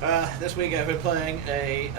This week I've been playing a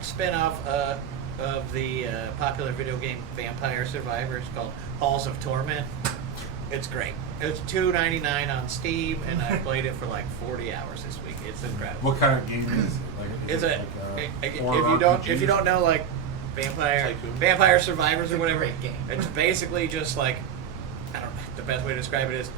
spin-off of the popular video game Vampire Survivors called Halls of Torment. It's great. It's $2.99 on Steam, and I played it for like 40 hours this week. It's incredible. What kind of game is it? If you don't know like Vampire Survivors or whatever, great game. it's basically just like I don't know, the best way to describe it is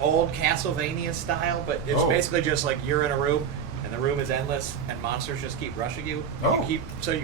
old Castlevania style, but it's basically just like you're in a room and the room is endless and monsters just keep rushing you. You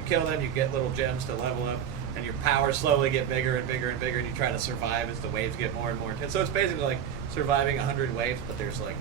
kill them, you get little gems to level up, and your powers slowly get bigger and bigger and bigger, and you try to survive as the waves get more and more intense. So it's basically like surviving 100 waves, but there's like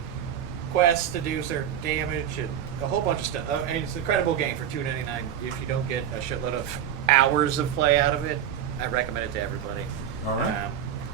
quests to do certain damage and a whole bunch of stuff. I mean, it's an incredible game for $2.99. If you don't get a shitload of hours of play out of it, I recommend it to everybody. All right.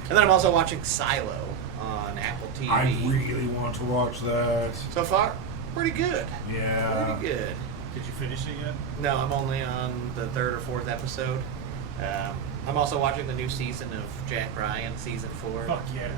And then I'm also watching Silo on Apple TV. I really want to watch that. So far, pretty good. Yeah. Pretty good. Did you finish it yet? No, I'm only on the third or fourth episode. I'm also watching the new season of Jack Ryan, season 4. Fuck yeah.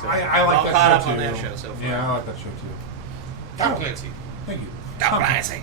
So I like I'm that caught show up too. on that show so far. Yeah, I like that show too. Tom Clancy. Thank you. Tom Clancy.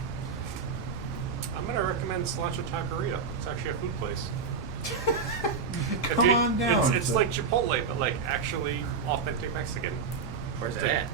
I'm going to recommend Cilantro Taqueria. It's actually a food place. Come on down. It's like Chipotle, but like actually authentic Mexican. Where's it Like, at?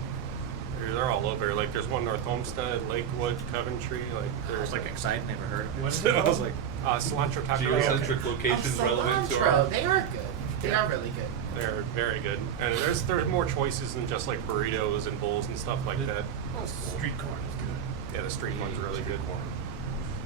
They're all over. Like there's one North Homestead, Lakewood, Coventry. Like I there's was like excited, never heard of it. What is So it I was called? like, Cilantro Taqueria. Geocentric locations relevant to our... Cilantro, they are good. They are really good. They're very good, and there's more choices than just like burritos and bowls and stuff like that. Street corn is good. Yeah, the street one's really good.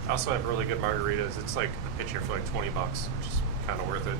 I also have really good margaritas. It's like a pitcher for like $20, which is kind of worth it.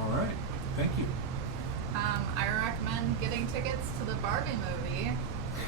All right. Thank you. I recommend getting tickets to the Barbie movie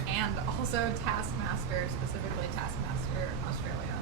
and also Taskmaster, specifically Taskmaster Australia,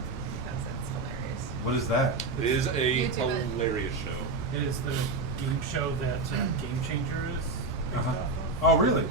because it's hilarious. What is that? It is a YouTube it. hilarious show. It is the game show that Game Changer is based off of. Oh, really?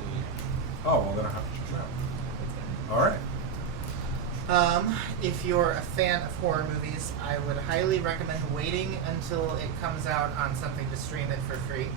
Oh, well, then I have to check it out. All right. If you're a fan of horror movies, I would highly recommend waiting until it comes out on something to stream it for free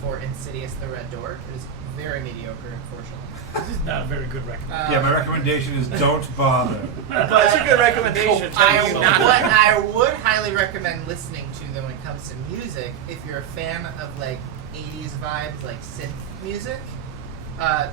for Insidious: The Red Door. It is very mediocre, unfortunately. This is not a very good recommendation. Yeah, my recommendation is don't bother. that's a good recommendation. I would highly recommend listening to them when it comes to music. If you're a fan of like 80s vibes, like synth music,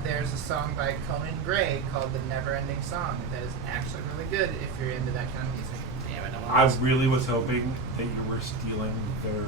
there's a song by Conan Gray called The Never Ending Song that is actually really good if you're into that kind of music. Damn it, no one I else. really was hoping that you were stealing their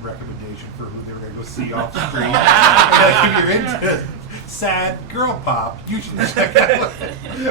recommendation for who they were going to go see off the street. Like, if you're into sad girl pop, you should check out.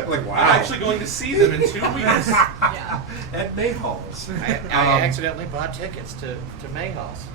Like, wow. I'm actually going to see them in 2 weeks. Yeah. At Mayhall's. I accidentally bought tickets to Mayhall's.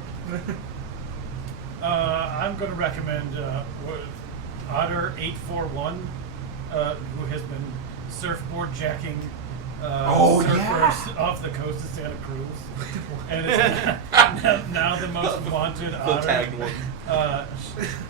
I'm going to recommend Otter841, who has been surfboard jacking surfers off the coast of Santa Cruz, and is now the most wanted Full otter. tagged one.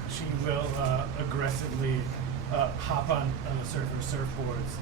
She will aggressively hop on a surfer's surfboards,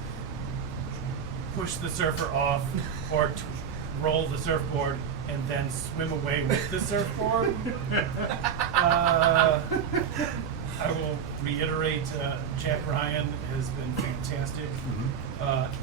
push the surfer off, or roll the surfboard, and then swim away with the surfboard. I will reiterate, Jack Ryan has been fantastic.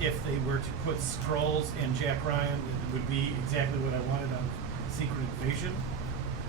If they were to put scrolls in Jack Ryan, it would be exactly what I wanted on Secret Invasion.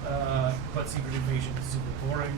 But Secret Invasion is super boring.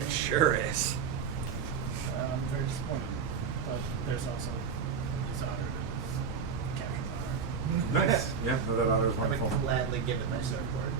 It sure is. I'm very disappointed. But there's also this otter that is captured otter. Nice. Yeah, that otter's I wonderful. would gladly give it my surfboard.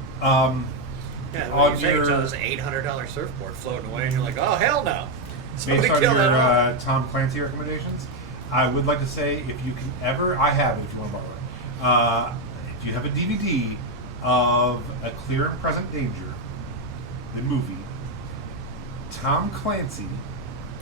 Yeah, On well, you say your, it's an $800 surfboard floating away, and you're like, oh, hell no. Somebody based on kill that your otter. Tom Clancy recommendations, I would like to say if you can ever, I have it if you want to borrow it, if you have a DVD of A Clear and Present Danger, the movie, Tom Clancy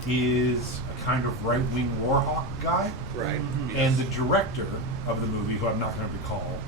is a kind of right-wing warhawk guy. Right. And the director of the movie, who I'm not going to recall,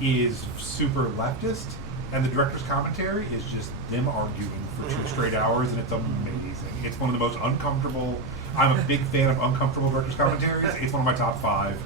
is super leftist. And the director's commentary is just them arguing for 2 straight hours, and it's amazing. It's one of the most uncomfortable. I'm a big fan of uncomfortable director's commentaries. It's one of my top 5.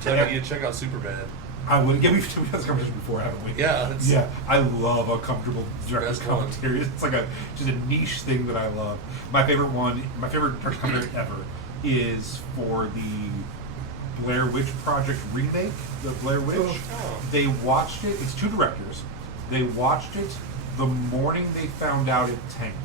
Tell you to check out Superbad. I would. Yeah, we've had this conversation before, haven't we? Yeah, it's- Yeah, I love uncomfortable director's Best one. commentary. It's like just a niche thing that I love. My favorite director's commentary ever is for the Blair Witch Project remake, the Blair Witch. Oh. They watched it. It's two directors. They watched it the morning they found out it tanked.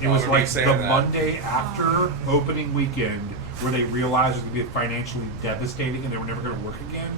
It Oh, was I remember like you the saying that. Monday after opening weekend where they realized it was going to be financially devastating and they were never going to work again.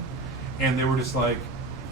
And they were just like,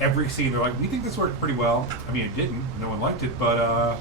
every scene, they're like, we think this worked pretty well. I mean, it didn't. No one liked it, but,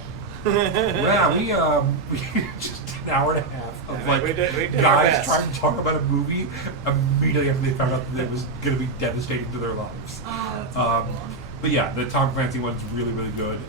yeah, we just an hour and a half of, Yeah, like, we did our guys best. trying to talk about a movie immediately after they found out that it was going to be devastating to their lives. Oh, that's horrible. But yeah, the Tom Clancy one's really, really good.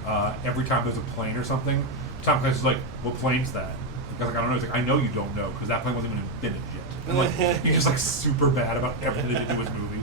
Every time there's a plane or something, Tom Clancy's like, what plane's that? Because like, I don't know. He's like, I know you don't know because that plane wasn't even invented yet. And like, he's just like super bad about everything to do with his movie.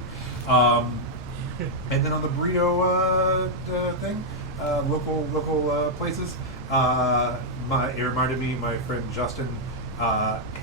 And then on the burrito thing, local places, it reminded me, my friend Justin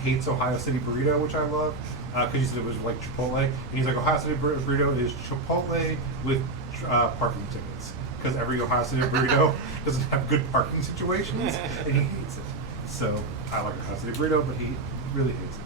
hates Ohio City burrito, which I love, because he said it was like Chipotle. And he's like, Ohio City burrito is Chipotle with parking tickets, because every Ohio City burrito doesn't have good parking situations, and he hates it. So I like Ohio City burrito, but he really hates it.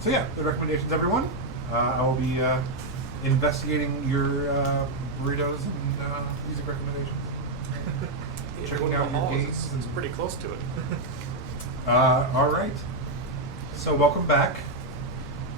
So yeah, the recommendations, everyone. I will be investigating your burritos and music recommendations. Checking out your games. It's pretty close to it. All right. So welcome back.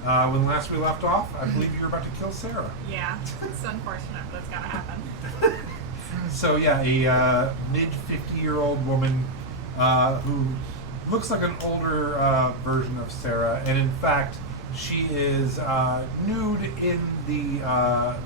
When last we left off, I believe you were about to kill Sarah. Yeah, it's unfortunate, but it's gotta happen. So yeah, a mid-50-year-old woman who looks like an older version of Sarah, and in fact, she is nude in the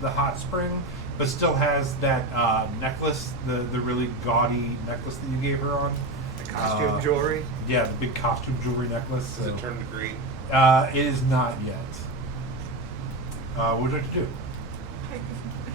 hot spring, but still has that necklace, the really gaudy necklace that you gave her on. The costume jewelry. Yeah, the big costume jewelry necklace. Does So, it turn to green? it is not yet. What would you like to do?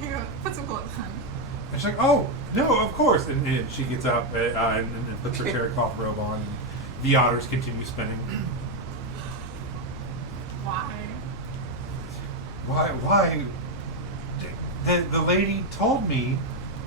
Here, put some clothes on. And she's like, oh, no, of course. And she gets up and puts her terry cloth robe on. And the otters continue spinning. Why? Why? The lady told me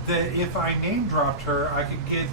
that if I name dropped her, I could get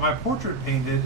my portrait painted,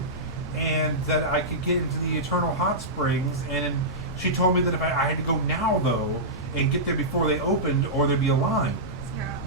and that I could get into the eternal hot springs. And she told me that if I had to go now, though, and get there before they opened, or there'd be a line. Sarah.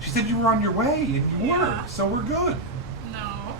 She said you were on your way, and you Yeah. were, so we're good. No.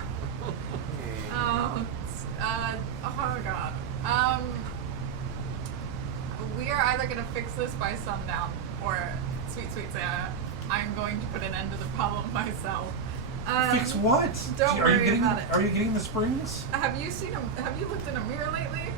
Oh god. We are either gonna fix this by sundown, or sweet Sarah, I'm going to put an end to the problem myself. Fix what? Don't Are you worry getting? about it. Are you getting the springs? Have you seen have you looked in a mirror lately?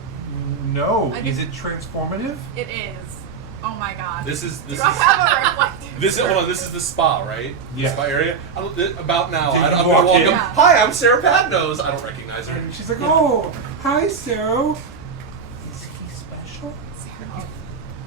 No. I Is think- it transformative? It is. Oh my god. This is Do I have a reflective? this is hold on. This is the spa, right? The Yeah. spa area. About now. Did I'm you gonna walk walk in? up. Yeah. Hi, I'm Sarah Padnos. I don't recognize her. And she's like, oh, hi, Sarah. Is he special? Sarah.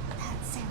That's Sarah.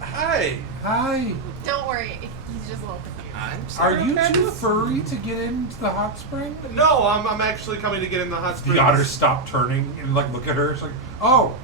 Hi. Hi. Don't worry, he's just a little confused. I'm Are Sarah you too Padnos. furry to get into the hot spring? No, I'm actually coming to get in the hot springs. The otters stop turning and like look at her. It's like, oh,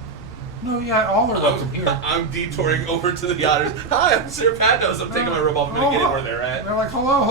no, yeah, all are welcome here. I'm detouring over to the otters. Hi, I'm Sarah Padnos. I'm taking my robe off. I'm gonna get in where they're And at. they're like, hello,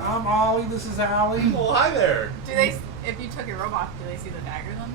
I'm Ollie. This is Allie. Well, hi there. Do they, if you took your robe off, do they see the dagger then?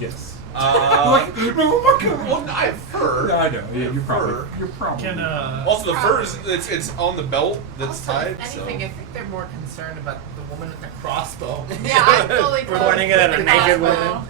Yes. Uh, Like, oh my god. well, I have fur. I know. Yeah, you're Fur. probably. Can Also, the fur is it's on the belt that's Also, tied. if anything, so. I think they're more concerned about the woman with the crossbow. Yeah, I'm fully We're pointing it at a with naked crossbow. woman.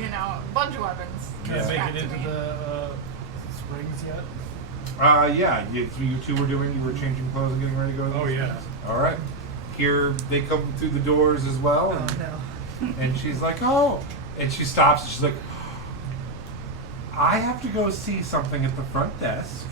You know, a bunch of weapons. can I strapped make it to into me. the springs yet? Yeah, you two were doing. You were changing clothes and getting ready to go. to the Oh, yeah. All right. Here they come through the doors as well, and, no. and she's like, "Oh," and she stops. And she's like, "I have to go see something at the front desk.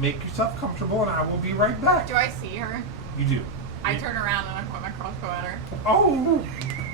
Make yourself comfortable, and I will be right back." Do I see her? You do. I turn around and I point my crossbow at her. Oh,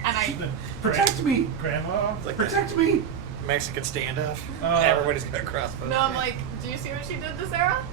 And I, protect me! Grandma? Like Protect me! Mexican standoff. Uh, Everybody's got crossbows. no, I'm like, do you see what she did to Sarah?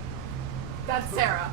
That's Sarah.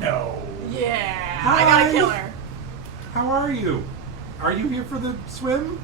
No. Yeah, Hi. I gotta kill her. How are you? Are you here for the swim?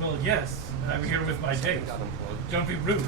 Well, yes, I'm here with my date. Don't be rude.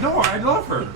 No, I love her.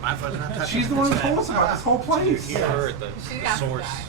My foot's not touching. She's the one who told us about this whole place. You heard at the She has to source. die.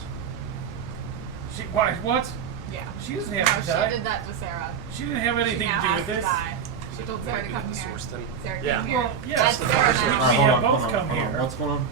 She, why, what? Yeah. She doesn't No, have to she die. did that to Sarah. She didn't have She anything now to do has with to this. die. She told Sarah to Maybe come the here. source then. Sarah Yeah. came here. Well, yes. That's Sarah Alright, now. We hold have on, both hold on, come hold on. here. What's going on?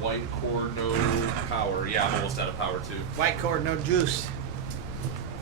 White core, no power. Yeah, I'm almost out of power too. White cord, no juice.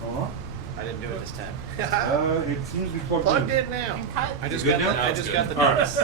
Hold I didn't do it this time. on. It seems to be plugged, Plugged in now. And cut. I just Good got now? the, I It's just good. got the All right. notice.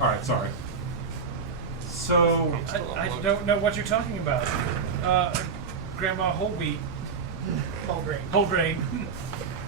Alright, sorry. So, I don't know what you're talking about. Grandma Whole Wheat, Whole grain. Whole Grain,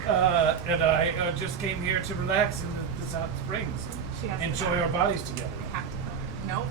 and I just came here to relax in the South Springs. She has to Enjoy die. our bodies together. We have to kill her. Nope.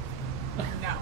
No.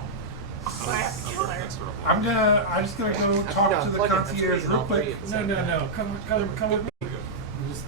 So I have to kill her. I'm just gonna go talk to the concierge real quick. No. Come with me. Just,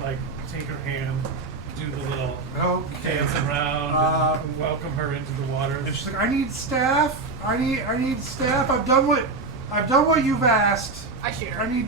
like, take her hand, do the little Okay. dance around, and welcome her into the water. And she's like, I need staff. I need staff. I've done what you've asked. I shoot her. I need.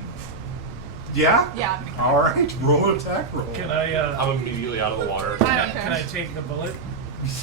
Yeah. Yeah, I'm gonna kill her. All right. Roll an attack roll. Can I? I'm immediately out of the water. I don't care. Can I take the bullet?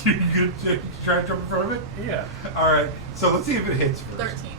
You gonna try to jump in front of it? Yeah. All right. So let's see if it hits first. 13.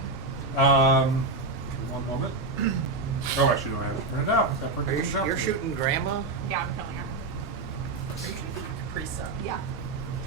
One moment. Oh, actually, don't have it printed out. It's not Are printed you, out. you're shooting grandma? Yeah, I'm killing her. Are you drinking Capri Sun? Yeah.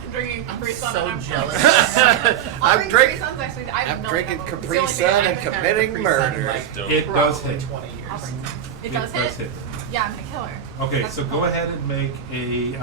I'm drinking I'm Capri Sun so and I'm jealous. I'll I'm drink drink- Capri Suns actually. I have I'm no drinking idea. It's the Capri only thing I Sun haven't and had. committing Capri Sun, murder. like, It does probably hit. 20 years. Awesome. It It does does hit? hit. Yeah, I'm gonna kill her. Okay, That's so the go point. ahead and make a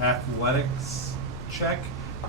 athletics check,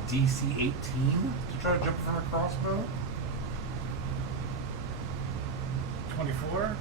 DC 18, to try to jump from a crossbow. 24.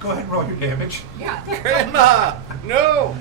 Go ahead and roll your damage. Yeah. Grandma! No!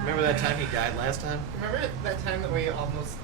Remember that time he died last time? Remember that time that we almost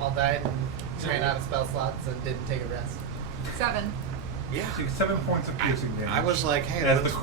all died and ran out of spell slots and didn't take a rest? 7. Yeah. So 7 points of piercing damage. I was like, hey, As that's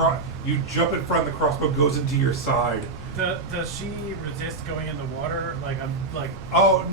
you jump in front, the crossbow goes into your side. Does she resist going in the water? Like I'm like Oh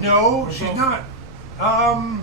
no, We're she's both- not.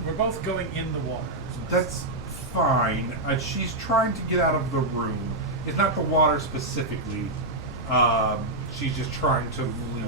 we're both going in the water. That's fine. She's trying to get out of the room. It's not the water specifically. She's just trying to leave.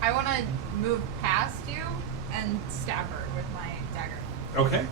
I want to move past you and stab her with my dagger. Okay.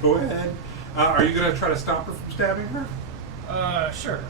Go ahead. Are you gonna try to stop her from stabbing her? Sure.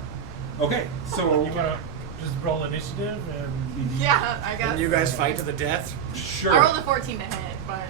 Okay. So You wanna just roll initiative and Yeah, I guess. And you guys fight to the death? sure. I rolled a 14 to hit, but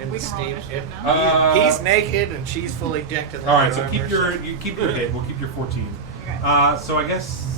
In we the can roll steam initiative ship? now. He's naked and she's fully decked in All right. So leather keep armor, your hit. We'll keep your 14. Okay. So I guess.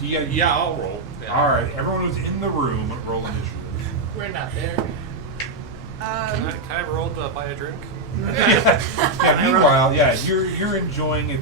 Yeah, I'll roll. Yeah. All right. Everyone who's in the room, roll initiative. We're not there. Can I roll to buy a drink? Yeah. Meanwhile, you're enjoying it.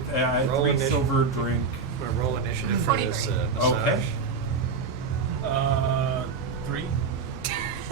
Roll 3 initiative. silver drink. I'm gonna roll initiative for this 23. massage. Okay. 3.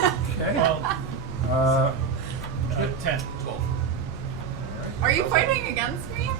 Okay. Well, 10. 12. Are you fighting against me?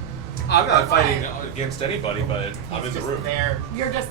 I'm not Or fighting what? against anybody, but I'm in He's the just room. there. You just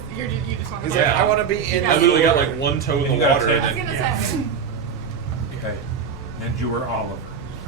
want to He's fight. like, I want to be in Yeah. I the literally got water. like one toe in And you the gotta water. take- I was And gonna Yeah. say. Okay. And you were Oliver.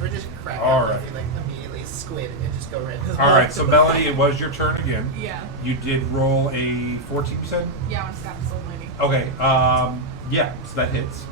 We're just cracking All up right. if you like immediately squid and just go right into the All right. So Melanie, it was your turn again. Yeah. You did roll a 14. You said. Yeah, I want to stab this old lady. Okay. Yeah. So that hits.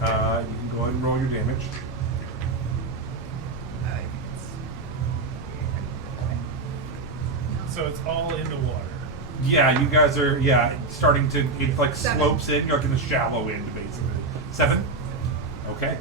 You can go ahead and roll your damage. So it's all in the water. Yeah, you guys are starting to. It like 7. slopes in. You're like in the shallow end, basically. 7. Okay.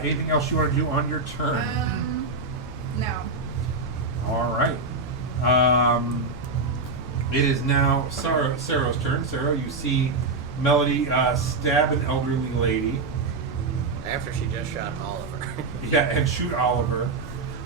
Anything else you want to do on your turn? No. All right. It is now Sarah's turn. Sarah, you see Melody stab an elderly lady. After she just shot Oliver. Yeah, and shoot Oliver.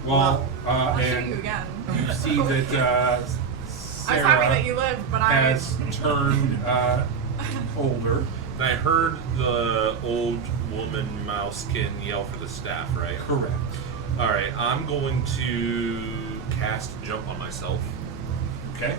Well, I'll shoot and you again. you see that I was happy Sarah that you lived, but I has turned older. I heard the old woman Mousekin yell for the staff, right? Correct. Alright, I'm going to cast Jump on myself. Okay.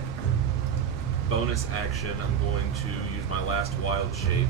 Bonus action, I'm going to use my last wild shape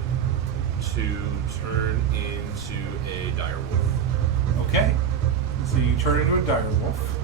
to turn into a dire wolf. Okay. So you turn into a dire wolf.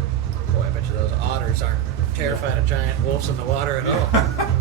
Boy, I bet you those otters aren't terrified of giant wolves in the water at all.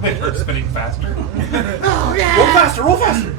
They start spinning faster. Oh yeah! Roll faster, roll faster.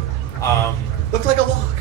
Look like a log.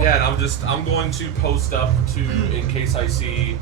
Yeah, and I'm going to post up to in case I see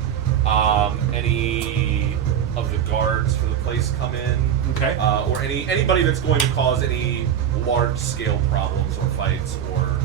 any of the guards for the place come in. Okay. Or anybody that's going to cause any large scale problems or fights or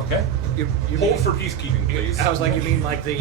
Okay. You hold mean, for peacekeeping, please. I was like, you mean like the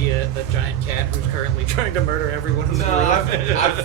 giant cat who's currently trying to murder everyone in the No, room?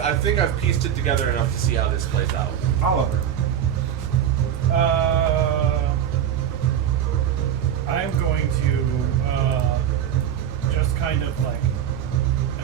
I think I've pieced it together enough to see how this plays out. Oliver. I'm going to just kind of like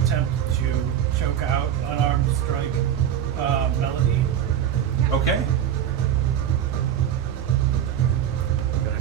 attempt to choke out unarmed strike Melody. Okay. I'm gonna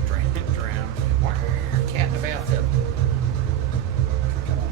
drown. Cat in the bathtub. Come on.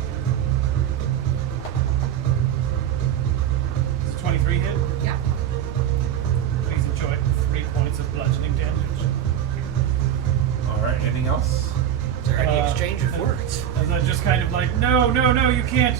Is it 23 hit? Yeah. Please enjoy 3 points of bludgeoning damage. All right. Anything else? Is there any exchange of words? As I just kind of like, no, you can't.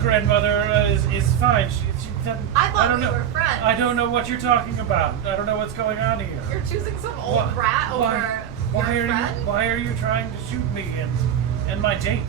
Grandmother is fine. She doesn't. I thought don't we know. were friends. I don't know what you're talking about. I don't know what's going on here. You're choosing some old Why- rat over your friend? Why are you trying to shoot me and my date?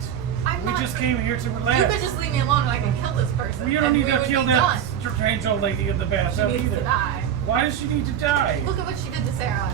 I'm We not- just came here to You relax. could just leave me alone and I can kill this person. You don't and need we to would kill be that done. strange old lady in the She bathtub needs either. to die. Why does she need to die? Look at what she did to Sarah.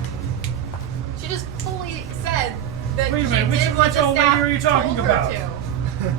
She just fully said that Wait a she minute, did which what the old lady staff are you talking told about? her to.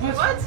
What? What?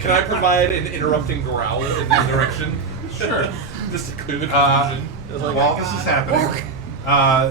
Can I provide an interrupting growl in that direction? Sure. Just to clear the Uh, confusion. While this is happening,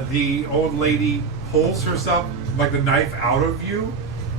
the old lady pulls herself, like the knife, out of you,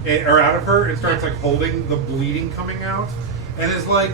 or out of her, and starts like holding the bleeding coming out, and is like,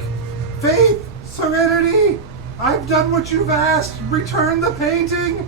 "Faith, Serenity, I've done what you've asked. Return the painting.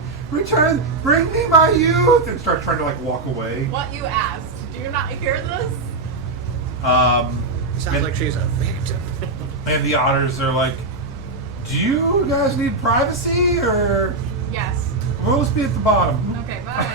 Bring me my youth," and starts trying to like walk away. What you asked. Do you not hear this? Sounds and, like she's a victim. and the otters are like, "Do you guys need privacy, or Yes. we'll just be at the bottom?" Okay, bye.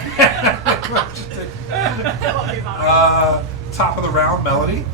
Top of the round, Melody.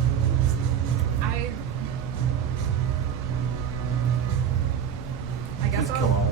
I guess Come on.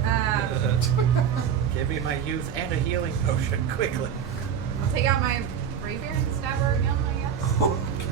Give me my youth and a healing potion quickly. I'll take out my rapier and stab her again, I guess.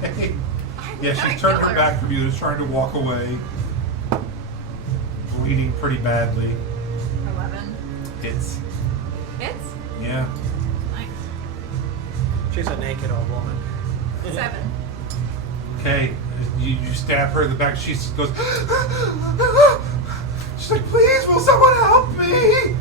Okay. I'm Yeah, gonna she's turned kill her back from you, is trying to walk away. Bleeding pretty badly. 11. Hits. Hits? Yeah. Nice. She's a naked old woman. 7. Okay. You stab her in the back. She goes. She's like, "Please, will someone help me?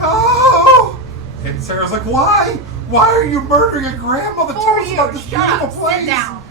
Oh!" And Sarah's like, "Why? Why are you murdering a grandmother? Who Tell are us you? about this Shut beautiful up. place." Sit down.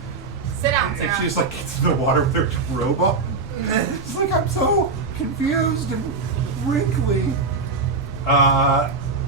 Sit down, And Sarah. she just like gets in the water with her robe on. It's like, "I'm so confused and wrinkly."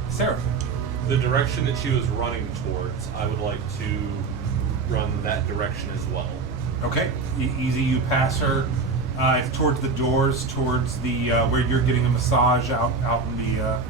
Sarah. The direction that she was running towards, I would like to run that direction as well. Okay, easy. You pass her. It's towards the doors, towards the where you're getting a massage out in the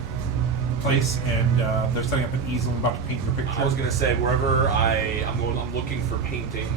place, and they're setting up an easel. I'm about to paint your picture. I was gonna say wherever I'm looking for painting.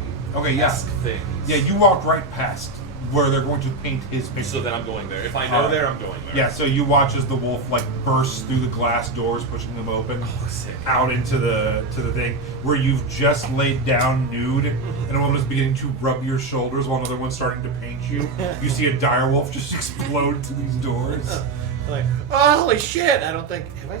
Okay, yeah. Things. Yeah, you walked right past where they're going to paint his picture. So then I'm going there. If I know Alright. there, I'm going there. Yeah, so you watch as the wolf like bursts through the glass doors, pushing them open, Oh, sick. out into the thing where you've just laid down nude, and a woman is beginning to rub your shoulders while another one's starting to paint you. You see a dire wolf just explode through these doors. Like, oh, holy shit! I don't think. Have I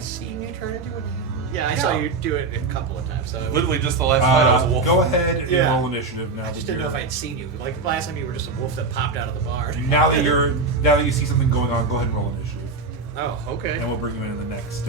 seen you turn into an? Yeah, I saw Yeah. you do it a couple of times. So Literally just the last fight I was a wolf. Go ahead and Yeah. roll initiative now. I just didn't know if I had seen you. Like last time, you were just a wolf that popped out of the barn. Now that you see something going on, go ahead and roll initiative, Oh, okay. and we'll bring you into the next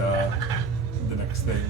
thing.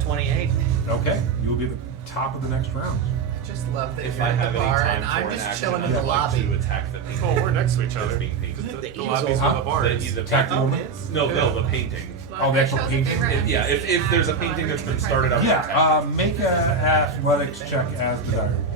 28. Okay, you will be at the top of the next round. I just love that If you're I at have the any bar time and for I'm an just action, chilling in I'd the like lobby. to attack the painting. Oh, we're next to each other. That's being painted. The The lobbies easel. of the bars. The Attack the woman? No, the painting. Oh, the actual Chose a painting? favorite Yeah, if NPC there's a and painting that's been however started you up. try to- Yeah, make a athletics check as the dire wolf.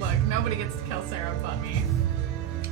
Look, nobody gets to kill Sarah but me.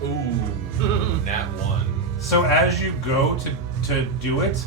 Ooh, nat 1. So as you go to to do it,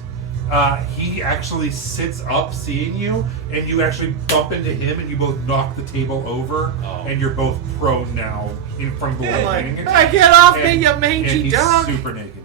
he actually sits up seeing you, and you actually bump into him, and you both knock the table over, and you're both prone now in front of the I'm light. like, get off me, you mangy and he's dog! super naked.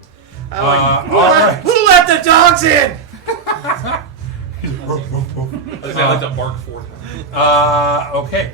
I'm like, alright. who let the dogs in? He's I like to bark for him. okay.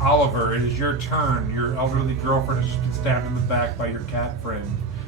Oliver, it is your turn. Your elderly girlfriend has just been stabbed in the back by your cat friend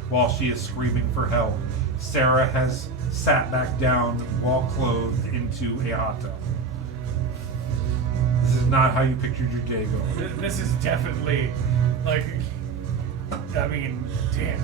while she is screaming for help. Sarah has sat back down, well clothed, into a hot tub. This is not how you pictured your day going. This is definitely like, I mean, damn.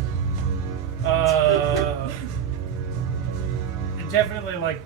Definitely like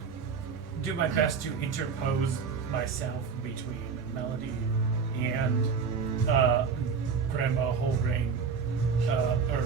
do my best to interpose myself between Melody and Grandma Wholegrain, or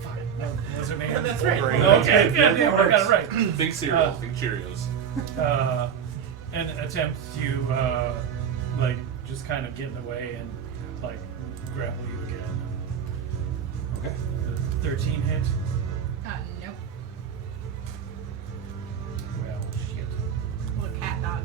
fuck, what was her name? That's right. Okay, yeah, I got it right. Big cereal, big Cheerios. And attempt to like just kind of get in the way and like grapple you again. Okay. The 13 hit. Nope. Well, shit. Little cat dodge.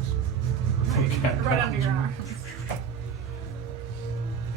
Okay. Right under your arms.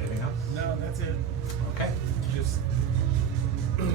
Anything else? No, that's it. Okay. Just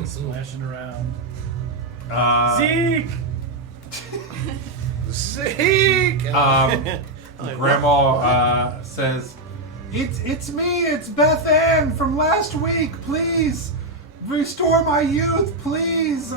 splashing around. Zeke! Zeke! Grandma says, It's me, it's Beth Ann from last week. Please, restore my youth, please.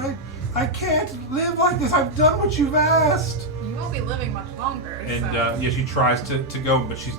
I can't live like this. I've done what you've asked. You won't be living much longer. And so. yeah, she tries to go, but she's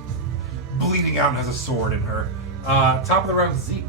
bleeding out and has a sword in her. Top of the round, Zeke.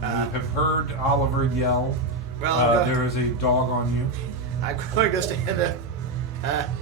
You have heard Oliver yell. Well, there is a dog on you. I'm going to stand up.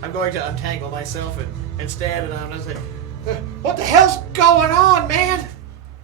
I'm going to untangle myself and stand, and I'm going to say, what the hell's going on, man?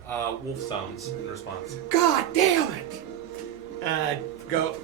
Wolf sounds in response. God damn it! Go,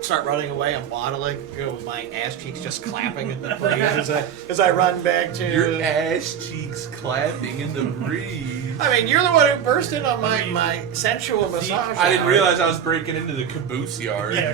start running away. I'm waddling, with my ass cheeks just clapping in the breeze as I run back to. Your ass cheeks clapping in the breeze. I mean, you're the one who burst in on my sensual massage. I didn't hour. realize I was breaking into the caboose yard. Yeah,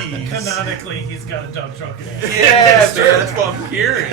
Jeez. canonically, he's got a dog truck in it. Yeah, man, that's what I'm hearing.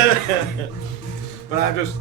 But I'm just,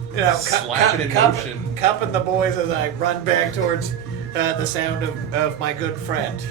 Slapping in motion. cupping the boys as I run back towards the sound of my good friend.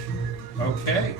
Okay.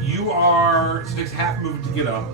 You are, so it takes half movement to get up.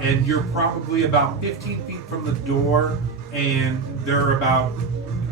And you're probably about 15 feet from the door, and they're about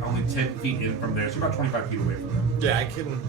only 10 feet in from there, so you're about 25 feet away from them. Yeah, I can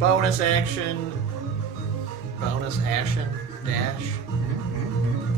bonus action dash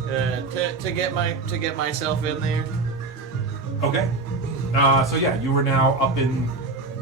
to get myself in there. Okay. So yeah, you are now up in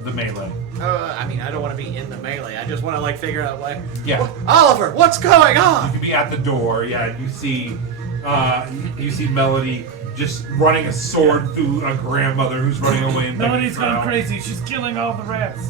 the melee. I mean, I don't want to be in the melee. I just want to figure out Yeah. Oliver, what's going You on? could be at the door, yeah, and you see Melody just running a sword through a grandmother who's running away in the Melody's gone crowd. crazy. She's killing all the rats.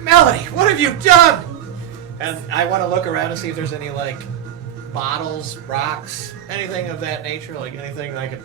Melody, what have you done? And I want to look around and see if there's any bottles, rocks, anything of that nature, anything that I could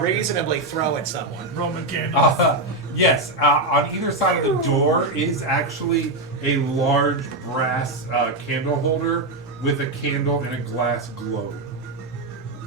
reasonably throw at someone. Roman candles. Yes, on either side of the door is actually a large brass candle holder with a candle and a glass globe.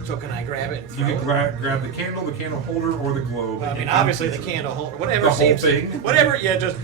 So can I grab it? And You throw can it? grab the candle holder, or the globe. Well, I and mean, you obviously the can- candle holder, whatever The whole seems, thing? whatever. Yeah, just.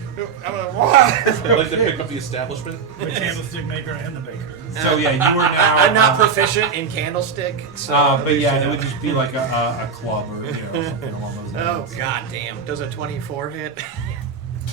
I'd like to pick up the establishment. The candlestick maker and the baker. So yeah, you are now. I'm not proficient in candlestick, so. But yeah, it would just be like a club or something along those Oh lines. god damn! Does a 24 hit?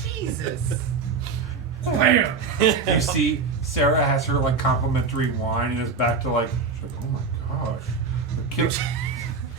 Jesus. Bam! You see, Sarah has her complimentary wine and is back to she's like, oh my gosh, the kill.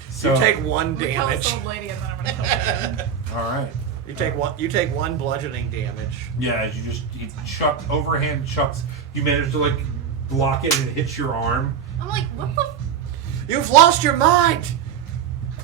So You take one We kill damage. this old lady and then I'm gonna kill her again. all right. You take one bludgeoning damage. Yeah, as you chuck overhand chucks, you manage to block it and it hits your arm. I'm like, what the? You've lost your mind.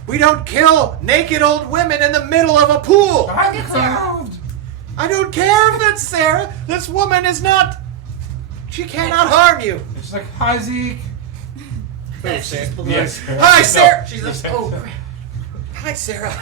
We don't kill naked old women in the middle of a pool. I'm It's Sarah. clothed. I don't care if that's Sarah. This woman is not. She cannot harm you. And she's like, hi Zeke. Yes. Yes. Hi, Sarah. She's like, oh crap. Hi, Sarah.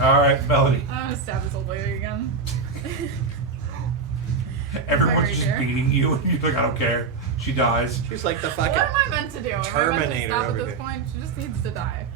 All right, Melody. I'm gonna stab this old lady again. Everyone's Very just true. beating you, and you're like, I don't care. She dies. She's like the What fucking. am I meant to do? Am I meant to Terminator stop over at this here. point? She just needs to die.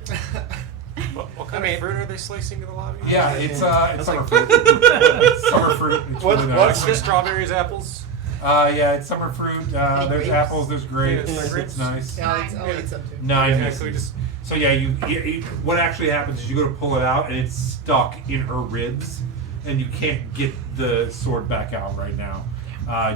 What kind of fruit are they slicing in the lobby? Yeah, it's summer like- fruit. It's summer fruit. It's really nice. What's this? Strawberries, apples? Yeah, it's summer fruit. There's grapes? apples. There's grapes. Yeah, It's grapes. nice. Yeah, I'll eat some too. 9 Okay, misses. so we just So yeah, you what actually happens is you go to pull it out and it's stuck in her ribs, and you can't get the sword back out right now.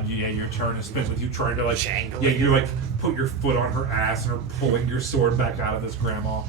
Your turn is spent with you trying to like Jangling. you like put your foot on her ass and are pulling your sword back out of this grandma.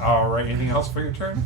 All right, anything else for your turn?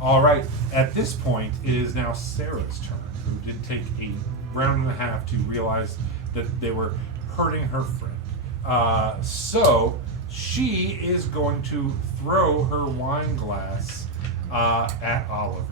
All right, at this point it is now Sarah's turn, who did take a round and a half to realize that they were hurting her friend. So she is going to throw her wine glass at Oliver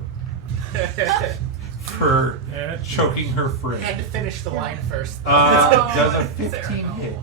for choking her friend. Had to finish the wine first. Does a Oh, 15 Sarah. hit?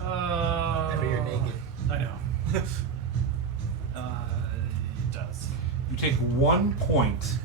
Remember you're naked. I know. It does. You take 1 point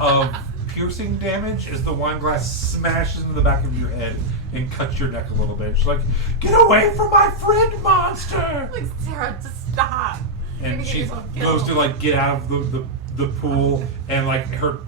of piercing damage as the wine glass smashes into the back of your head and cuts your neck a little bit. She's like, "Get away from my friend, monster!" Like, Sarah, just stop. You're And gonna get she yourself goes to killed. like get out of the pool, and like her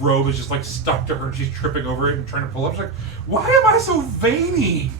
robe is just like stuck to her, and she's tripping over it and trying to pull up. She's like, "Why am I so veiny?"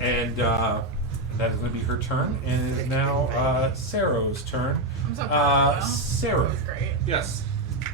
And that is going to be her turn, and it is now Sarah's turn. I'm so proud of you. Sarah, That was great. Yes.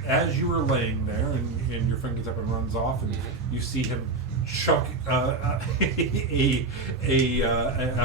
as you were laying there, and your friend gets up and runs off, and you see him chuck a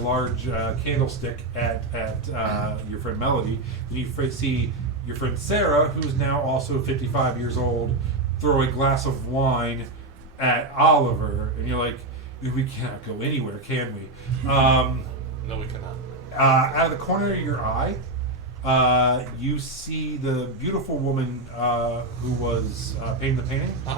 large candlestick at your friend Melody. Then you see your friend Sarah, who's now also 55 years old, throw a glass of wine at Oliver, and you're like, we cannot go anywhere, can we? No, we cannot. Out of the corner of your eye, you see the beautiful woman who was painting the painting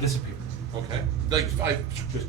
disappear. Okay. Like, Just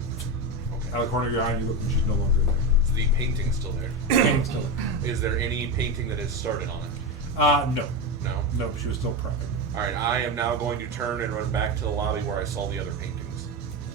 okay. out of the corner of your eye, you look and she's no longer there. So the painting's still there. Painting's still there. Is there any painting that has started on it? No. No. No, she was still prepping. All right. I am now going to turn and run back to the lobby where I saw the other paintings.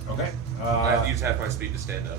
Okay. I have to use half my speed to stand up.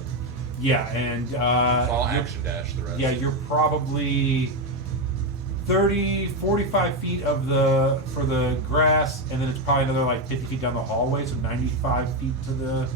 Yeah, and So I'll you're- action dash the rest. yeah, you're probably 30, 45 feet for the grass, and then it's probably another like 50 feet down the hallway, so 95 feet to the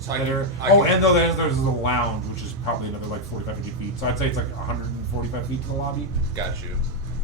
So I center. can, I Oh, can- and there's the lounge, which is probably another like 45, 50 feet. So I'd say it's like 145 feet to the lobby. got you.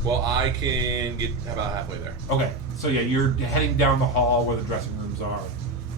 Well, I can get about halfway there. Okay, so yeah, you're heading down the hall where the dressing rooms are,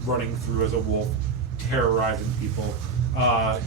running through as a wolf, terrorizing people. I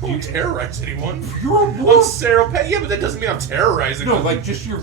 won't terrorize anyone. You're a I'm wolf. Sarah Pet. Yeah, but that doesn't mean I'm terrorizing No, them. like just you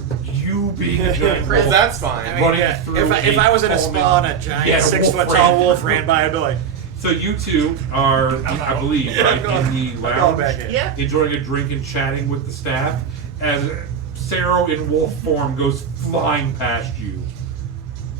being a giant wolf. That's fine. I mean, Running yeah, through if I was in a Coleman- spawn, a giant Yeah, 6 wolf foot tall ran. wolf ran by, I'd be like, So you two are, I believe, right in the I'm going lounge, back in. Yeah. enjoying a drink and chatting with the staff, as Sarah in wolf form goes flying past you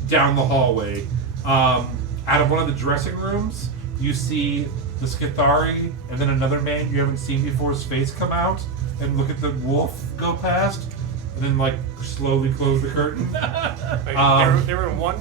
down the hallway. Out of one of the dressing rooms, you see the Skithari and then another man you haven't seen before's face come out and look at the wolf go past, and then like slowly close the curtain. Wait, they were in one.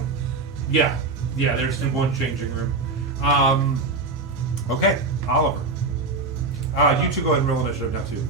Yeah, there's the one changing room. Okay, Oliver. You two go ahead and roll initiative now too.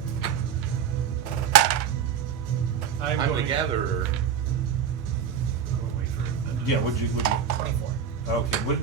I'm I'm the going. gatherer. I'll wait for it. Yeah, what'd you 24. okay, what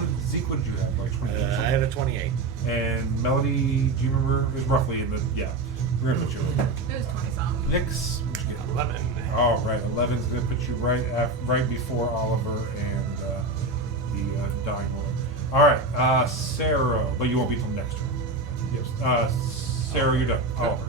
did Zeke, what did you have? Like 28 or I something? had a 28. And Melody, do you remember? It was roughly in the, yeah. We're gonna put you over. It was 20 something. Nix, what'd you get? 11. All right, 11's gonna put you right before Oliver and the dying woman. All right, Sarah, but you won't be till next turn. Yes, Sarah, you're done. Oliver.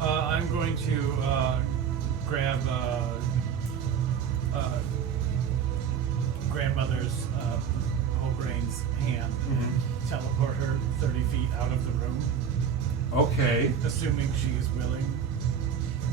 I'm going to grab grandmother's O'Brien's hand and teleport her 30 feet out of the room, Okay. assuming she is willing.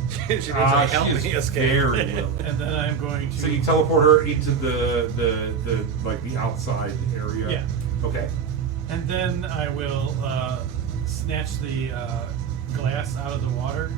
She needs like, help she me is escape. very willing. And then I'm going to. So you teleport her into the like the outside area. Yeah. Okay. And then I will snatch the glass out of the water.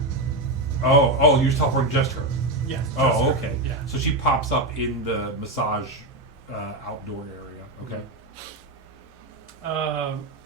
Oh, you're teleporting just her. Yes. just Oh, her. okay. Yeah. So she pops up in the massage outdoor area. Okay.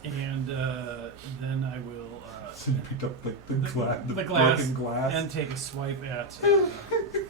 And then I will So you picked up like the glass broken glass. and take a swipe at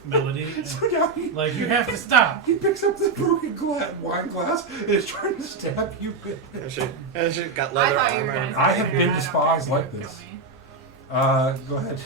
Melody. And, So now he, like, you have to stop. he picks up the broken wine glass and is trying to stab you with it. And she got I leather thought you were armor. gonna I say have that. been don't despised care. like Kill this. me. Go ahead.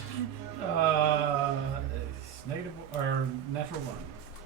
Negative or natural one.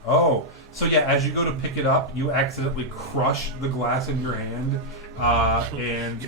Oh, so yeah, as you go to pick it up, you accidentally crush the glass in your hand, and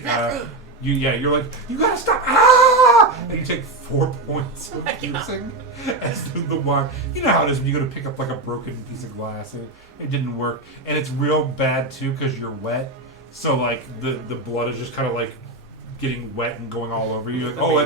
you're like, you gotta stop! Ah! And you take 4 points of piercing as the wine. You know how it is when you go to pick up like a broken piece of glass, and it didn't work, and it's real bad too because you're wet. So like the blood is just kind of like getting wet and going all over you. You're like, oh,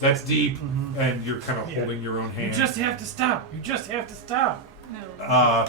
that's deep, and you're kind of holding your own hand. You just have to stop. You just have to stop. No.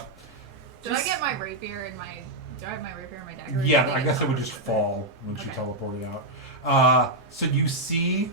Did I get my rapier and my? Do I have my rapier and my dagger? Yeah, I guess it would just fall when she Okay. teleported out. So you see,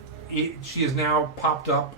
she is now popped up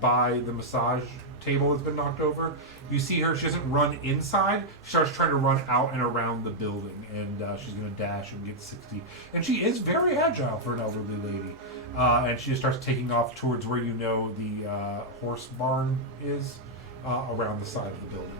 by the massage table that's been knocked over. You see her, she doesn't run inside, she starts trying to run out and around the building, and she's going to dash and get 60. And she is very agile for an elderly lady. And she just starts taking off towards where you know the horse barn is, around the side of the building.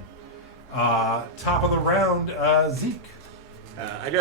Top of the round, Zeke. I'm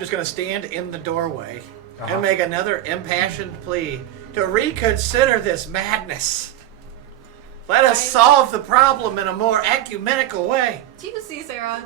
just going to stand in the doorway Uh-huh. and make another impassioned plea to reconsider this madness. Let us solve the problem in a more ecumenical way. Do you see, Sarah?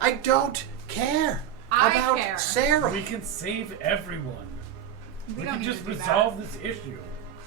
I don't care I about care. Sarah. We can save everyone. We don't can need just to do resolve that. this issue.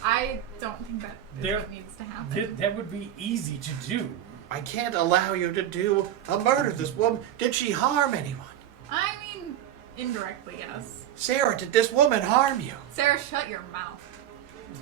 I don't think that is There- what needs to happen. That would be easy to do. I can't allow you to do a murder. This woman, did she harm anyone? I mean, indirectly, yes. Sarah, did this woman harm you? Sarah, shut your mouth.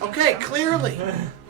Okay, clearly.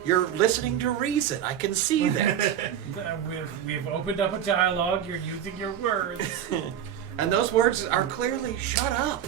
You're listening to reason. I can see that. We've opened up a dialogue. You're using your words. And those words are clearly shut up.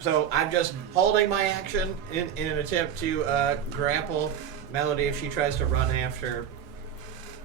So I'm just holding my action in an attempt to grapple Melody if she tries to run after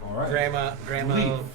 All right. Grandma. Leave.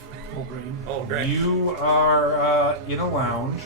Oh, great. You are in a lounge.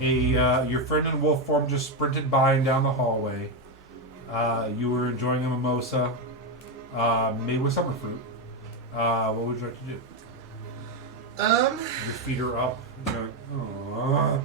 Your friend in wolf form just sprinted by and down the hallway. You were enjoying a mimosa made with summer fruit. What would you like to do? Your feet are up. You're like, "Aw."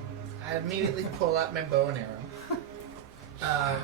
I immediately pull out my bow and arrow.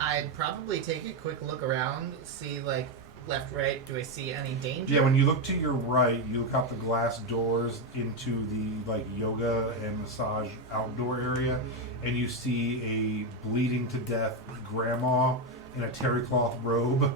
I'd probably take a quick look around, see like left, right. Do I see any danger? Yeah, when you look to your right, you look out the glass doors into the like yoga and massage outdoor area, and you see a bleeding to death grandma in a terry cloth robe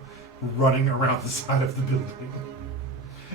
running around the side of the building.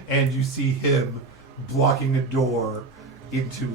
And you see him blocking a door into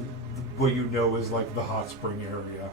what you know is like the hot spring area.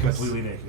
Completely naked.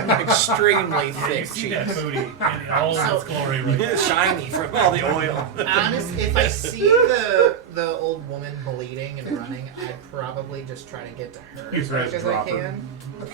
Extremely You thick see that cheeks. booty in all of its glory right now. Shiny from all the oil. Honest, if I see the old woman bleeding and running, I'd probably just try to get to her You as try to much as I drop her.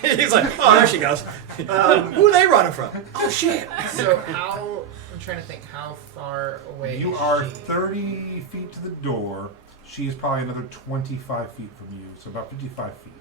can. He's like, oh, there she goes. Who are they running from? Oh, shit. So I'm trying to think, how far away You is are she? 30 feet to the door. She is probably another 25 feet from you, so about 55 feet.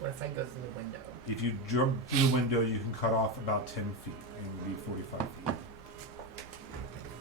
What if I go through the window? If you jump through the window, you can cut off about 10 feet, and it would be 45 feet.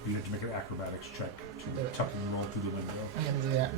You have to make an acrobatics check to tuck and roll through the window. I'm gonna do that.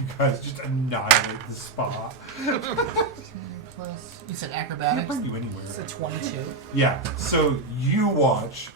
You guys just annihilate the spa. Plus, you said Can't acrobatics. bring you anywhere. It's a 22. Yeah, so you watch.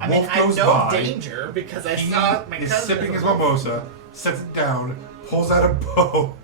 I mean, Wolf I'm goes no by. danger because I He saw my is cousin. sipping as his a wolf. mimosa, sets it down, pulls out a bow,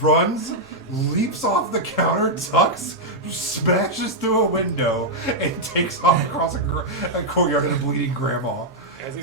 runs, leaps off the counter, ducks, smashes through a window, and takes off across a courtyard in a bleeding grandma. As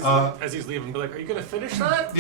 he's leaving, be like, "Are you gonna finish that?"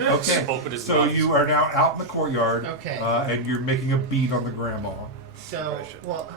Okay, Open his so mouth. you are now out in the courtyard, Okay. and you're making a beat on the grandma. So, well,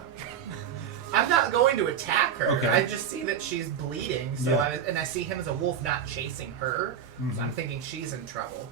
I'm not going to attack her. Okay. I just see that she's bleeding. So Yeah. and I see him as a wolf not chasing her. Mhm. So I'm thinking she's in trouble.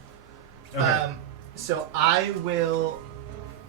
Okay. So I will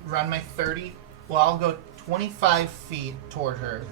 run my 30. Well, I'll go 25 feet toward her.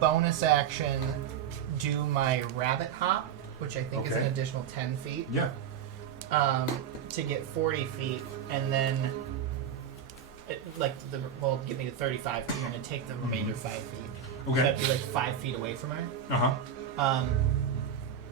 Bonus action, do my rabbit hop which I think is an Okay. additional 10 feet. Yeah. To get 40 feet, and then give me the 35 feet, and then take the remainder 5 feet. Okay. So that'd be like 5 feet away from her. Uh-huh.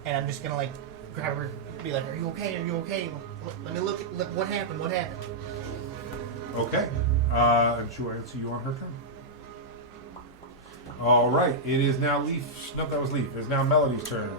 And I'm just gonna like grab her, be like, "Are you okay? Are you okay? Let me look what happened. What happened?" Okay. And she'll answer you on her turn. All right. It is now Leaf. No, that was Leaf. It is now Melody's turn.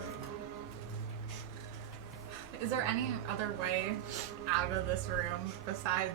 Is there any other way out of this room besides?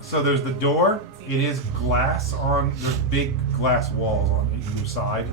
So there's the door. It is glass on. There's big glass walls on either side,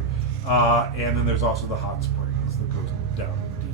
and then there's also the hot springs that goes down deep.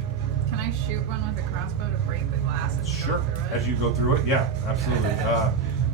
Can I shoot one with a crossbow to break the glass and Sure. go through it? As you go through it, yeah, absolutely.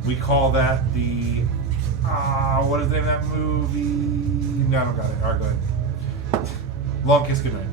We call that the. What is the name of that movie? No, I don't got it. All right, go ahead. Long Kiss Goodnight.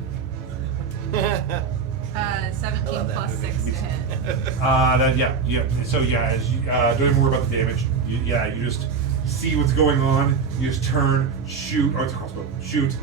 17 love that plus movie. 6 to hit. Yeah. So yeah, as you don't even worry about the damage. You just see what's going on. You just turn, shoot. Oh, it's a crossbow. Shoot,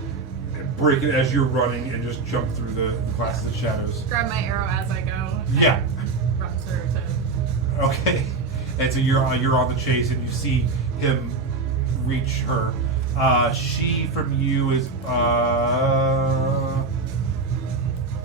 and break it as you're running, and just jump through the glasses and shadows. Grab my arrow as I go. And Yeah. Run through to. Okay, and so you're on the chase, and you see him reach her. She from you is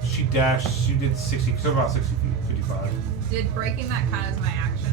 she dashed. She did 60, so about 60 feet, 55. Did breaking that count as my action?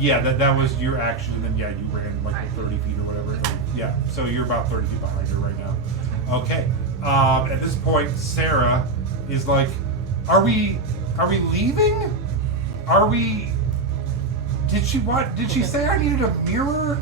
Yeah, that was your action, and then yeah, you ran like Right. 30 feet or whatever. Yeah, so you're about 30 feet behind her right now. Okay. At this point, Sarah is like, "Are we leaving? Are we? Did she say I needed a mirror?"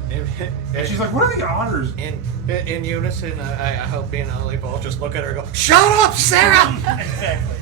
And she's like, "What are the honors?" In unison, I hope me and Ollie both just look at her and go, "Shut up, Sarah!" Exactly.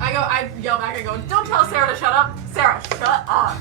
I yell back and go, "Don't tell Sarah to shut up! Sarah, shut up!"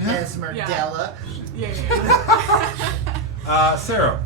Esmerdella. Yeah. Sarah.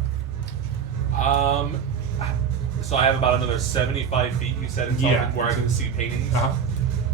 So I have about another 75 feet. You said until Yeah. where I can see paintings. Uh-huh.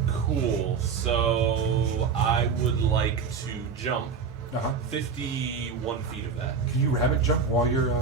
Cool. So I would like to jump Uh-huh. 51 feet of that. Can you rabbit jump while you're?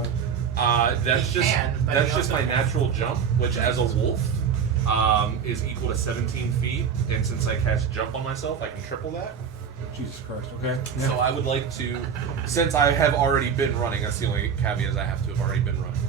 That's He just can, but that's he just also my natural jump, which as a wolf is equal to 17 feet. And since I cast jump on myself, I can triple that. Jesus Christ. Okay. Yeah. So I would like to, since I have already been running, that's the only caveat is I have to have already been running.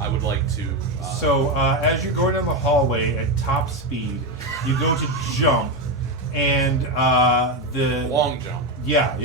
I would like to. So as you're going down the hallway at top speed, you go to jump, and the long jump. Yeah.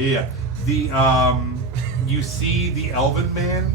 The you see the Elven man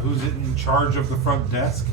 who's in charge of the front desk.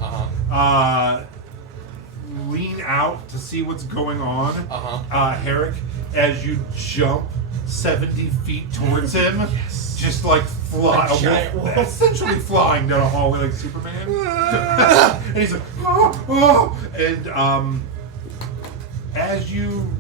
Lean out to see what's going on. Herrick, as you jump 70 feet towards him, just like fly, Like giant wolf. essentially flying down a hallway like Superman. And he's like, oh. And as you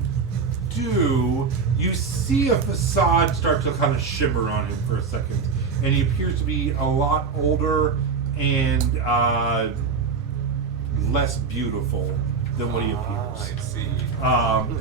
do, you see a facade start to kind of shimmer on him for a second, and he appears to be a lot older and less beautiful than what he appears. I see.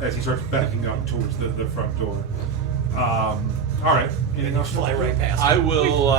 As he starts backing up towards the front door. All right. Anything else? Fly right past. I will.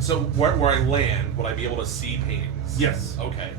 So where I land, would I be able to see paintings? Yes. Okay.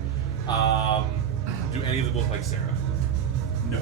Do any of them look like Sarah? No.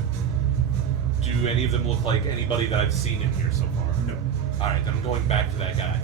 Do any of them look like anybody that I've seen in here so far? No. All right, then I'm going back to that guy.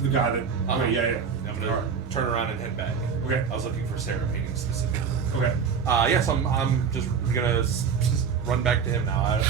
The guy that. Okay, yeah. I'm gonna turn around and head back. Okay. I was looking for Sarah paintings specifically. Okay. Yes, I'm just gonna just run back to him now.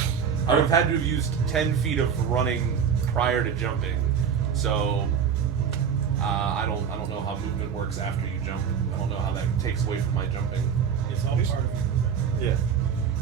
I would have had to have used 10 feet of running prior to jumping, so I don't know how movement works after you jump. I don't know how that takes away from my jumping. It's all part of your movement. Yeah.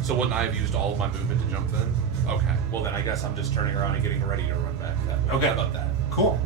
So wouldn't I have used all of my movement to jump then? Okay. Well then I guess I'm just turning around and getting ready to run back that way. Okay. How about that? Cool.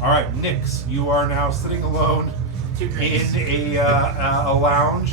All right, Nix, you are now sitting alone in a lounge.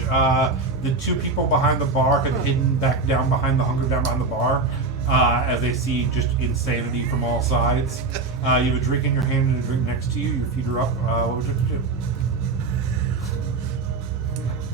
The two people behind the bar have hidden back down behind the bar as they see just insanity from all sides. You have a drink in your hand and a drink next to you. Your feet are up. What would you like to do?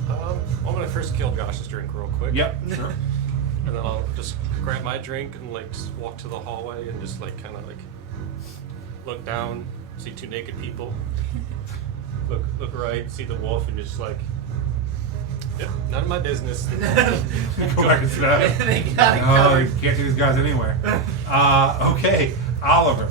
I'm gonna first kill Josh's drink real quick. Yep, sure. And then I'll just grab my drink and like just walk to the hallway and just like kind of like look down see two naked people. Look right, see the wolf, and just like, yep, none of my business. Go back and sit down. They got it Oh, covered. you can't see these guys anywhere. Okay, Oliver.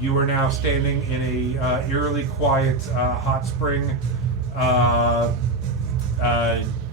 You are now standing in a eerily quiet hot spring.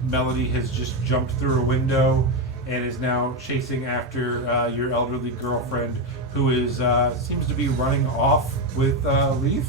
Melody has just jumped through a window and is now chasing after your elderly girlfriend, who is seems to be running off with Leaf,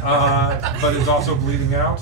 but is also bleeding out.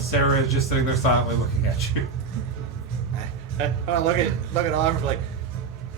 Sarah is just sitting there silently looking at you. I look at Oliver like,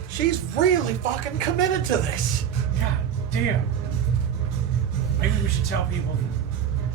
she's really fucking committed to this. God damn. Maybe we should tell people.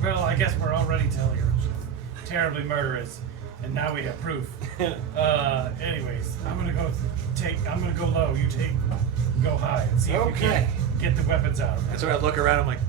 Well, I guess we're already telling her. She's terribly murderous, and now we have proof. Anyways, I'm gonna go low. You go high and see if you Okay. can get the weapons out. And so I look around. I'm like,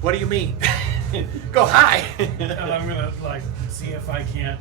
what do you mean? Go high. And I'm gonna like see if I can't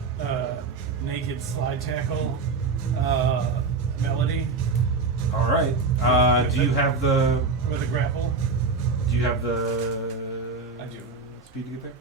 naked slide tackle Melody All right. Do you have the? with a grapple. Do you have the? I do. Speed to get there.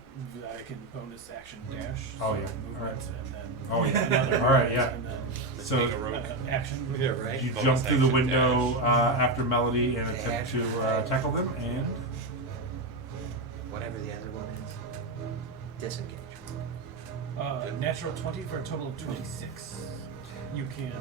I can bonus action dash. Oh, so yeah. Movement, Alright. and then Oh, yeah. another All right, movement, yeah. And then So Being a rogue. action. Yeah, right. you Bonus jump through the action window dash. after Melody and attempt Dash. to tackle them, and Whatever the other one is. Disengage. Natural 20 for a total of 26. You can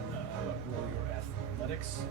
roll your athletics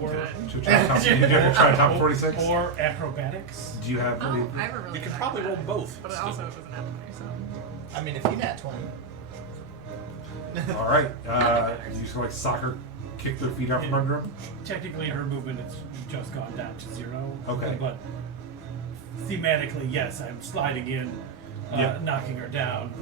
or so try to top 46. or acrobatics. Do you have? Oh, any- I have a really You can good probably roll acrobatics, both. But it Still. also doesn't have 20, so. I mean, if you got 20. All right. You just like soccer kick their feet out from under them. Technically, her movement has just gone down to 0. Okay. But thematically, yes, I'm sliding in, Yeah. knocking her down.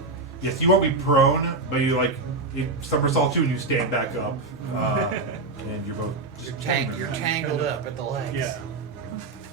Yes, you won't be prone, but you like it somersault you and you stand back up, and you're both. You're tangled up at the legs. Yeah.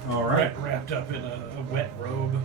All right. Wrapped up in a wet robe.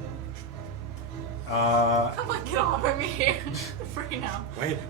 I'm like, get off of me. Free now.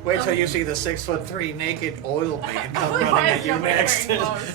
Wait till you see the 6'3" naked oil man come I'm like, running why at is you nobody next. wearing clothes?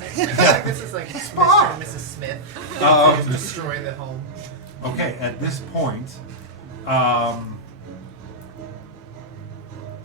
This is like Mr. and Mrs. Smith. Destroy the home. Okay, at this point,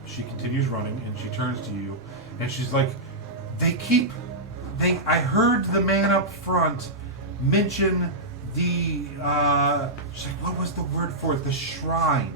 she continues running and she turns to you and she's like, I heard the man up front mention the, she's like, what was the word for it? The shrine.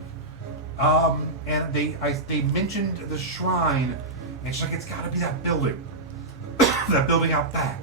And they mentioned the shrine and she's like, it's gotta be that building. That building out back.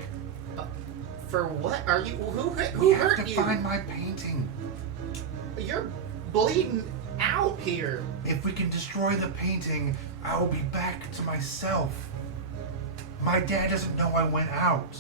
For what are you? Who We have hurt to you? find my painting. You're bleeding out here. If we can destroy the painting, I will be back to myself. My dad doesn't know I went out.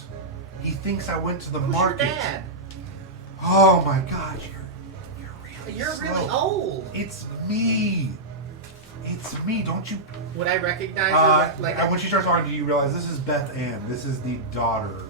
He thinks I went to the Who's market. your dad? Oh my God, You're slow. really old. It's me. It's me. Don't you? Would I recognize you? Like and when she starts talking to you, you realize this is Beth Ann. This is the daughter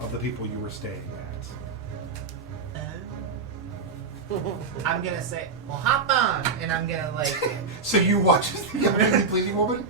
of the people you were staying at. I'm gonna say, well, hop on, and I'm gonna like. So you watch as the elderly bleeding woman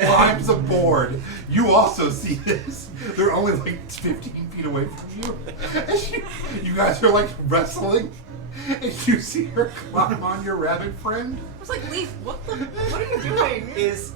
climbs aboard. You also see this. They're only like 15 feet away from you. And you guys are like wrestling. And you see her climb on your rabbit friend. I was like, Leaf, what are you doing? Is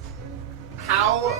how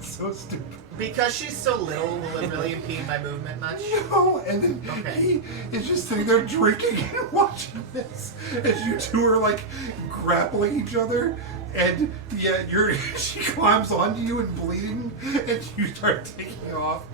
So stupid. because she's so little, will it really impede my movement much? No, and then Okay. he is just sitting there drinking and watching this as you two are like grappling each other. And yeah, she climbs onto you and bleeding, and you start taking off.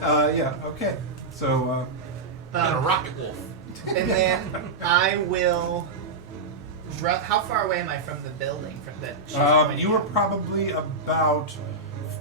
Yeah, okay. So, And a rocket wolf. And then I will. How far away am I from the building? From that? she's pointing you were at? probably about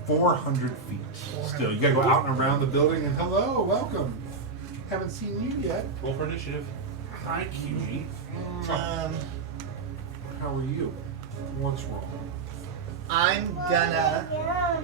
400 feet. 400 Still, you gotta go out and around the building and hello, welcome. Haven't seen you yet. Roll for initiative. Hi, QG. Um, How are you? What's wrong? I'm gonna.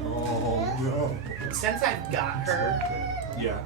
Oh no. Since I've got her, Yeah.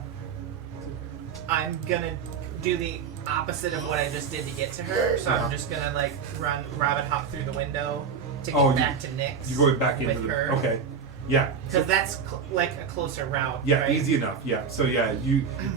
I'm gonna do the opposite of what I just did to get to her. So Uh-huh. I'm just gonna like run, rabbit hop through the window to get Oh, back to Nyx. You're going back into with the. her. Okay. Yeah. Because that's like a closer route. Yeah, right? easy enough. Yeah. So yeah,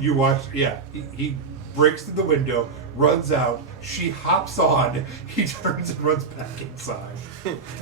you watch. Yeah, he breaks through the window, runs out. She hops on. He turns and runs back inside.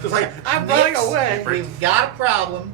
Just like, I'm running Nix, away. We've got a problem.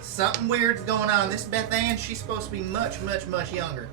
Something weird's going on. This Beth Ann, she's supposed to be much, much, much younger.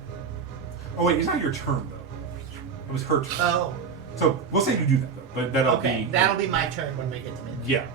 Oh wait, it's not your turn though. It was her turn. Oh, So we'll say you do that though, but that'll okay. be That'll be my turn when we get to me. yeah.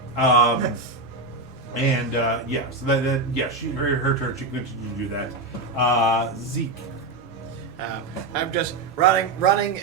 And yeah, so that yeah, her turn. She can continue to do that. Zeke. I'm just running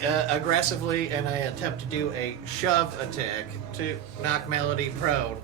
aggressively, and I attempt to do a shove attack to knock Melody prone.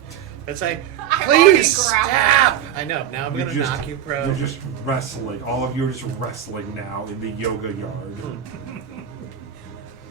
And say, I'm already please grappled." stop! I know, now I'm going to You're knock you prone. You're just wrestling. All of you are just wrestling now in the yoga yard.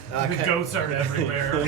The goats are everywhere.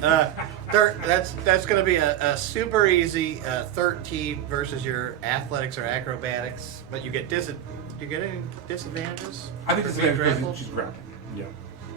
That's going to be a super easy 13 versus your athletics or acrobatics, but you get do you get any disadvantages? I think for it's being because grappled? she's grappling. Yeah.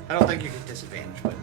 I don't think you get disadvantage, but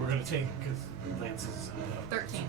We're gonna take because Lance's 13.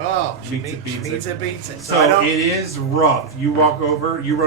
oh, she Beats it, beats beats it. I So don't, it is rough. You run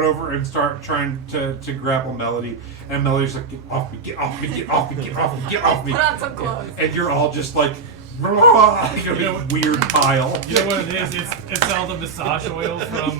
over and start trying to grapple Melody, and Melody's like, get off me, get off me, get off me, get off me, get off me. Put on some clothes. And you're all just like, weird pile. You know what it is? It's all the massage oil from.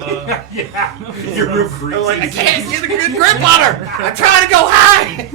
Yeah. You're real greasy. I'm like, I can't get a good grip on her. I'm trying to go high.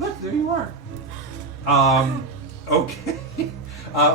Look, there you are. Okay.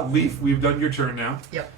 Leaf, we've done your turn now. Yep.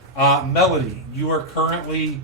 Melody, you are currently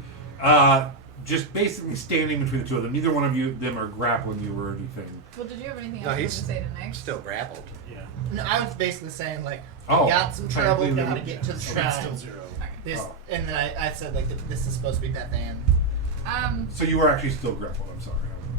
just basically standing between the two of them. Neither one of them are grappling you or anything. Well, did you have anything No, else you wanted he's to say to Nick? Still grappled. Yeah. No, I was basically saying like, Oh, got some trying to trouble, clean gotta them. get to the So shrine. it's still 0. This, Oh. and then I said like, this is supposed to be Beth Ann. So you are actually still grappled. I'm sorry.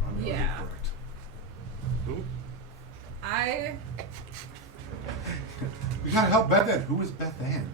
I'm Yeah. incorrect. Who? I We gotta help Beth Ann. Who is Beth Ann?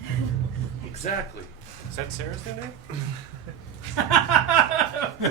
Exactly. Is that Sarah's new name?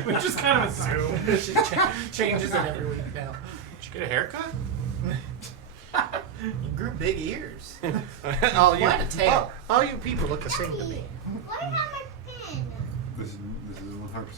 We just kind of assume. She changes it every week now. Did you get a haircut? You grew big ears. all Quite a tail. all you people look the same to me. What about my pen? This is 100% my pen.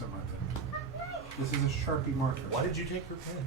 This is a Sharpie marker. Why did you take her pen?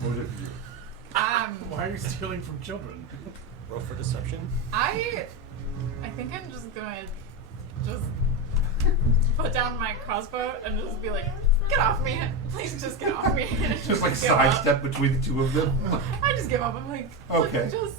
What did it do? Why are you stealing from children? Roll for deception. I think I'm just gonna just put down my crossbow and just be like, get off me. Please just get off me. Just like give up. sidestep between the two of them. I just give up. I'm like, look, Okay. just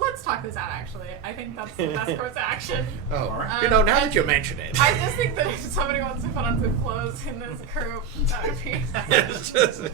let's talk this out. Actually, I think that's the best course of action. Oh, Alright. now that you mention it. I just think that if somebody wants to put on some clothes in this group, that would be It's just- that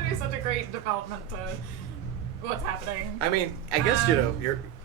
would be such a great development to what's happening. I mean, I guess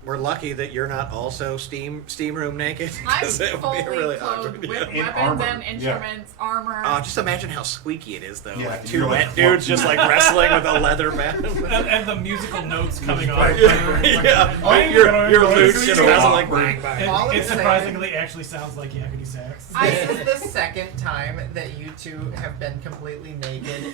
we're lucky that you're not also steam room naked. I'm 'cause it would fully be really clothed awkward. with In weapons armor, and yeah. instruments, armor. Oh, just imagine how squeaky it is, though. Yeah, like you're two like wet dudes just like wrestling with a leather bat. And the musical notes coming off. Yeah, Bang, your bang, lutes bang, just bang. wrestling. Bang, bang. All I'm It saying- surprisingly actually sounds like yakety sax. This is the second time that you two have been completely naked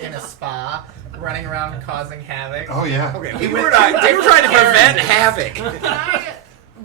in a spa, running around causing havoc. Oh yeah. Okay, we were trying to prevent havoc. Can I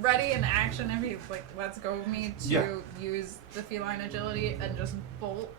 ready in action if he like lets go of me to Yeah. use the feline agility and just bolt?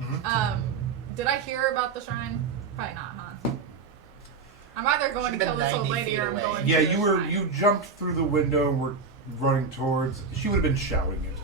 Mhm. Did I hear about the shrine? Probably not, huh? I'm either going Should've to kill been this old 90 lady feet or I'm away. going Yeah, to the you shrine. jumped through the window and were running towards. She would have been shouting it.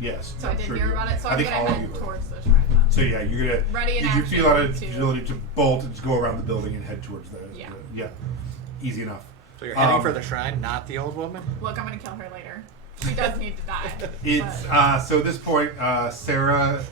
Yes. So I I'm did sure hear you- about it. So I I'm think gonna all of head you heard. towards the shrine then. So yeah, you're gonna. Ready in you action feel out of to- agility to bolt and just go around the building and head towards the. Yeah. Yeah. Easy enough. So you're heading Um, for the shrine, not the old woman? Look, I'm gonna kill her later. She does need to die. It's but- so at this point, Sarah,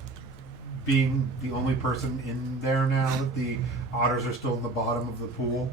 being the only person in there now that the otters are still in the bottom of the pool,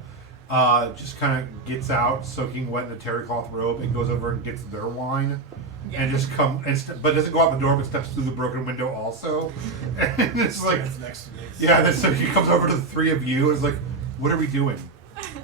just kind of gets out, soaking wet in a terry cloth robe, and goes over and gets their wine, Yeah. and just but doesn't go out the door, but steps through the broken window also, and it's like, That's next to me. yeah. Then so he comes over to the three of you and is like, "What are we doing?"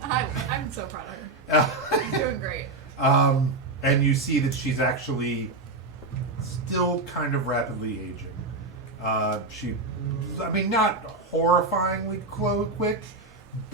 I'm so proud of her. She's doing great. And you see that she's actually still kind of rapidly aging. I mean, not horrifyingly quick,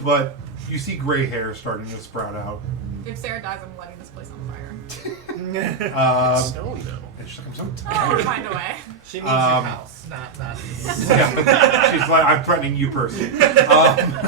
but you see gray hair starting to sprout out. If Sarah dies, I'm lighting this place on fire. Stone though. And she's like, I'm so Oh, tired. find a way. She means your house, not. Yeah. She's like, I'm threatening you personally.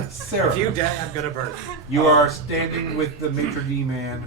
Sarah, If you die, I'm gonna burn. you are standing with the maitre d' man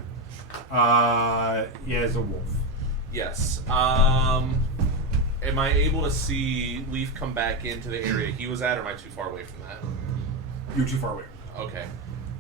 as a wolf. Yes. Am I able to see Leaf come back into the area he was at, or am I too far away from that? You're too far away. Okay.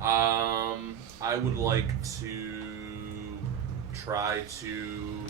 I would like to try to.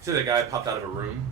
See, the guy popped out of a room.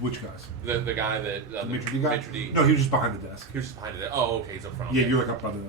Which guys? The guy that the Maitre d' guy? Maitre d'. No, he was just behind the desk. He was just behind it. Oh, okay, he's up front. Yeah, Okay. you're like up by the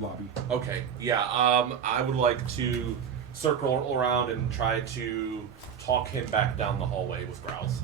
lobby. Okay, yeah. I would like to circle around and try to talk him back down the hallway with growls.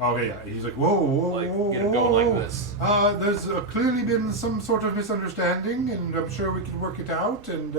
Okay, yeah. He's like, whoa, whoa, Like, whoa, get him going whoa. like this. There's clearly been some sort of misunderstanding, and I'm sure we can work it out. And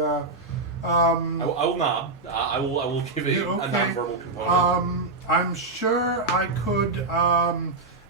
I will nod. I will give it yeah, a okay. nonverbal component. I'm sure I could.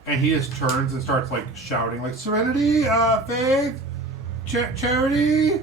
And he just turns and starts like shouting, like Serenity, Faith, Charity,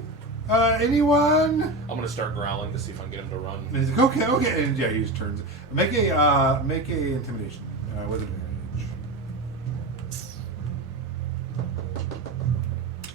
anyone? I'm gonna start growling to see if I can get him to run. And he's like, okay, okay, and yeah, he just turns. Make a intimidation with advantage.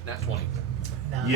Nat 20. Nice.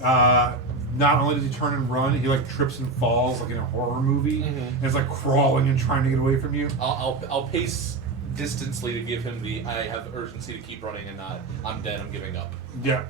Yeah. Not only does he turn and run, he like trips and falls like in a horror movie, and is like crawling and trying to get away from you. I'll pace distantly to give him the I have urgency to keep running and not I'm dead, I'm giving up. Yeah.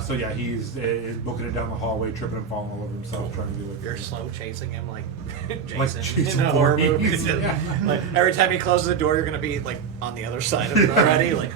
So yeah, he's booking it down the hallway, tripping and falling all over himself, trying to do it. You're slow chasing him like Jason, Like Jason in a horror Voorhees. movie. Yeah. Like every time he closes the door, you're gonna be like on the other side of it already. Like,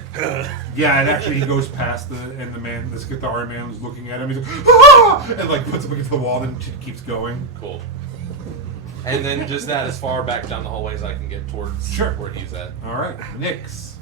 Yeah, and actually he goes past the Iron Man is looking at him. He's like, ah! And like puts him against the wall, and keeps going. Cool. And then just that as far back down the hallway as I can get towards Sure. where he's at. All right, Nyx.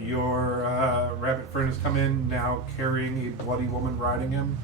Your rabbit friend has come in now carrying a bloody woman riding him,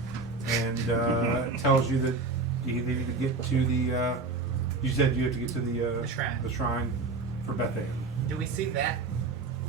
and tells you that you need to get to the. You said you have to get to the shrine. The shrine for Beth Ann. Do we see that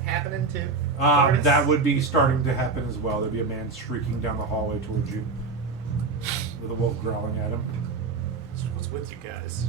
happening too? Tortoise? That would be starting to happen as well. There'd be a man shrieking down the hallway towards you, with a wolf growling at him. What's with you guys?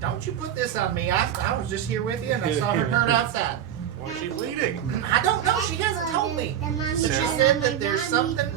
Don't you put this on me. I was just here with you and I saw her hurt outside. Why is she bleeding? I don't know. She hasn't told me. But she said that there's something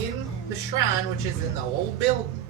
in the shrine, which is in the old building.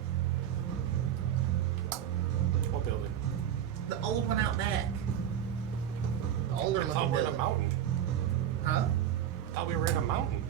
What building? The old one out back. The older I looking thought we were in a building. mountain. Huh? I thought we were in a mountain.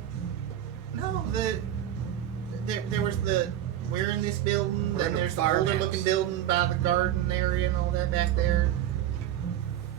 No, there was the we're in this building, We're then in a there's the older farmhouse. looking building by the garden area and all that back there.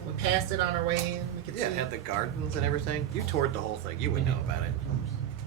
We passed it on our way in. We could yeah, see it had it. the gardens and everything. You toured the whole thing. You would know about it.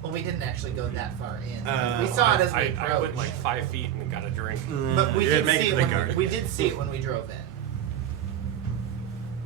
Well, we didn't actually go that far in. Oh. We saw it as we I approached. went like 5 feet and got a drink. But we You did didn't make see it it to the when garden. we did see it when we drove in.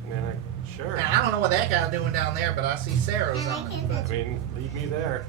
And then sure. And I don't know what that guy's doing down there, but I see Sarah's on it. I mean, leave me there.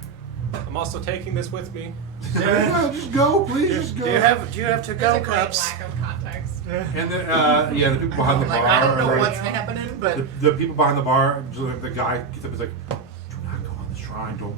I'm also taking this with me. No, just go, please, just go. Do you have to There's go a great cups? lack of context. And then, the people behind the Like, bar. I don't know are what's like, happening, but the people behind the bar, just like the guy gets up, he's like, "Do not go on the shrine. Do not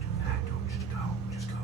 do that. Don't just go."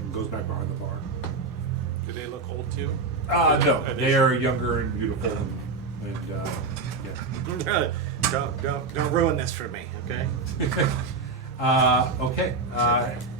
And goes back behind the bar. Do they look old too? No, Are they are younger and beautiful, and yeah. Don't ruin this for me, okay? Okay.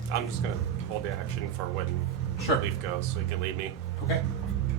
I'm just gonna hold the action for when Sure. Leaf goes, so he can leave me. Okay.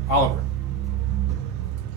Oliver.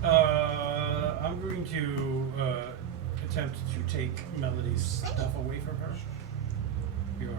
I'm going to attempt to take Melody's stuff away from her. Your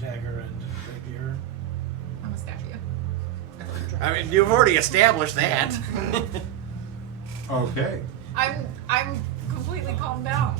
dagger and rapier. I'm a statue. I mean, you've already established that. Okay. I'm completely calmed down.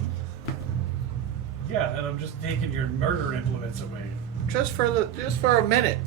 Yeah, and I'm just taking your murder implements away. just for a minute.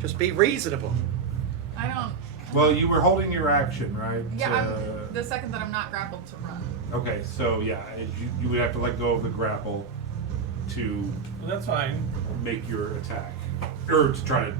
Just be reasonable. I don't. Well, you were holding your action, right? Yeah, I'm the second that I'm not grappled to run. Okay, so yeah, you would have to let go of the grapple to Well, that's fine. make your attack, or to try to.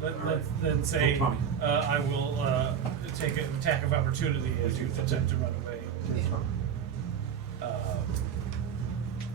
Let's then say Oh, Tommy. I will take an attack of opportunity as you attempt to run away.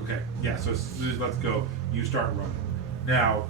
Okay, yeah. So as soon as let's go, you start running. Now,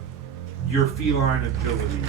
your feline ability,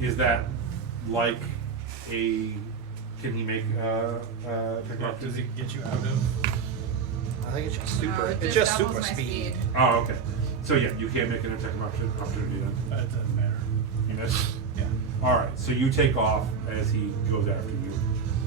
is that like a... Can he make Does it get you out of? I think it's just super. No, it it's just just doubles super my speed. Oh, okay. So yeah, you can't make an attack opportunity then. It doesn't matter. You miss? Yeah. Alright, so you take off as he goes after you,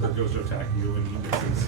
or goes to attack you, and he misses.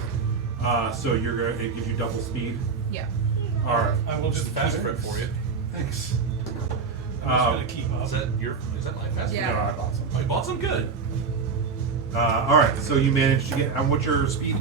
So it gives you double speed? Yeah. Alright. I will just Fast prep for you. Thanks. I'm just gonna keep up. Is that my fast Yeah. No, I bought some. Oh, you bought some good. Alright, so you managed to get, and what's your speed?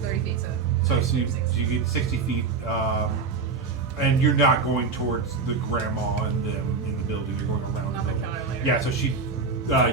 30 feet. So you get 60 feet, and you're not going towards the grandma and them in the building, you're going around I'm the gonna building. kill her later. Yeah, so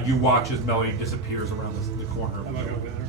you watch as Melody disappears around the corner of the I'm gonna go building. with her.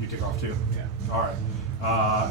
You take off too? Yeah. Alright.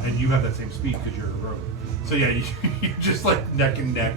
And you have that same speed because you're a road. So yeah, you're just like neck and neck,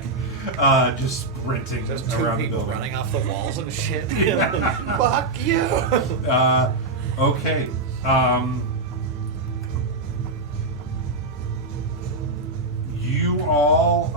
just sprinting Just two around the people building. running off the walls and shit. Fuck you. Okay. You all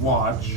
watch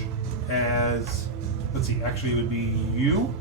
as, let's see, actually it would be you.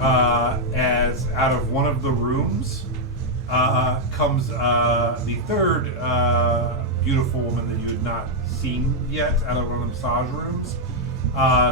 As out of one of the rooms comes the third beautiful woman that you had not seen yet out of one of the massage rooms,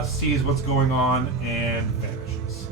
sees what's going on and vanishes.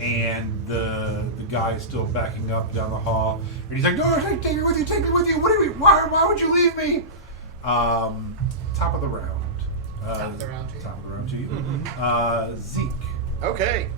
And the guy is still backing up down the hall, and he's like, "No, take me with you, take me with you. What are we? Why would you leave me?" Top of the round. Top of the round to you. Top of the round to you. Zeke. Okay.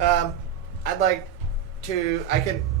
I'd like to.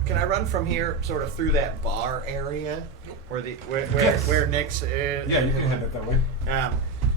Can I run from here, sort of through that bar area, where Yes. where Nick's is? Yeah, you can head it that way.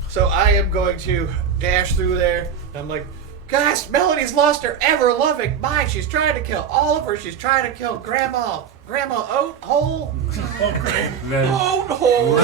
So I am going to dash through there. And I'm like, guys, Melody's lost her ever-loving mind. She's trying to kill Oliver. She's trying to kill Grandma Oat Hole. Oh, great. Then- Oat Hole.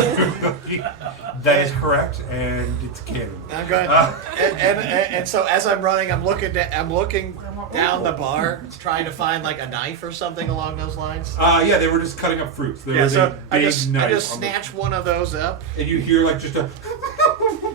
that is correct, and it's canon. I'm going, and so as I'm running, I'm looking down the bar, trying to find like a knife or something along those lines. Yeah, they were just cutting up fruits. There Yeah, was so a I big just knife on snatch one of those up. and you hear like just a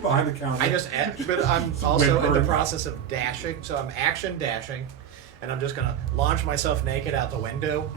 behind the counter. But I'm also in the Whimpering. process of dashing, so I'm action dashing, and I'm just gonna launch myself naked out the window.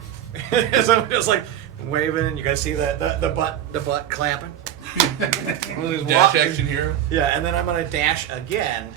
So I'm just like waving, and you guys see the butt clapping. Dash action hero. Yeah, and then I'm gonna dash again,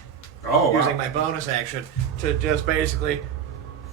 Oh, using wow. my bonus action to just basically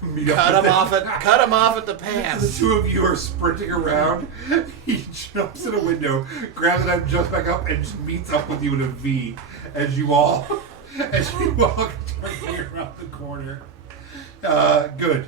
Meet up cut with him off at the The pass. two of you are sprinting around. He jumps in a window, grabs it up, jumps back up, and just meets up with you in a V as you all walk turning around the corner. Good.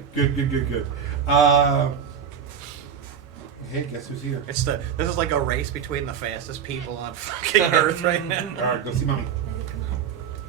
Hey, guess who's here? This is like a race between the fastest people on fucking Earth right now. All right, go see mommy.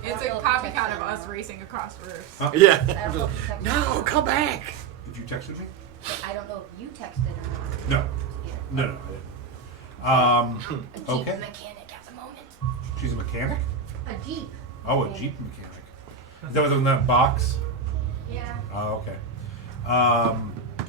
It's a copycat of us racing across roofs. Huh? Yeah. No, come back. Did you text me? I don't know if you texted or not. No. No, I didn't. A Jeep Okay. mechanic at the moment. She's a mechanic? A Jeep. Oh, a Jeep mechanic. Is that what's in that box? Yeah. Oh, okay.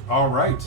All right.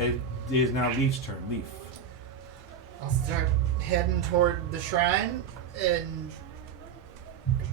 It is now Leaf's turn. Leaf. I'll start heading toward the shrine, and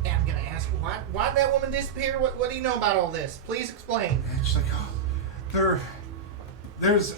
I'm gonna ask, why'd that woman disappear? What do you know about all this? Please explain. And she's like, oh, there's.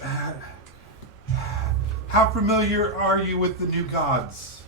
How familiar are you with the new gods?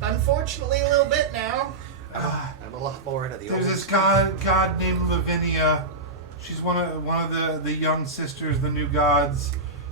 Unfortunately, a little bit now. I'm a lot more into the There's old this god named Lavinia. She's one of the young sisters, the new gods.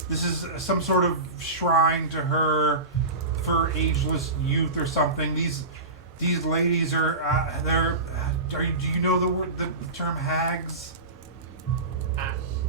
This is some sort of shrine to her for ageless youth or something. These ladies are do you know the term hags?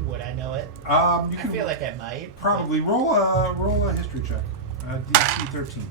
Would I know it? You I can feel like I might. probably roll a history check. DC 13.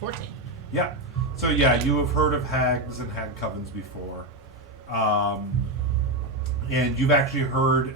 14. Yeah. So yeah, you have heard of hags and hag covens before, and you've actually heard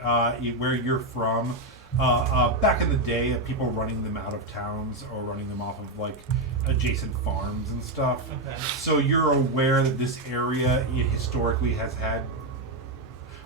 where you're from. Back in the day, of people running them out of towns or running them off of like adjacent farms and stuff. Okay. So you're aware that this area historically has had,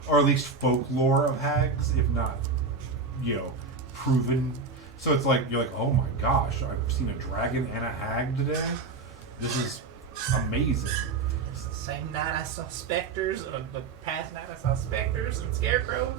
or at least folklore of hags, if not proven. So it's like you're like, oh my gosh, I've seen a dragon and a hag today. This is amazing. It's the same night I saw specters, the past night I saw specters and scarecrows.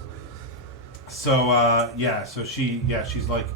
So so she's like,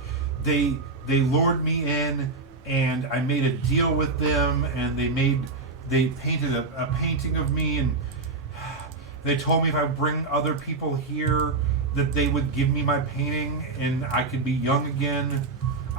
they lured me in, and I made a deal with them, and they painted a painting of me, and they told me if I bring other people here that they would give me my painting and I could be young again.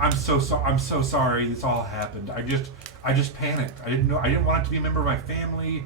I'm so sorry this all happened. I just panicked. I didn't want it to be a member of my family.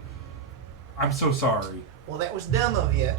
I'm so sorry. Well, that was dumb of you,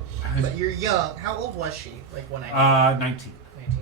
but you're young. How old was she? Like when I 19. 19.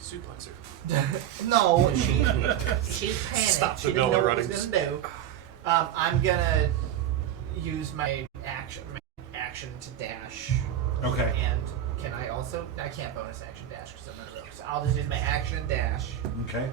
Suplex her. No, she panicked. Stop the She didn't know Bella what was Runnings. gonna do. I'm gonna use my action to dash. Okay. And can I also? I can't bonus action dash because I'm not a rogue. So I'll just use my action and dash. Okay.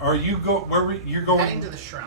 Are you you're going Heading to the shrine.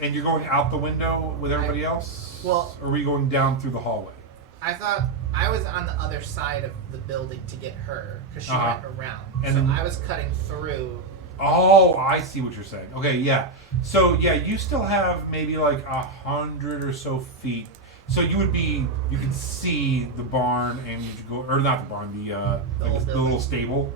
and you're going out the window with everybody else? Well- or are we going down through the hallway? I thought I was on the other side of the building to get her because she Uh-huh. went around. And so then- I was cutting through. Oh, I see what you're saying. Okay, yeah. So yeah, you still have maybe like 100 or so feet. So you can see the barn, and you go, or not the barn, the old the building. little stable,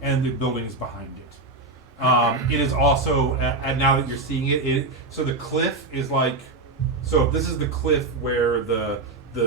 and the building is behind it. It is also, and now that you're seeing it, so the cliff is like, so if this is the cliff where the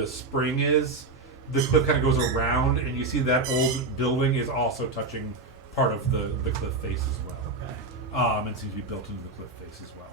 spring is, the cliff kind of goes around, and you see that old building is also touching part of the cliff face as well. Okay. It seems to be built into the cliff face as well.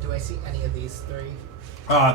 Do I see any of these three?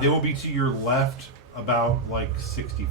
They will be to your left, about like 60 feet,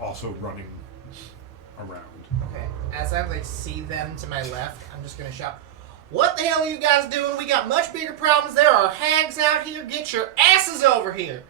also running around. Okay. As I see them to my left, I'm just gonna shout, "What the hell are you guys doing? We got much bigger problems. There are hags out here. Get your asses over here!"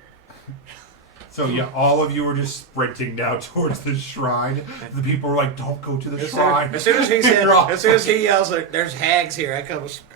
So yeah, all of you are just sprinting now towards the shrine. The people are like, "Don't go to the shrine." As soon as he said, You're all- as soon as he yells, like, "There's hags here!"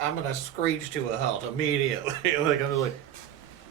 I'm gonna screech to a halt immediately. Like I'm like,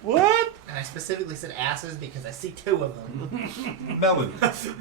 what? And I specifically said asses because I see two of them. Melody.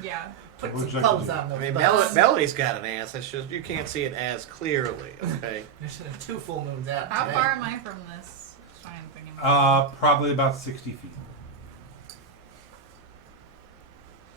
Yeah. Put What would some you like to clothes do? on those I mean, butts. Melody's got an ass. It's just you can't see it as clearly. Okay. There's 2 full moons out. How today. far am I from this shrine thingy? Probably about 60 feet.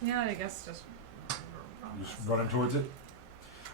Yeah, I guess just. Just running towards it.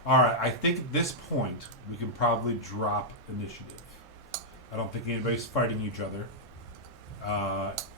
All right. I think at this point we can probably drop initiative. I don't think anybody's fighting each other.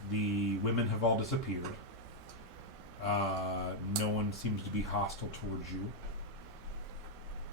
The women have all disappeared. No one seems to be hostile towards you.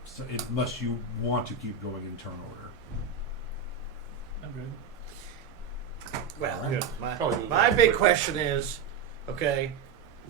So unless you want to keep going in turn order. I'm good. Well, Yeah, probably move my on big quickly. question is, okay,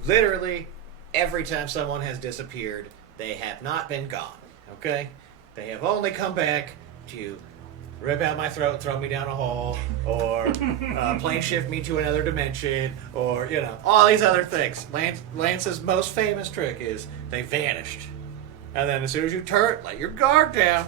literally every time someone has disappeared, they have not been gone. Okay, they have only come back to rip out my throat, throw me down a hole, or plane shift me to another dimension, or all these other things. Lance's most famous trick is they vanished, and then as soon as you let your guard down,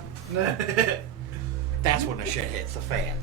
that's when the shit hits the fan.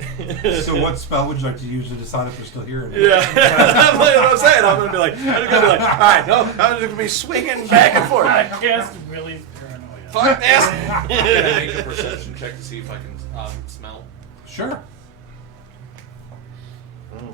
So what spell would you like to use to decide if they're still here? Or not? Yeah, that's what I'm saying. I'm gonna be like, all right, no, I'm just gonna be swinging back and forth. I cast really paranoia. Fuck this. Can I make a perception check to see if I can smell? Sure.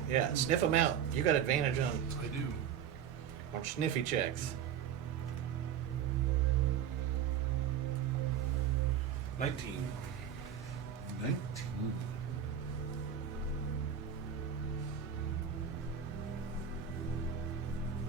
Yeah, sniff them out. You got advantage I do. on sniffy checks. 19. 19.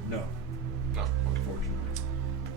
No, No. unfortunately.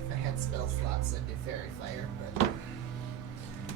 If I had spell slots, I'd do fairy fire, but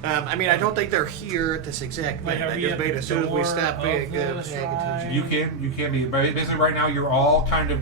I mean, I don't think they're here at this exact Wait, minute. are I we just at made the as soon as we door stop of being the shrine? You can be. But basically, right now you're all kind of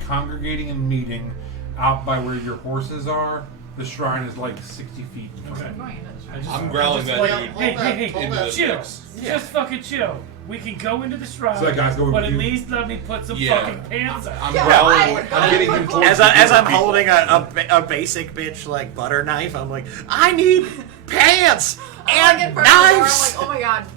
congregating and meeting out by where your horses are. The shrine is like 60 feet in front Okay. of I'm you. going into the I shrine. just- I'm growling Well, that dude. hold Hey, up, hey, hey, hold into up. the chill. mix. Just fucking chill. We can go into the shrine, So that guy's going but with at you? least let me put some Yeah. fucking pants on. I'm Yeah, growling. I- I'm getting him towards As the I'm people. holding a basic bitch like butter knife, I'm like, I need pants I'm like in and front of the door, knives. I'm like, oh my god,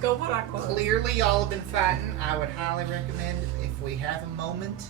go put on clothes. Clearly, y'all have been fighting. I would highly recommend if we have a moment,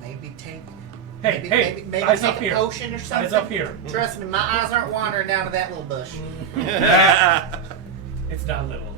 maybe take Hey, maybe eyes take up a here. potion or something. Eyes up here. Trust me, my eyes aren't wandering down to that little bush. It's not little.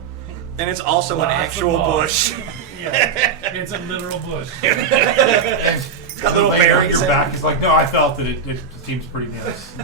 And it's also an Lots of actual moss. bush. Yeah, it's a literal bush. It's got little Laying on berries your in back it. is like, no, I felt that it seems pretty nice.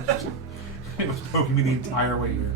It was poking me the entire way here.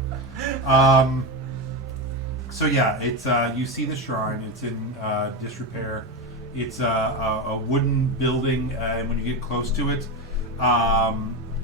So yeah, it's you see the shrine. It's in disrepair. It's a wooden building, and when you get close to it,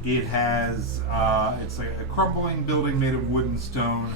it has it's like a crumbling building made of wood and stone.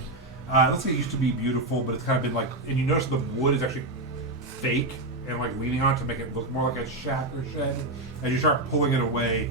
Let's say it used to be beautiful, but it's kind of been like, and you notice the wood is actually fake and like leaning on it to make it look more like a shack or shed. As you start pulling it away,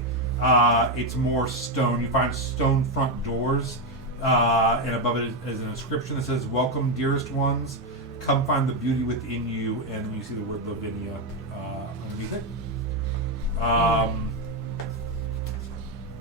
it's more stone. You find stone front doors, and above it is an inscription that says, "Welcome, dearest ones. Come find the beauty within you." And you see the word Lavinia underneath it.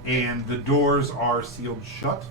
And the doors are sealed shut.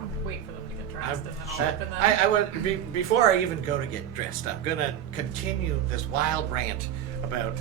I'm gonna wait for them to get dressed and then I'll open them. I would before I even go to get dressed, I'm gonna continue this wild rant about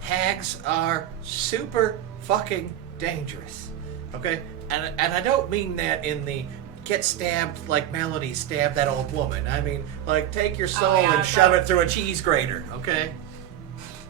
hags are super fucking dangerous. Okay? And I don't mean that in the get stabbed like Melody stabbed that old woman. I mean, like, take your soul yeah, and shove that- it through a cheese grater, okay?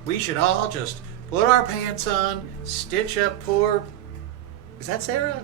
We should all just put our pants on, stitch up poor... Is that Sarah?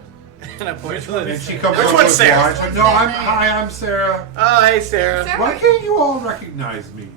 And I point to And she comes Which up one's with Sarah? wine. She's like, no, I'm Sarah. Oh, hey, Sarah. Sarah? Why can't you all recognize me?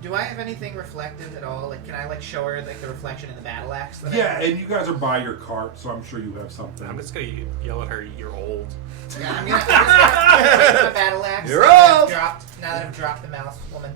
Do I have anything reflective at all? Like, can I like show her like the reflection in the battle axe? That I Yeah, have? and you guys are by your cart, so I'm sure you have something. I'm just gonna yell at her, "You're old." Yeah, I'm gonna take my battle axe. You're now old. that I've dropped the mouse woman,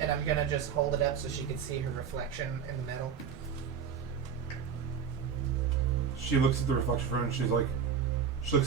and I'm gonna just hold it up so she can see her reflection in the metal. She looks at the reflection from her and she looks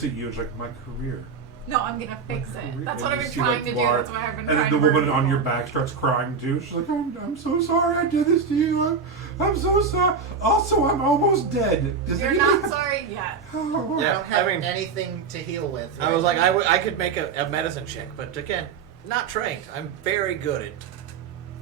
at you and she's like, my career. No, I'm gonna fix it. That's what I've And been you see, trying like, to do. blood. That's why I've been And trying then the to woman murder on your people. back starts crying too. She's like, I'm so sorry I did this to you. I'm so sorry. Also, I'm almost dead. Does You're anyone- not sorry yet. Oh. I Yeah, don't have I mean- anything to heal with. I was like, I could make a medicine check, but again, not trained. I'm very good at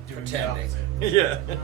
Doing the pretending. opposite. Yeah. But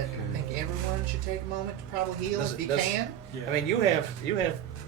I think everyone should take a moment to probably heal Does- if you does- can. Yeah. I mean, you have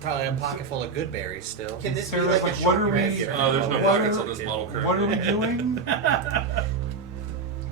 probably a pocket full of good berries still. Can this be Sarah's like a like, short what are we- rest? There's no What pockets are- on this model What are currently. we doing?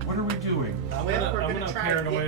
What are we doing? I'm Well, we're gonna gonna try and get-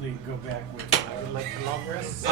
paranoidly go back with. I would like a long rest.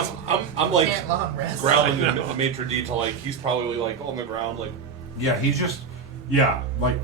I'm like Can't long rest. grounding the maitre d' to like he's probably like on the ground like Yeah, he's just, like,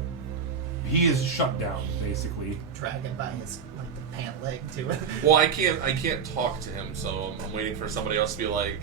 he is shut down, basically. Dragging by his like the pant leg to it. well I can't talk to him so I'm waiting for somebody else to be like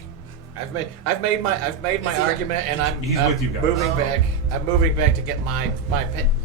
I've made my Is he- argument, and I'm He's I'm with you guys. moving Oh. back. I'm moving back to get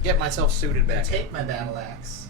get myself suited I back. take my battle axe,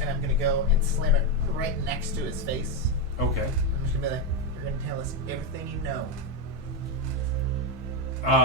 and I'm gonna go and slam it right next to his face. Okay. I'm just gonna be like, "You're gonna tell us everything you know."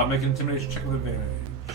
Make an intimidation check with advantage. I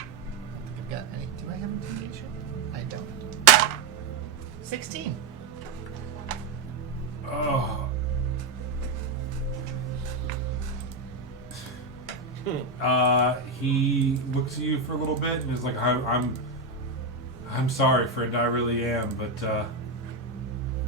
don't think I've got any. Do I have intimidation? I don't. 16. Oh. He looks at you for a little bit and is like, I'm sorry, friend, I really am, but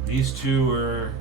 these two are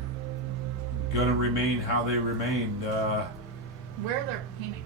gonna remain how they remained. Where are their paintings?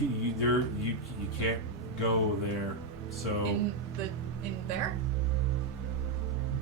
You can't go there. So, In there?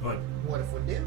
but What if we do?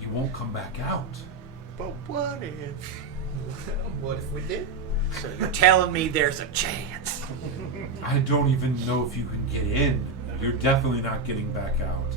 you won't come back out. But what if? What if we do? So you're telling me there's a chance? I don't even know if you can get in. You're definitely not getting back out.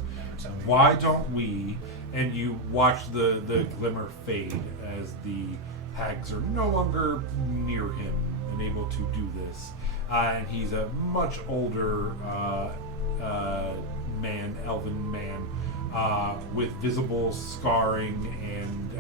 Why don't we? And you watch the glimmer fade as the hags are no longer near him and able to do this. And he's a much older man, elven man, with visible scarring and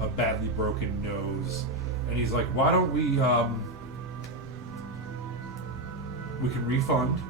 a badly broken nose. And he's like, why don't we can refund,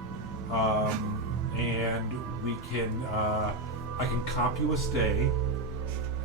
and we can, I can comp you a stay,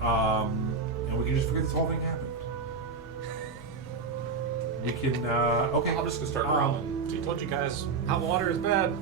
and we can just forget this whole thing happened. We can, okay. I'm just gonna start growling. I told you guys hot water is bad.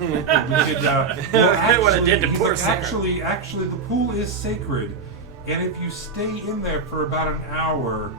We could, well, What it did to he's poor like, Sarah. actually, the pool is sacred, and if you stay in there for about an hour,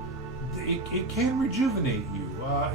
it can rejuvenate you.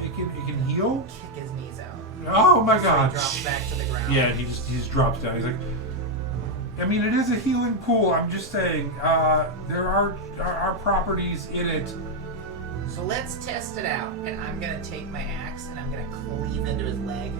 It can heal. Kick his knees out. Oh my So God! he drops back to the ground. Yeah, and he just drops down. He's like, I mean, it is a healing pool. I'm just saying, there are properties in it. So let's test it out. And I'm gonna take my axe and I'm gonna cleave into his leg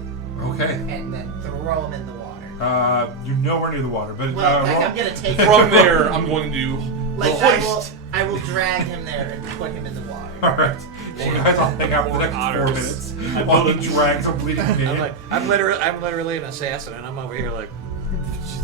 Okay. and then throw him in the water. You're nowhere near the water, but Well, like roll- I'm gonna take From there, I'm going to like hoist. I will drag him there and put him in the water. All right. You guys all hang out for the next 4 otters. minutes while he drags a bleeding man. I'm literally an assassin, and I'm over here like,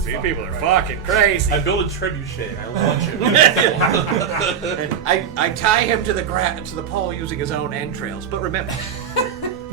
these people are fucking crazy. I build a trebuchet. I launch it. And I tie him to the pole using his own entrails. But remember,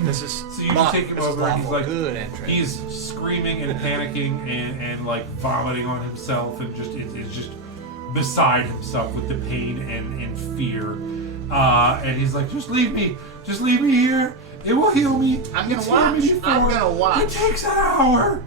this is So you just take him this is over, and he's lawful like, good entrails. he's screaming and panicking and like vomiting on himself and just it's just beside himself with the pain and fear. And he's like, just leave me here. It will heal me. I'm gonna It's healed me watch. before. I'm gonna watch. It takes an hour.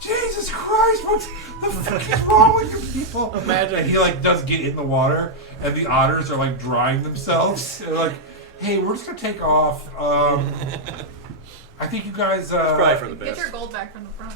Jesus Christ, what the fuck is wrong with you people? Imagine. And he like does get in the water, and the otters are like drying themselves. They're like, hey, we're just gonna take off. I think you guys. probably for the Get best. your gold back from the front.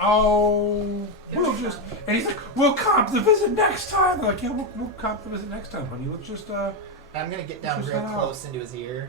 Oh, Give we'll me just. some. And he's like, we'll comp the visit next time. They're like, yeah, we'll comp the visit next time, honey. Let's just. I'm gonna get down Just real shut up. close into his ear.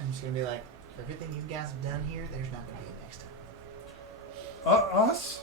I'm just gonna be like, for everything you guys have done here, there's not gonna be a next time. Us?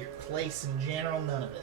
Your place in general, none of it.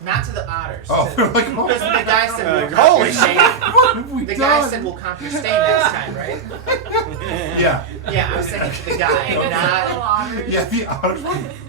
Not to the otters. Oh, to- we're like, oh, because the guy said we'll comp holy your stay. what have we The done? guy said we'll comp your stay next time, right? Yeah. Yeah, I was saying to the Hey, guy, little not. otters. Yeah, the otters.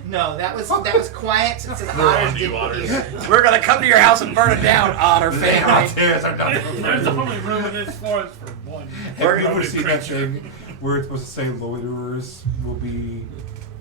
No, that was quiet since the on otters you, didn't otters. hear. We're gonna come to your house and burn it down, Otter They're family. not theirs, they're not There's theirs. only room in this forest for one. Have you ever loaded seen that creature. thing where it's supposed to say loiterers will be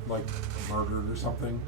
like murdered or something?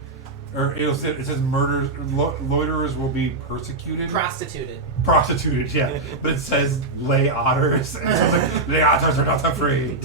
Or it says loiterers will be persecuted. Prostituted. Prostituted, yeah. But it says lay otters. And so it's like, lay otters are not afraid.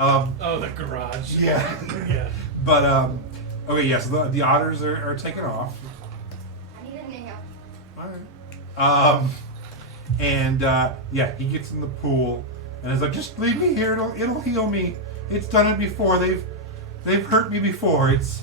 Oh, the garage. Yeah. Yeah. But, okay, yeah, so the otters are taken off. I need a nail. Alright. And, yeah, he gets in the pool and is like, just leave me here, it'll heal me. It's done it before, they've hurt me before, it's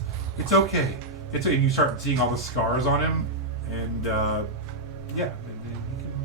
okay. And you start seeing all the scars on him, and, yeah,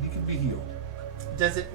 he can be healed. Does it?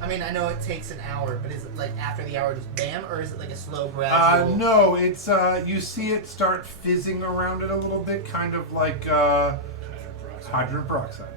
I mean, I know it takes an hour, but is it like after the hour just bam, or is it like a slow gradual? No, it's, you see it start fizzing around it a little bit, kind of like, hydrogen peroxide.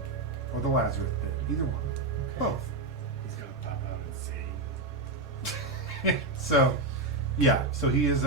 Or the Lazarus pit. Either one. Both. He's gonna pop out and say, So, yeah. So he is.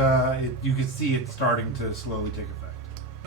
You can see it starting to slowly take effect.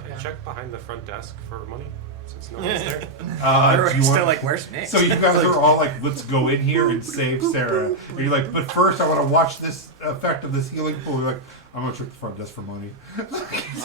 Can I check behind the front desk for money, since no one's there? Do Everyone's you still want- like, where's Nick? So you guys are all like, let's go in here and save Sarah. And you're like, but first I want to watch this effect of this healing pool. You're like, I'm gonna check the front desk for money.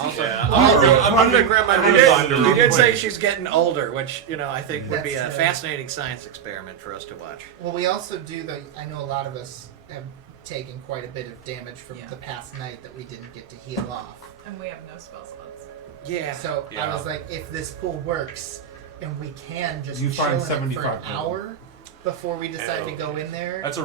Also, Yeah, I'm gonna grab my I'm You gonna find her did, real you did quick. say she's getting older, which I think would be a That's, fascinating science experiment for us to watch. Well, we also do the. I know a lot of us have taken quite a bit of damage from Yeah. the past night that we didn't get to heal off. And we have no spell slots. Yeah. So I Yeah. was like, if this pool works, and we can just You chill find in it for 75 an gold. hour before we decide to Oh. go in there. That's a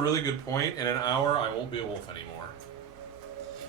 really good point. In an hour, I won't be a wolf anymore.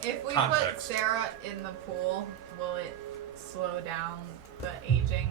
If we Context. put Sarah in the pool, will it slow down the aging?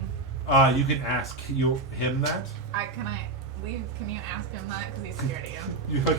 You can ask him that. Can you ask him that? Because he's scared of you. You like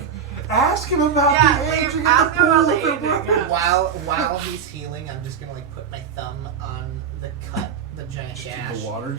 ask him about Yeah, the leave- aging ask of him the about pool. the aging, yeah. While he's healing, I'm just gonna like put my thumb on the cut, the giant gash, The water.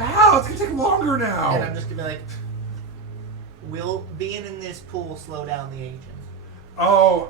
Ow! It's gonna take longer now. and I'm just gonna be like, "Will being in this pool slow down the aging?" Oh,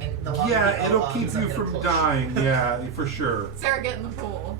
And the longer yeah, the it'll lungs, keep I'm you gonna from push. dying. Yeah, for sure. Sarah, get in the pool.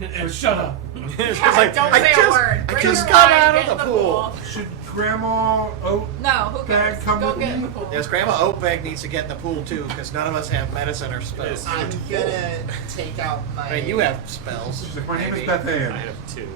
and shut up. She's Yeah, like, don't I say just, a word. I Bring just your got wine, out get of in the pool. Should Grandma No, who cares? Dad, come Go with get in me? the pool. Yes, Grandma Oatbag needs to get in the pool too, because none of us have medicine or spells. I'm gonna take out my. I mean, you have spells. She's like, my name is maybe. Beth Ann. I have 2.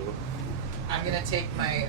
I'm gonna take my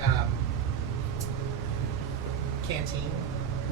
canteen,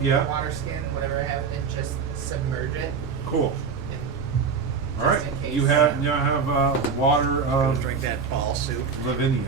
Yeah, water skin, whatever I have, and just submerge it cool. in All right. Just in case. You have water Gonna of drink that ball soup. Lavinia.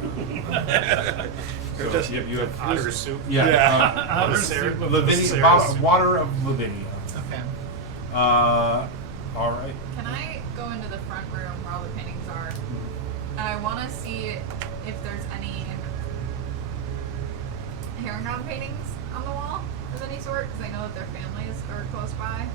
Or So, just- you have Otter soup. Yeah. Otter Sarah- soup with Lavinia, Sarah soup. water of Lavinia. Okay. All right. Can I go into the front room where all the paintings are? And I want to see if there's any Herringham paintings on the wall of any sort, because I know that their families are close by.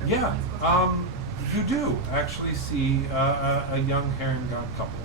Their Yeah. families close You do actually see a young Herringham couple.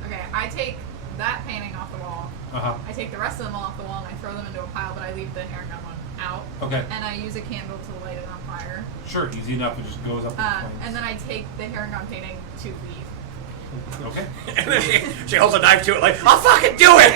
by. Okay, I take that painting off the wall. Uh-huh. I take the rest of them off the wall and I throw them into a pile, but I leave the Herringham one out. Okay. And I use a candle to light it on fire. Sure. Easy enough. It just goes up. in flames. And then I take the Herringham painting to leave. Okay. And then she holds a knife to it like, I'll fucking do it!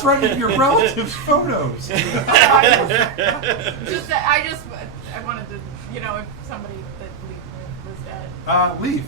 Threatening your relatives' photos. I wanted to, if somebody that was dead. Leaf,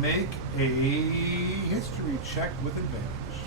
make a history check with advantage.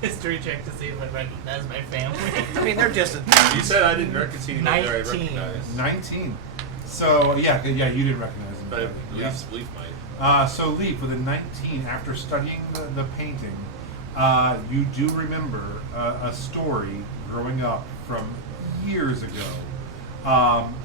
History check to see if I recognize my family. I mean, they're distant. You said I didn't see anything that I 19. recognized. 19. So yeah, you didn't recognize him. But Yeah. Leaf might. So Leaf, with a 19, after studying the painting, you do remember a story growing up from years ago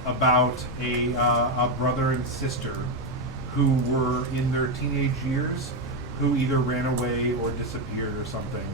about a brother and sister who were in their teenage years who either ran away or disappeared or something,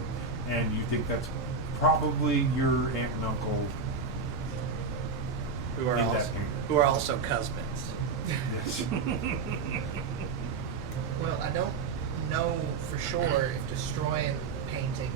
and you think that's probably your aunt and uncle Who are in that also, painting. who are also husbands. Yes. Well, I don't know for sure if destroying the painting.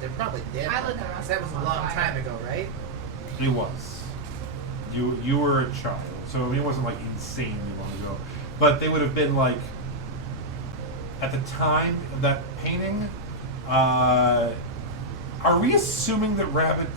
They're probably dead. I by lit the now, rest 'cause that of was them a on long fire. time ago, right? It was. You were a child, so I mean, it wasn't like insanely long ago, but they would have been like at the time of that painting. Are we assuming that rabbit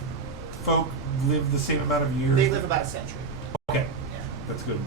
folk live the same amount of years? They live about a century. Okay, Yeah. that's good.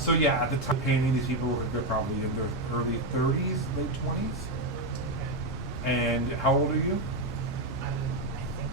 So yeah, at the time of painting, these people were probably in their early 30s, late 20s. And how old are you? I think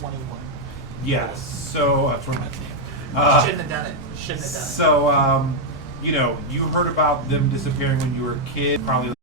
21. Yes. So that's what Shouldn't have done it. Shouldn't have done it. So, you heard about them disappearing when you were a kid, probably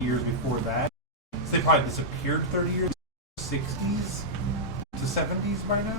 years before that. So they probably disappeared 30 years, 60s to 70s by now?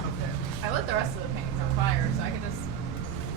Okay. I lit the rest of the paintings on fire, so I could just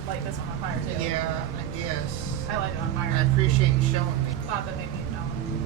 light this one on fire too. Yeah, I guess. I light it on I fire. appreciate you showing me. Thought that maybe you'd know,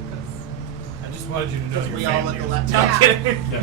because I just wanted you to know Because your we all family look is- alike. No, Yeah. I'm kidding. Yeah.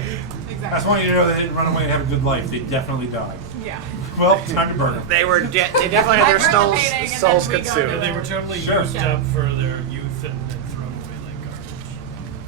exactly. I just want you to know they didn't run away and have a good life. They definitely died. Yeah. Well, time to burn them. They were they definitely had I their burned the souls, painting and souls then we go consumed. Yeah, they were totally Sure. used Yeah. up for their youth and thrown away like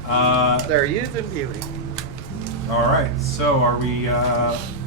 garbage. Their youth and beauty. All right. So, are we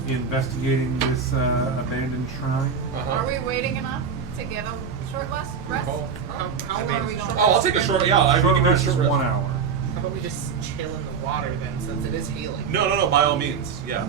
investigating this abandoned shrine? Are we waiting enough to get a short rest? How How are about we we going? Oh, I'll take a short. Yeah, I Short can do a rest short is rest. 1 hour. How about we just chill in the water then, since it is healing? No. By all means. Yeah.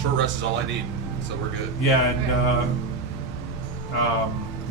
Short rest is all I need, so we're good. Yeah, and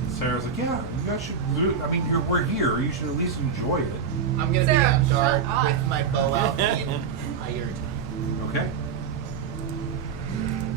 Sarah's like, yeah, you guys should. I mean, we're here. You should at least enjoy it. I'm gonna Sarah, be on shut guard up. with my bow out the entire time. Okay.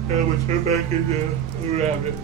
Yeah, we'll turn back into around it.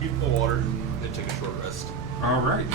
Get in the water, then take a short rest. All right.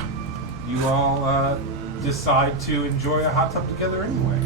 You all decide to enjoy a hot tub together anyway.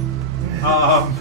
On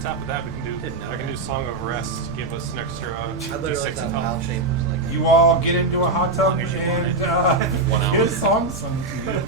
top of that, we can do. Didn't know I can that. do Song of Rest. Give us an extra I literally D6 thought of health. wild shape was like You all get into a hot tub As long as you want and it. 1 hour. get a song sung to you.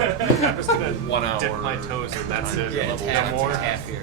I'm just gonna 1 hour. dip my toes and that's it. yeah, it's No more. half your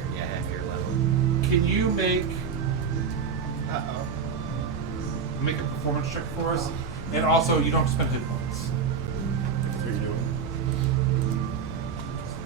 level. Can you make Uh-oh. a performance check for us? And also, you don't have to spend hit points. That's what you're doing.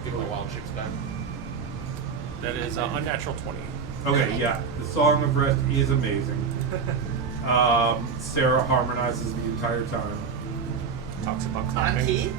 Get my wild chicks back. That is unnatural 20. Okay, yeah. The Song of Rest is amazing. Sarah harmonizes the entire time. Talks about On climbing. key?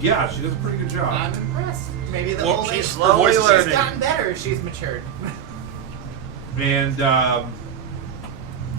Yeah, she does a pretty good job. I'm impressed. Maybe the Well, old she's age slowly she's learning. gotten better as she's matured. And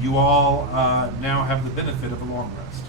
you all now have the benefit of a long rest.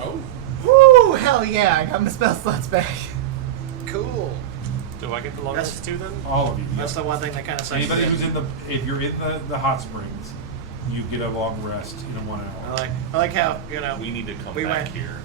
Oh. Woo! Hell yeah! I got my spell slots back. Cool. Do I get the long That's- rest too then? All of you. That's yes. the one thing that kind of sucks. Anybody who's in if you're in the hot springs, you get a long rest in 1 hour. I like how We need to come we back went here.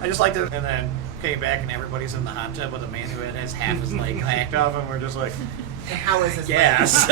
I just like to, and then came back and everybody's in the hot tub with a man who has half his leg hacked off, and we're just like, And how is this? yes.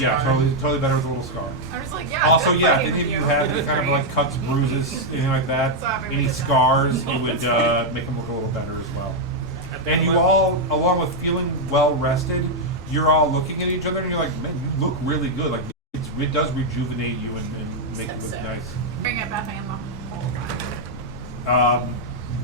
Yeah, totally better with a little scar. I'm just like, yeah. Also, good yeah, fighting if with you you. had any That's kind of great. like cuts, bruises, anything like that, So happy we any did that. scars, it would make them look a little better as well. And you all, along with feeling well rested, you're all looking at each other and you're like, man, you look really good. Like it does rejuvenate you and make it look nice. Bring it back in the whole time.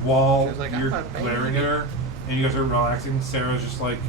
While She was like, you're "I'm not glaring at her and you guys are relaxing, Sarah's just like,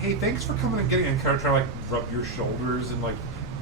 hey, thanks for coming and getting, and kind of trying to like rub your shoulders and like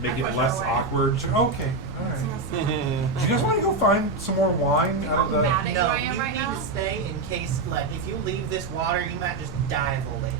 make I it push her less away. awkward. She's like, okay, all right. Do you guys want to go find some more wine You know out of how the? mad at No, you I am you right need now? to stay in case, like, if you leave this water, you might just die of old age.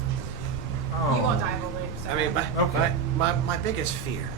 Oh. You won't die of old age. I mean, Okay. my biggest fear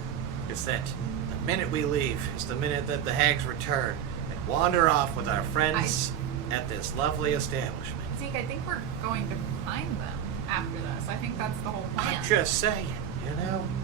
is that the minute we leave is the minute that the hags return and wander off with our friends at this lovely establishment. Zeke, I think we're going to find them after this. I think that's the whole plan. I'm just saying,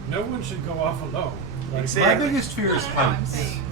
No one should go off alone. Like, My Exactly. biggest fear is I'm heights. saying.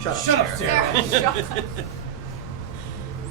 Shut up, Sarah, shut up.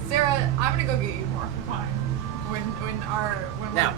Sarah, I'm gonna go get you more wine when Now,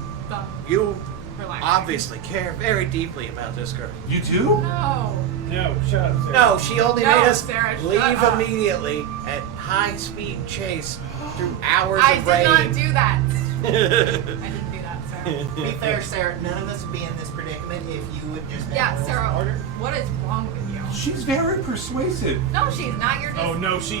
we're done. You relaxing. obviously care very deeply about this girl. You do? No. No, shut up, Sarah. No, she only No, made us Sarah, shut leave up. immediately at high speed chase through hours I of did rain. not do that. I didn't do that, Sarah. To be fair, Sarah, none of us would be in this predicament if you would just make Yeah, rules in Sarah, order. what is wrong with you? She's very persuasive. No, she's not. You're just. Oh no, she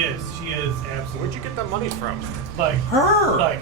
is. She is absolutely. Where'd you get the money from? Like Her. Like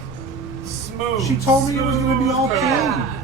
smooth. She told me it was gonna be all smooth Yeah.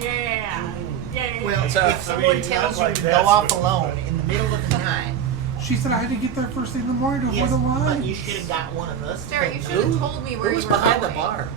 Yeah. Yeah. Well, So, if someone I mean, tells not you like to that go off smooth, alone but- in the middle of the night, She said I had to get there first thing in the morning to avoid yes, the but line. you should have got one of us. to Sarah, take you the- should have told me where Who was you were behind the going. bar?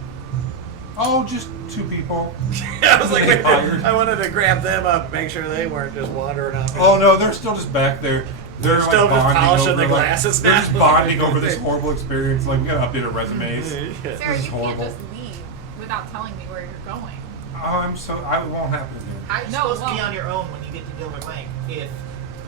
Oh, just 2 people. I was like, They hired. I wanted to grab them up, make sure they weren't just wandering off. Oh no, they're still just back there. They're Still like just bonding polishing over, the like, glasses they're now. just bonding over this horrible experience. Like we gotta update our resumes. Sarah, This you is can't horrible. just leave without telling me where you're going. Oh, I won't happen again. How are you No, supposed to be well- on your own when you get to Gilbert Lake if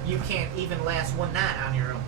you can't even last one night on your own?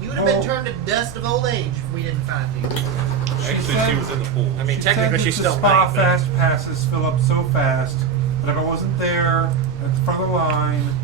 You would have been Well- turned to dust of old age if we didn't find you. Actually, said- she was in the pool. I mean, She technically, said she's that the still spa late, but- fast passes fill up so fast that if I wasn't there at the front of the line,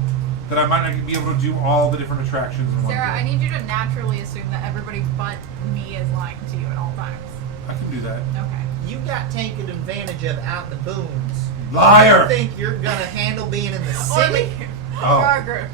that I might not be able to do all the different attractions in one Sarah, day. I need you to naturally assume that everybody but me is lying to you at all times. I can do that. Okay. You got taken advantage of out in the boons. I Liar! don't think you're gonna handle being in the Or city. me. Oh. Or our group.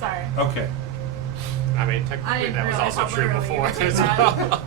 Sorry. Okay. I mean, I technically didn't that was realize also how true literally you before would take as that. well.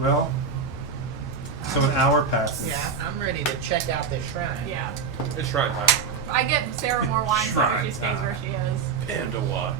Well, so an hour passes. Yeah, I'm ready to check out this shrine. Yeah. It's shrine time. I get Sarah more wine so Shrine she stays where she is. Panda watch.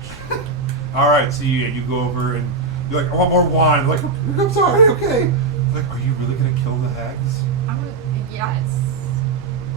All right, so you go over and you're like, I want more wine. Like, I'm sorry, okay. Like, are you really gonna kill the hags? Yes.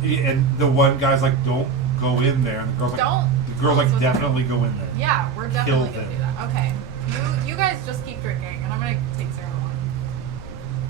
And the one guy's like, don't go in there. And the girl's like, Don't. the girl's like, definitely go in there. Yeah, we're definitely Kill gonna them. do that. Okay. You guys just keep drinking, and I'm gonna take Sarah along.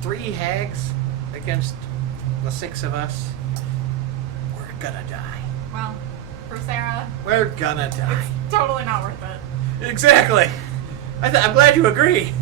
3 hags against the 6 of us. We're gonna die. Well, for Sarah, We're gonna die. it's totally not worth it. Exactly. I'm glad you agree.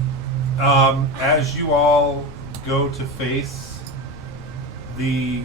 As you all go to face the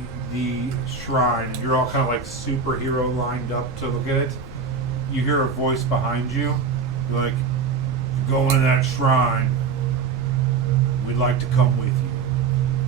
shrine, and you're all kind of like superhero lined up to look at it, you hear a voice behind you. You're like, "You're going to that shrine. We'd like to come with you."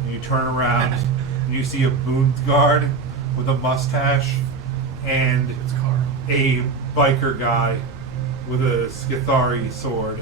And you turn around and you see a boon guard with a mustache and It's Carl. a biker guy with a Skithari sword.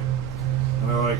And they're like,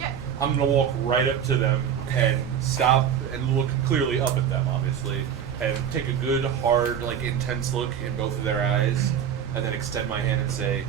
Yeah. I'm gonna walk right up to them and stop and look clearly up at them, obviously, and take a good, hard, like intense look in both of their eyes, and then extend my hand and say,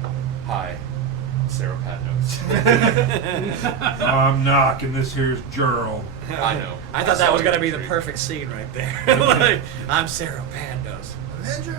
"Hi, Sarah Padnos." I'm knocking this here's Gerald. I know. I thought that was gonna be the Trick. perfect scene right there. Like, I'm Sarah Pandos. Avengers.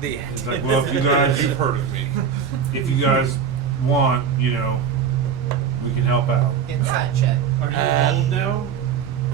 The end. It's like, well, if you guys, You've heard of me. if you guys want, we can help out. Inside check. Are you Uh, old now?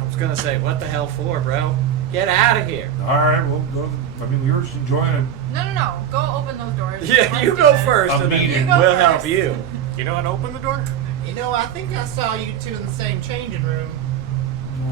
I was gonna say, what the hell for, bro? Get out of here. All right, well, go. I mean, we were just enjoying it. No. Go open those doors. Yeah, Let's you do go this. first, A and then meeting. You go we'll help first. you. You know how to open the door? You know, I think I saw you two in the same changing room.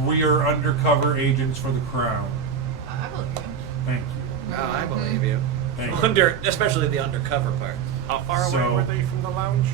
We are undercover agents for the Crown. I believe you. Thank you. Oh, I believe you. Thank you. Especially the undercover part. How far away So- were they from the lounge?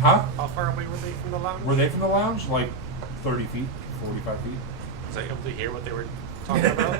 Huh? How far away were they from the lounge? Were they from the lounge? Like 30 feet, 45 feet? Was I able to hear what they were talking about?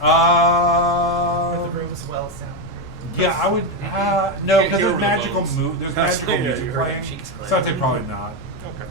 The room's well soundproof. Yeah, I would. No, because Hear there's the magical bones. move. There's magical Yeah, music you heard playing. the cheeks So I'd say clang. probably not. Okay.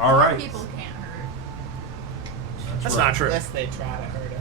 All right. People can't hurt. That's right. not true. Unless they try to hurt us.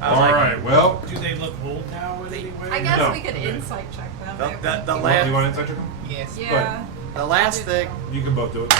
I was All like, right. Well, Do they look old now in any way? I guess No. we could insight check them. The- if the- we the do. last- you want inside check them? Yes. Yeah. The last I'll do thing. so. You can both do it.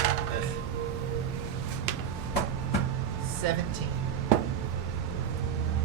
17.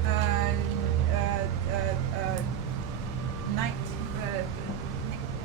Uh, uh,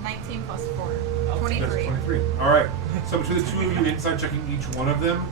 19 plus 4. Oh, 23. 23. All right. So between the two of you, inside checking each one of them,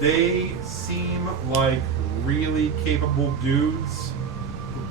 they seem like really capable dudes.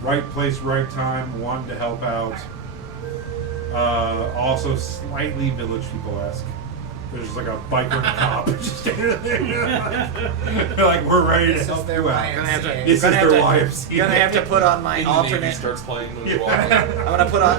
Right place, right time, wanting to help out. Also slightly Village People-esque. There's just like a biker and a cop just standing there. They're like, we're ready to This is help their you out. YMCA. Gonna have to, This gonna is have their to, YMCA. Gonna have to put on my And the Navy alternate. starts playing when you walk I'm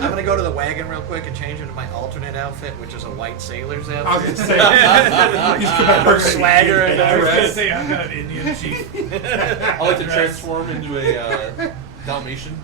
in. gonna go to the wagon real quick and change into my alternate outfit, which is a white sailor's I was outfit. gonna say, he's Or swagger and I was gonna everything. say I'm not an Indian chief. I like to transform into a Dalmatian.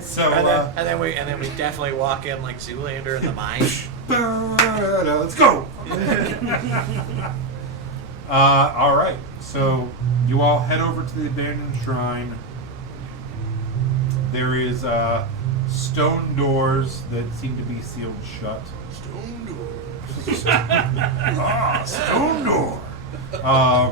so, And then we definitely walk in like Zoolander in the mine. let's go. All right. So you all head over to the abandoned shrine. There is stone doors that seem to be sealed shut. Stone door. Stone door.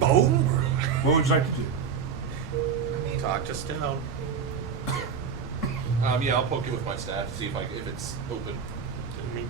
Bone brew. What would you like to do? I mean, Talk to Stone. Yeah, I'll poke it with my staff, see if it's open.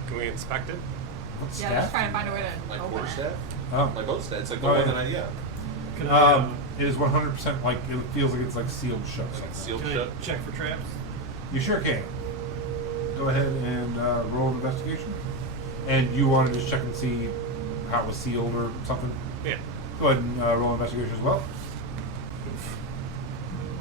Can we inspect it? What Yeah, just staff? trying to find a way to My open quarter it. staff? Oh. My boat staff. It's like the Oh, one yeah. that I Can I, It is 100% like it feels like it's like sealed shut. like somehow. sealed can I shut. check for traps? You sure can. Go ahead and roll an investigation. And you want to just check and see how it was sealed or something? Yeah. Go ahead and roll an investigation as well.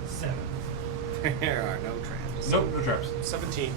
7. There are no traps. Nope, no traps. 17.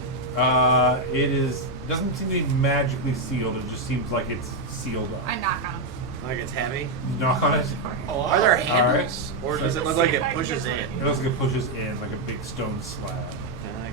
It doesn't seem to be magically sealed. It just seems like it's sealed up. I knock on them. Like it's heavy. Knock on it. Are there All right. handles, or does it look like it pushes in? It looks like it pushes in like a big stone slab.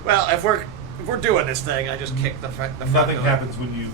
Well, if we're doing this thing, I just kick the front Nothing door. happens when you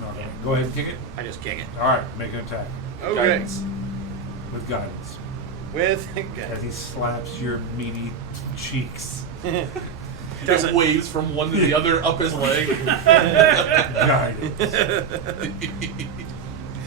knock on it. Go ahead and kick it. I just kick it. All right, make an attack Okay. Guidance. with guidance With as he slaps your meaty cheeks. Does It it- waves from one to the other up his leg. Guidance.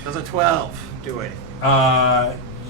Does a 12 do it?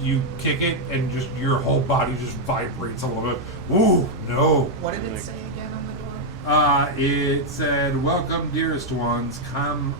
You kick it, and just your whole body just vibrates a little bit. Ooh, no. what did it say again on the door? It said, "Welcome, dearest ones. Come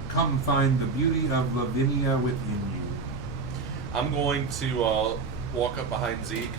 find the beauty of Lavinia within you." I'm going to walk up behind Zeke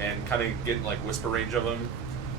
and kind of get in like whisper range of him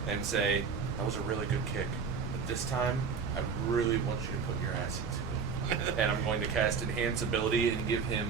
and say, "That was a really good kick, but this time I really want you to put your ass into it." And I'm going to cast Enhance Ability and give him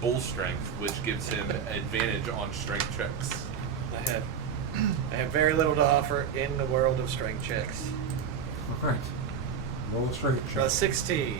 Bull Strength, which gives him advantage on strength checks. I have very little to offer in the world of strength checks. All right. Roll a strength A check. 16.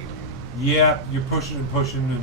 Yeah, you're pushing and pushing, and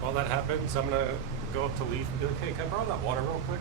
While that happens, I'm gonna go up to Leaf and be like, "Hey, can I borrow that water real quick?"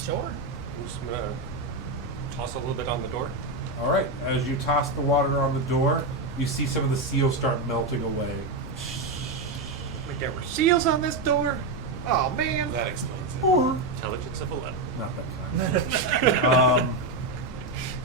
Sure. I'm just gonna toss a little bit on the door. all right. As you toss the water on the door, you see some of the seals start melting away. Wait, there were seals on this door? Oh man. That explains it. Or Intelligence of 11. not that kind.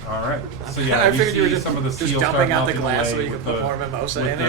All right. So yeah, I figured you were see just, some of the just seals dumping start out the melting glass so away you could with put more mimosa with in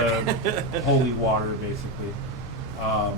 it. the holy water, basically. Oh.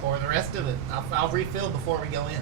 Pour the rest of it. I'll refill before we go in.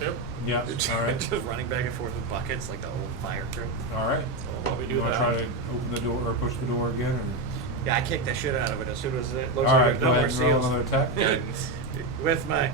Yep. Yeah. All right. Just running back and forth with buckets like the old fire crew. All right. While we do You want to that, try to open the door or push the door again? Or? Yeah, I kicked the shit out of it as soon as it looks All like right, go no ahead more and roll seals. another attack. Guidance. With my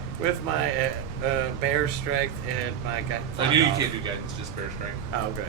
bear strength and my I knew you can't do guidance, just bear strength. Oh, okay.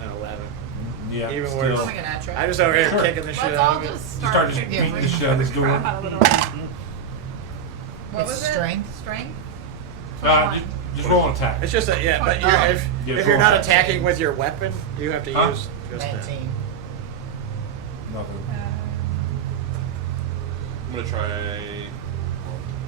An 11. Yeah, Even still. worse. Oh my god, natural. I just over here Sure. kicking the shit Let's out all of it. just Start start just kicking beating the the shit out of this door. crap out of the door. What It's was it? strength. Strength? Just roll an attack. It's just a, yeah, but Oh. if Yeah, you're roll not attack. attacking with your weapon, you have to Huh? use just 19. Nothing. I'm gonna try.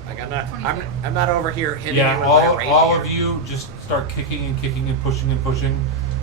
like I'm 22. not over here hitting Yeah, you with my rapier. all of you just start kicking and pushing,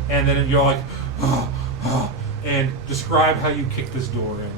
and then you're like, and describe how you kick this door in,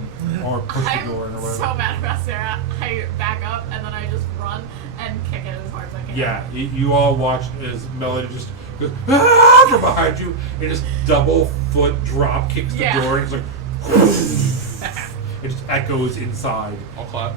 or push the door in, or I'm whatever. so mad about Sarah. I back up and then I just run and kick it as hard as I can. Yeah, you all watch as Melody just goes from behind you and just double foot drop kicks the Yeah. door, and it's like it just echoes inside, I'll clap.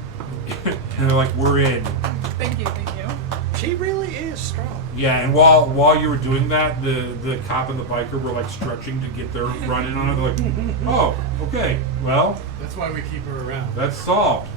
and they're like, "We're in." Thank you, thank you. She really is strong. Yeah, and while you were doing that, the cop and the biker were like stretching to get their run in on it. They're like, "Oh, okay, well, That's why we keep her around. that's solved.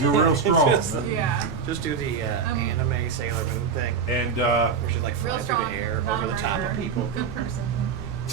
You're real strong." Just- Yeah. Just do the anime Sailor Moon thing, And where she's like Real flying through strong. the air not over a the top of murderer. people. Good person.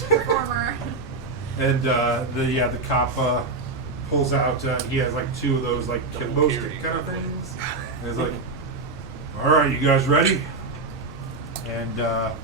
Performer. the cop pulls out. He has like two of those like Double kimbo carry. stick kind of things. And he's like, "All right, you guys ready?" And Goes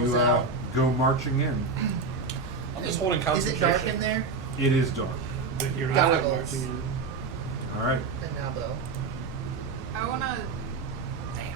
you out. go marching in. I'm just holding Is concentration. it dark in there? It is dark. But you're not Goggles. marching in. All right. And now though. I wanna Damn.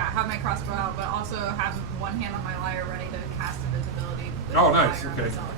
have my crossbow out, but also have one hand on my lyre ready to cast invisibility. with Oh, the nice, lyre on okay. myself.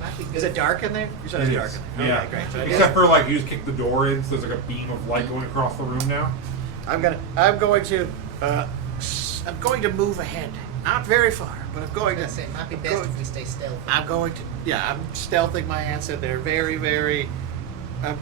Might be good. Is it dark in there? You said It it's is. dark in there. Yeah. Okay, great. So it is- Except for like you just kick the door in, so there's like a beam of light going across the room now. I'm going to move ahead. Not very far, but I'm I going was to. gonna say, it might be best if we stay still. I'm going to. Yeah, I'm stealthing my answer. They're very, very.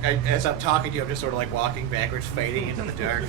As I'm talking to you, I'm just sort of like walking backwards, fading into the dark,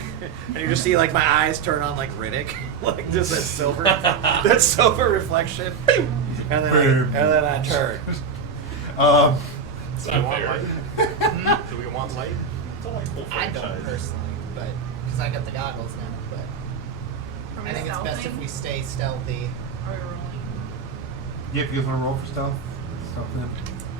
and you just see like my eyes turn on like Riddick, like just that silver reflection, and then I turn. It's not fair. Do we want light? It's a lightful I don't franchise. personally, but because I got the goggles now. But Are we I think it's best if stealthing? we stay stealthy. Are we rolling? Yeah, if you guys want to roll for stealth, something.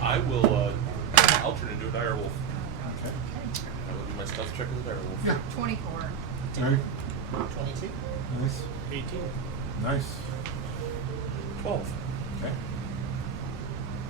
I will. I'll turn into a dire wolf. Okay. I will do my stealth check as a dire wolf. Yeah. 24. All right. 22. Nice. 18. Nice. 12. Okay.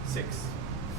6.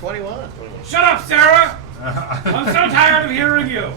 21. Shut up, Sarah! I'm so tired of hearing you.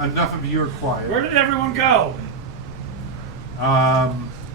Enough of you are quiet. Where did everyone go?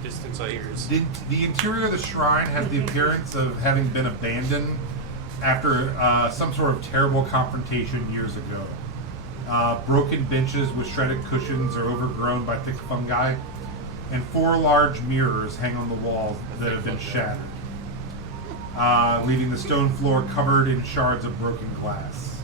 Distance ears. The interior of the shrine has the appearance of having been abandoned after some sort of terrible confrontation years ago. Broken benches with shredded cushions are overgrown by thick fungi, and 4 large mirrors hang on the walls that have been shattered, leaving the stone floor covered in shards of broken glass.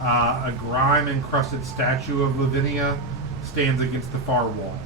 A grime-encrusted statue of Lavinia stands against the far wall.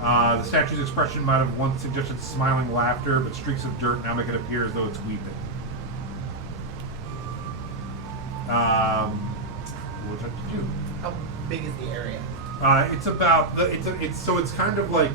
The statue's expression might have once suggested smiling laughter, but streaks of dirt now make it appear as though it's weeping. What would you like to do? How big is the area? It's about it's kind of like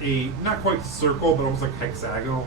a not quite circle, but almost like hexagonal,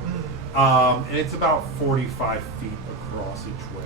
and it's about 45 feet across each way.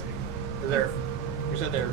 Is there? You said there.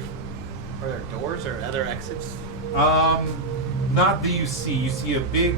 Are there doors or other exits? Not that you see. You see a big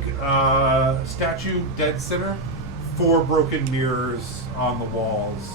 statue dead center, 4 broken mirrors on the walls.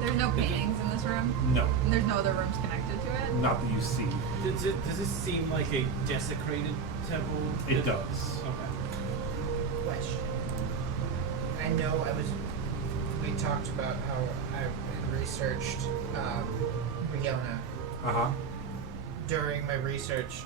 There's no paintings in this room. No, And there's no other rooms connected to it. not that you see. Does this seem like a desecrated temple? It does. Okay. Question. I know we talked about how I had researched Riona. During my research,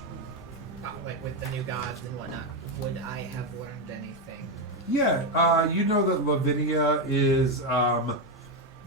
like with the new gods and whatnot, would I have learned anything? Yeah, you know that Lavinia is,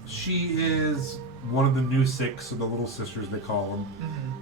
she is one of the new 6, or the little sisters they call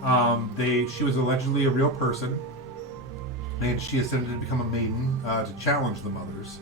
them. She was allegedly a real person, and she ascended to become a maiden to challenge the mothers.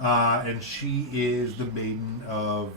and she is the maiden of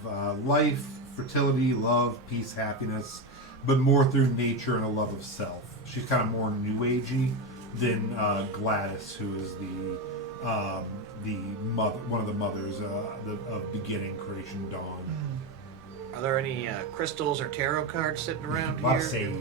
life, fertility, love, peace, happiness, but more through nature and a love of self. She's kind of more new agey than Gladys, who is the mother, one of the mothers of beginning, creation, dawn. Are there any crystals or tarot cards sitting around A lot of here?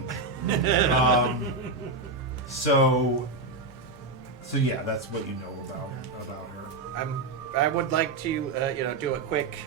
sage. So yeah, that's what you know about her. I would like to do a quick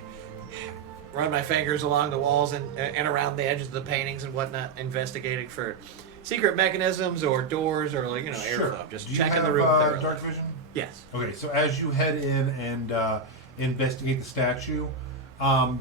run my fingers along the walls and around the edges of the paintings and whatnot, investigating for secret mechanisms or doors or airflow. Just Do you checking have, the room thoroughly. dark vision? Yes. Okay, so as you head in and investigate the statue,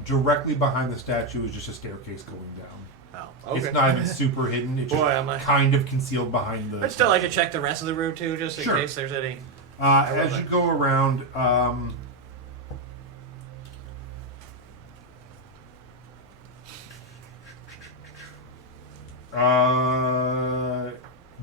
directly behind the statue is just a staircase going down. Oh, okay. It's not even super hidden. It's Boy, just kind of concealed behind the. I'd still like to check the rest of the room too, just in Sure. case there's any. As you go around,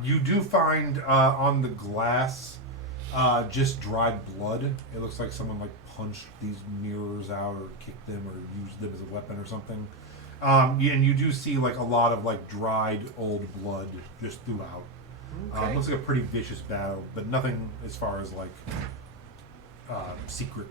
you do find on the glass just dried blood. It looks like someone punched these mirrors out or kicked them or used them as a weapon or something. And you do see a lot of dried old blood just throughout. Okay. Looks like a pretty vicious battle, but nothing as far as secret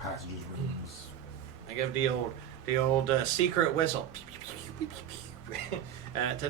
passages, rooms. I give the old secret whistle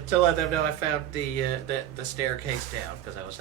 to let them know I found the staircase down, because I was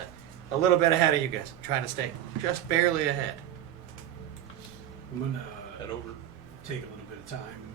a little bit ahead of you guys. I'm trying to stay just barely ahead. I'm gonna Head over. take a little bit of time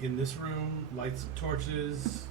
in this room, light some torches,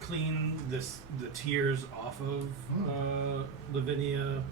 clean the tears off of Lavinia,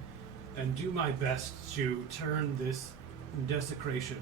and do my best to turn this desecration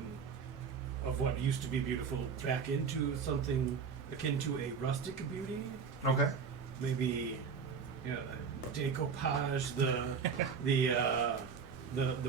of what used to be beautiful back into something akin to a rustic beauty. Okay. Maybe decoupage the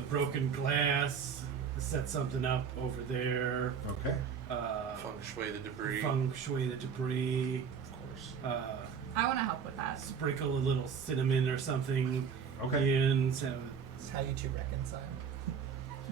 broken glass, set something up over there. Okay. Feng shui the debris. Feng shui the debris. Of course. I want to help with that. Sprinkle a little cinnamon or something Okay. in. So This is how you two reconcile.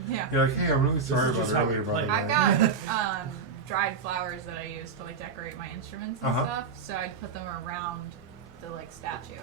Yeah. You're like, hey, I'm really sorry is about just how we earlier play. about I've that. got dried flowers that I use to decorate my instruments and Uh-huh. stuff. So I'd put them around the statue.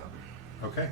Okay.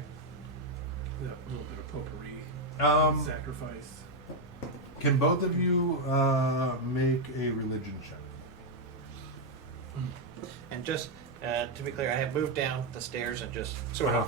yeah, a little bit of potpourri. Sacrifice. Can both of you make a religion check? And just to be clear, I have moved down the stairs and just sort of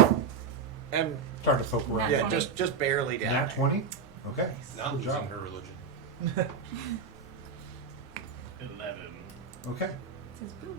and Starting to poke around. Nat yeah, 20. just barely down. Nat there. 20? Okay. Not Good losing job. her religion. 11. Okay. Says boo.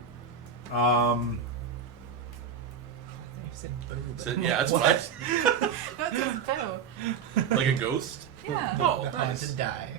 You said boo. So, yeah, that's what I. That says boo. Like a ghost? Yeah. Oh, The nice. haunted die.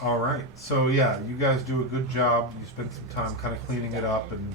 All right. So, yeah, you guys do a good job. You spend some time kind of cleaning it up and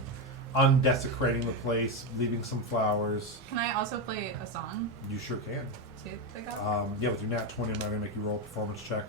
undesecrating the place, leaving some flowers. Can I also play a song You sure can. to the god? Yeah, with your nat 20, I'm not going to make you roll a performance check.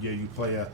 Yeah, you play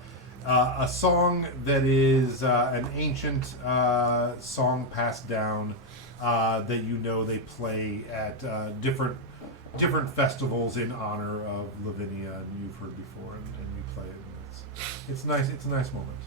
a song that is an ancient song passed down that they play at different festivals in honor of Lavinia, and you've heard before, and you play it. And it's nice. It's a nice moment.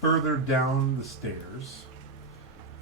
Further down the stairs,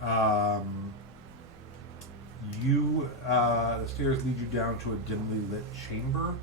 the stairs lead you down to a dimly lit chamber.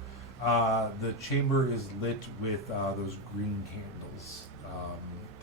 The chamber is lit with those green candles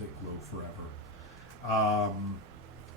that glow forever.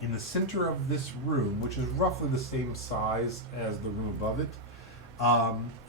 In the center of this room, which is roughly the same size as the room above it,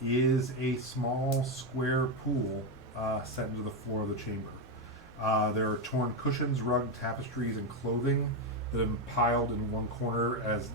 is a small square pool set into the floor of the chamber. There are torn cushions, rug, tapestries, and clothing that have been piled in one corner as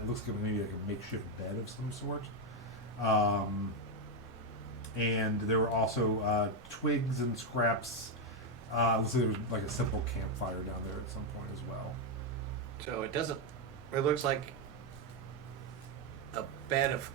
it looks like maybe like a makeshift bed of some sort. And there were also twigs and scraps. Looks like there was like a simple campfire down there at some point as well. So it looks like a bed of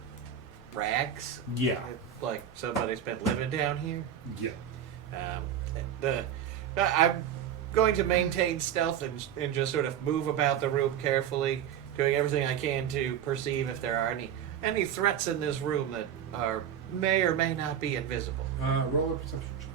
rags. Yeah. Like somebody's been living down here. Yeah. I'm going to maintain stealth and just sort of move about the room carefully, doing everything I can to perceive if there are any any threats in this room that may or may not be invisible? Roll a perception check.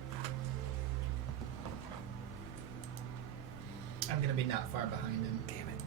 I'm gonna be not far behind him. Damn it.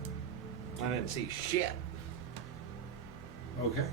I didn't see shit. Okay.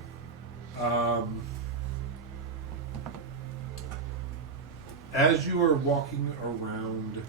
As you are walking around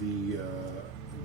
the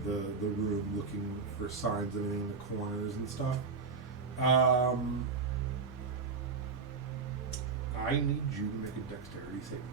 room looking for signs of anything in the corners and stuff, I need you to make a dexterity saving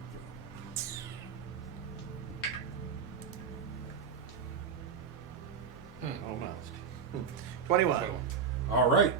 throw. Almost. 21. All right.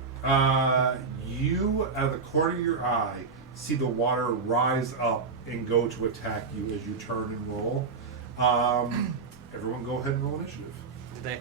You, out of the corner of your eye, see the water rise up and go to attack you as you turn and roll. Everyone go ahead and roll initiative. Did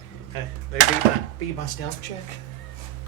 they beat my stealth check?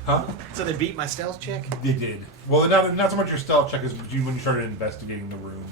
Huh? So they beat my stealth check? They did. Well, not so much your stealth check as when you started investigating the room.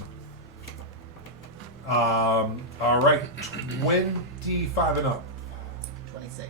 All right. 25 and up. 26.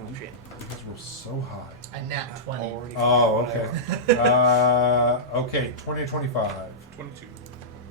Oh, shit. You guys were so high. A nat 20. Already Oh, fucking okay. Okay, 20 and 25. 22.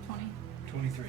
20. 23.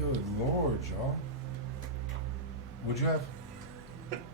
Good lord, y'all. What'd you have?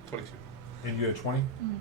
22. And you had 20? Mm.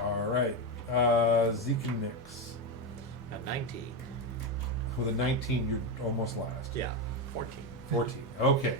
All right. Zeke and Nix. At 19. With a 19, you're almost last. Yeah. 14. 14. Okay.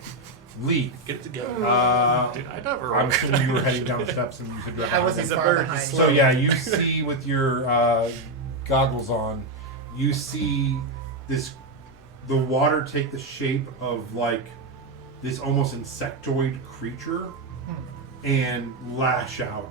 Lee. Get it together. Dude, I never. I'm assuming you were heading down the steps and you said you're I behind wasn't them. a far bird, behind he's you. So yeah, you see with your goggles on, you see the water take the shape of like this almost insectoid creature and lash out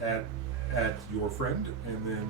at your friend, and then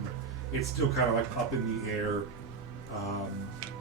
it's still kind of like up in the air,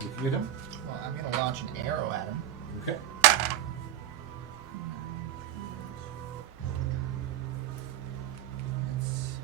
looking at him. Well, I'm gonna launch an arrow at him. Okay. That's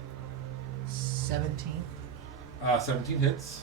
17. 17 hits.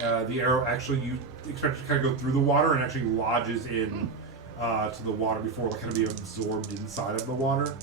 The arrow actually, you expect it to kind of go through the water and actually lodges in to the water before it kind of be absorbed inside of the water.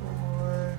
4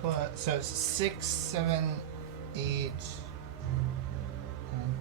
plus, so 6, 7, 8,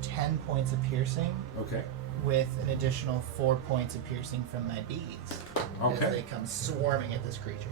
10 points of piercing, Okay. with an additional 4 points of piercing from my beads. Okay. As they come swarming at this creature.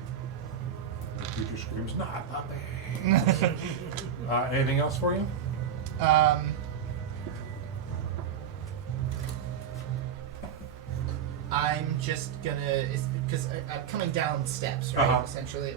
The creature screams, "Not puppy!" Anything else for you? I'm just gonna, because I'm coming down steps, right? Uh-huh. Essentially,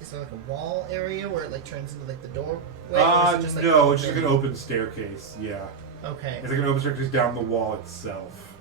is there like a wall area where it like turns into like the doorway? Or is it just, like, No, it's just like open? an open staircase. Yeah, Okay. it's like an open staircase down the wall itself,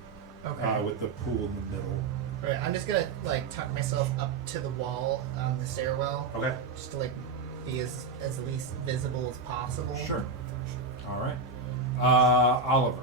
Okay. with the pool in the middle. Right. I'm just gonna like tuck myself up to the wall on the stairwell, Okay. just to like be as least visible as possible. Sure. All right. Oliver.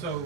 So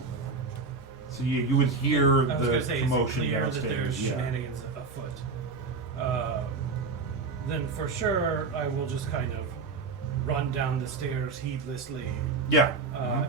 So you would hear I was the going to say, commotion it's clear that downstairs. there's Yeah. shenanigans afoot. Then for sure, I will just kind of run down the stairs heedlessly. Yeah. I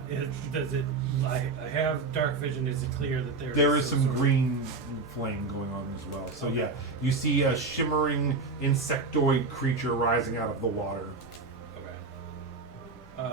have dark vision. Is it clear that There is some sort of- green flame going on as well. So yeah, you see a shimmering insectoid creature rising out of the water. Okay. I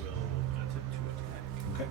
will attempt to attack. Okay.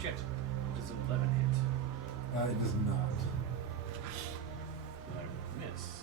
Shit. Does 11 hit? It does not. I will miss.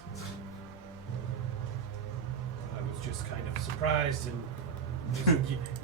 I was just kind of surprised and.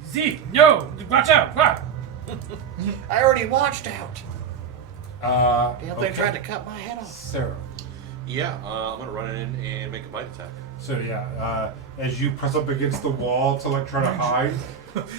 Zeke, no! Watch out! What? I already watched out. Damn thing Okay. tried to cut my head off. Sarah. Yeah, I'm gonna run in and make a bite attack. So yeah, as you press up against the wall to like try to hide,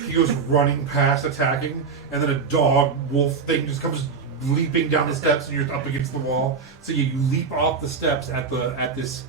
he goes running past, attacking, and then a dog wolf thing just comes leaping down the steps, and you're up against the wall. So you leap off the steps at this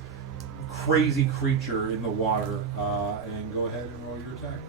crazy creature in the water, and go ahead and roll your attack.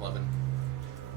11.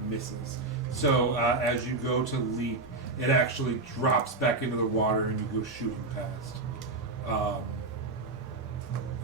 Misses. So as you go to leap, it actually drops back into the water, and you go shooting past.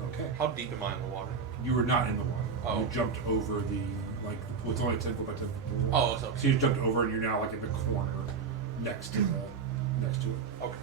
Okay. Okay. How deep am I in the water? You were not in the water. Oh. You jumped over the pool. It's only a 10 foot by 10 foot pool. Oh, it's okay. So you jumped over and you're now like in the corner next to it. Okay.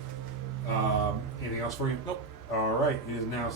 Anything else for you? Nope. All right. It is now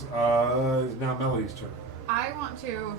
Melody's turn. I want to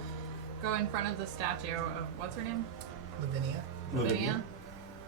go in front of the statue of what's her name? Lavinia. Lavinia.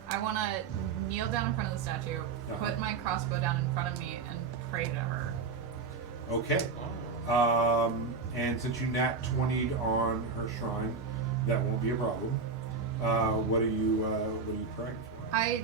I want to kneel down in front of the statue, put my crossbow down in front of me, and pray to her. Okay. And since you nat 20'd on her shrine, that won't be a problem. What are you praying for? I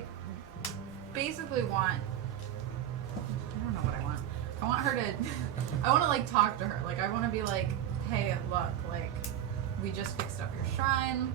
basically want. I don't know what I want. I want her to. I want to like talk to her. Like I want to be like, hey, look, like we just fixed up your shrine.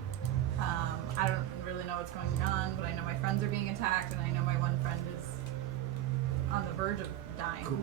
I don't really know what's going on, but I know my friends are being attacked, and I know my one friend is on the verge of dying. Cool.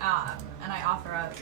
And I offer up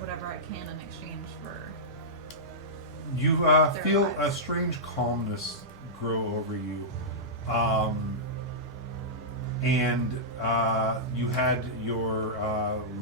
whatever I can in exchange for. You feel lives. a strange calmness grow over you. And you had your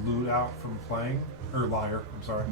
lute out from playing, or lyre, I'm sorry,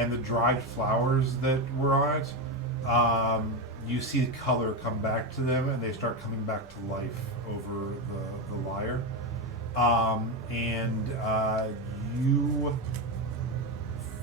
and the dried flowers that were on it. You see the color come back to them, and they start coming back to life over the lyre. And you,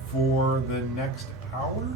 for the next hour,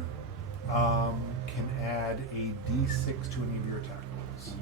can add a d6 to any of your attack rolls.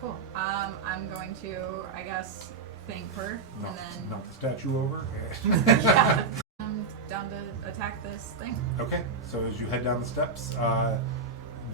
Cool. I'm going to, I guess, thank her, and then Knock the statue over. yeah, I'm down to attack this thing. Okay, so as you head down the steps,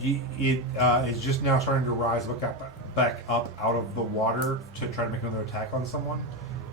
it is just now starting to rise back up out of the water to try to make another attack on someone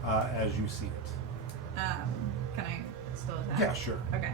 as you see it. Can I still attack? Yeah, sure. Okay.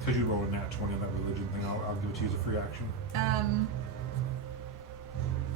Because you rolled a nat 20 on that religion thing, I'll give it to you as a free action.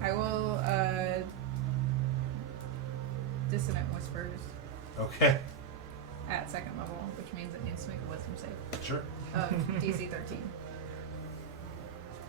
I will Dissonant Whispers Okay, at second level, which means it needs to make a wisdom save sure. of DC 13.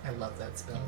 I love that spell.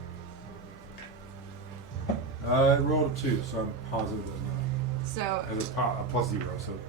I rolled a 2, so I'm positive that no. So As a plus 0, so no.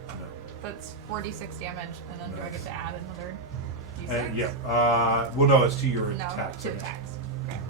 that's 46 damage, and then do I get to add another D6? Yeah, well no, it's to your No, attack. to attacks. Okay.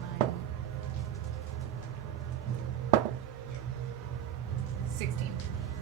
Nine. 16.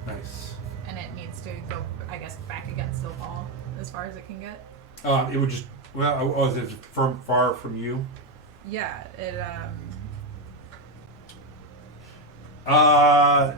Nice. And it needs to go, I guess, back against the wall as far as it can get. It would just, is it from far from you? Yeah,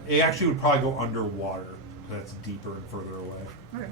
It actually would probably go underwater. That's deeper and further away. okay.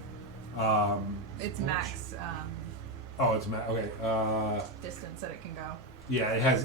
It's max It's okay. distance that it can go. Yeah, it has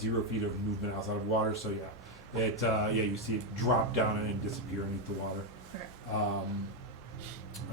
0 feet of movement outside of water. So you see it drop down and disappear underneath the water.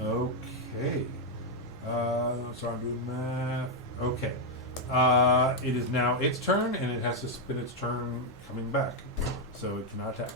Okay. Okay. So I'm doing math. Okay. It is now its turn, and it has to spin its turn coming back, so it cannot attack.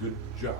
Good job.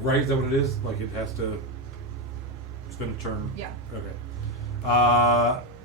Right, is that what it is? Like it has to spin a turn? Yeah. Okay.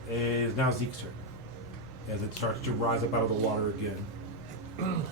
It is now Zeke's turn. As it starts to rise up out of the water again. You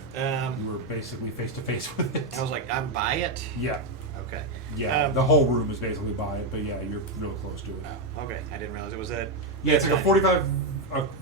were basically face to face with it. I was like, I'm by it? Yeah. Okay. Yeah, the whole room is basically by it, but yeah, you're real close to it. Oh, okay. I didn't realize it was a... Yeah, it's like a 45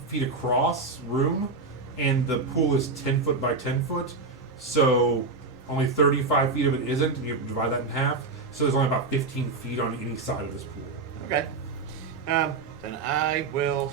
feet across room, and the pool is 10 foot by 10 foot, so only 35 feet of it isn't, and you have to divide that in half, so there's only about 15 feet on any side of this pool. Okay. Then I will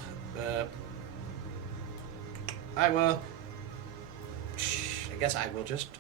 just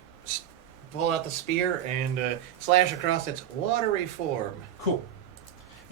pull out the spear and slash across its watery form. Cool.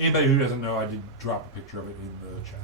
Anybody who doesn't know, I did drop a picture of it in the chat.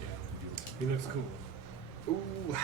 Yeah, he looks cool. Ooh.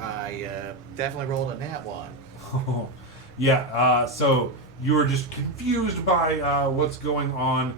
I definitely rolled a nat 1. Yeah, so you were just confused by what's going on.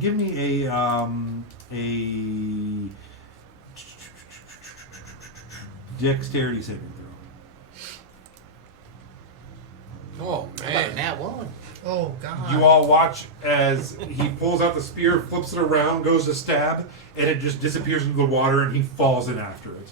Give me a dexterity saving throw. Oh How about a man. nat 1? Oh God! You all watch as he pulls out the spear, flips it around, goes to stab, and it just disappears into the water, and he falls in after it.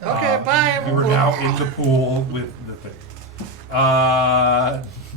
Okay, bye. You are now in the pool with the thing.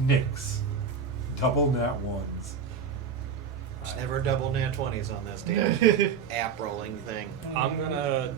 Nyx. Double nat ones. There's never double nat 20s on this damn app rolling thing. I'm gonna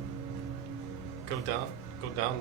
go down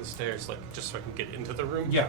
the stairs, like just so I can get into the room. Yeah.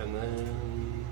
And then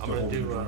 I'm gonna do.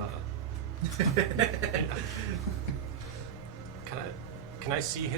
Can I see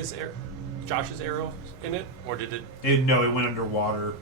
Josh's arrow in it, or did it? No, it went underwater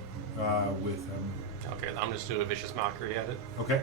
with him. Okay, I'm just doing a vicious mockery at it. Okay.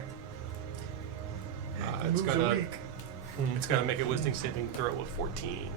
It's gonna make a wisdom saving throw of 14.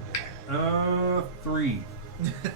3. Okay.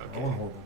I won't hold them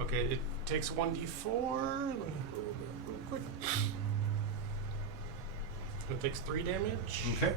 Okay, it takes 1d4. Let me roll that real quick. It takes 3 damage. Okay.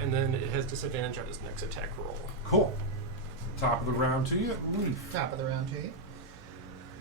And then it has disadvantage on its next attack roll. Cool. Top of the round to you, Leaf. Top of the round to you.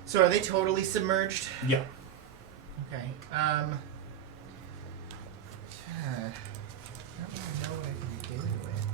So are they totally submerged? Yeah. Okay. I don't really know what I can do with.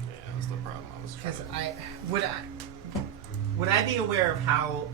Yeah, that's the problem. I was trying Because would I be aware of how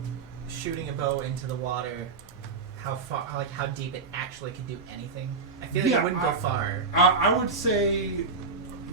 shooting a bow into the water, how far, how deep it actually could do anything? I feel like it wouldn't go far. I would say,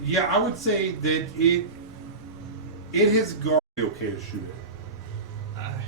that it has gone okay to shoot it.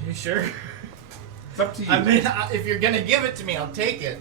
You sure? It's up to you. I mean, if you're gonna give it to me, I'll take it.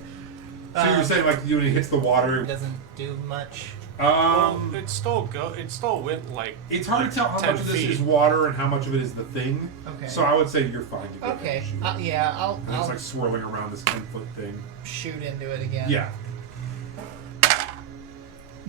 So you're saying like when it hits the water, It doesn't do much. well, it still went like. It's hard to tell how 10 much of this feet. is water and how much of it is the thing. Okay. So I would say you're fine to go ahead Okay. and shoot it. Yeah, I'll And it's like swirling around this 10-foot thing. shoot into it again. Yeah.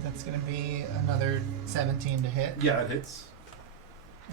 That's gonna be another 17 to hit. Yeah, it hits.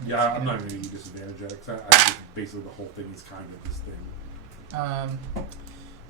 And Yeah, it's I'm gonna- not going to give you disadvantage at it, 'cause I think basically the whole thing is kind of this thing.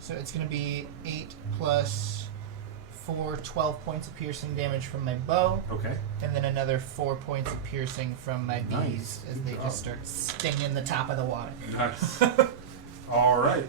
So it's going to be 8 plus 4, 12 points of piercing damage from my bow, Okay. and then another 4 points of piercing from my bees Nice. as Good they job. just start stinging the top of the water. Nice. All right.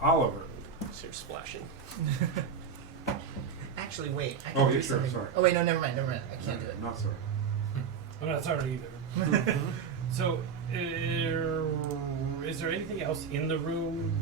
Oliver. So you're splashing. Actually, wait. I Oh, can yeah, do sure, something. sorry. Oh, wait, no, never mind. I can't do it. Not sorry. I'm not sorry either. So, is there anything else in the room?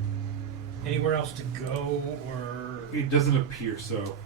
Anywhere else to go, or It doesn't appear so.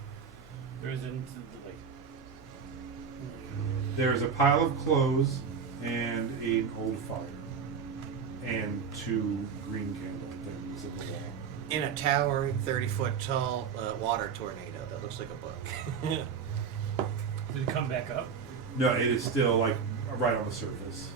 there isn't like? There's a pile of clothes and an old fire. And 2 green candle things at the wall. In a towering 30-foot tall water tornado that looks like a book. Did it come back up? No, it is still like right on the surface.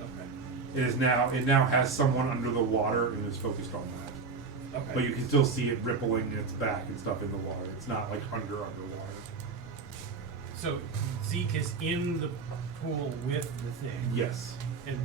Okay. It now has someone under the water and is focused on that. Okay. But you can still see it rippling its back and stuff in the water. It's not like underwater. So Zeke is in the pool with the thing. Yes. And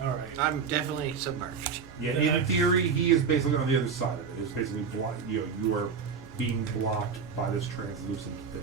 all right. I'm definitely submerged. Yeah. In theory, he is basically on the other side of it. It's basically you are being blocked by this translucent thing.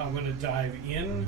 I'm gonna dive in.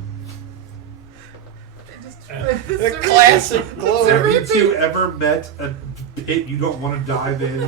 The classic glow. Have you two ever met a pit you don't want to dive in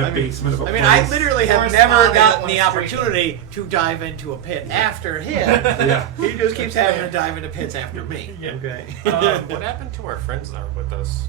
a basement of a I mean, place? I literally Or have a never spot I gotten don't the wanna streak opportunity to dive into a pit after him. Yeah. He just keeps having to dive into pits after me. Yeah. Okay. What happened to our friends that were with us?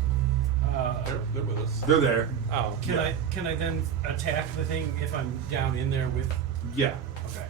They're with us. They're there. Oh, Can I then attack the thing if I'm down in there with? Yeah. Okay.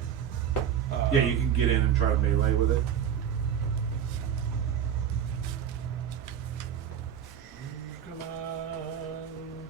Yeah, you can get in and try to melee with it. Come on.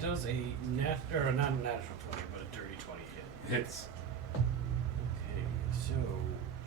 Does a not a natural 20, but a dirty 20 hit? Hits. Okay, so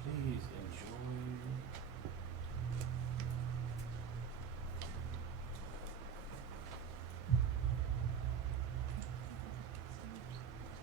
please enjoy.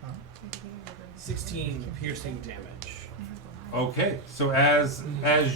Huh? 16 piercing damage. Okay, so as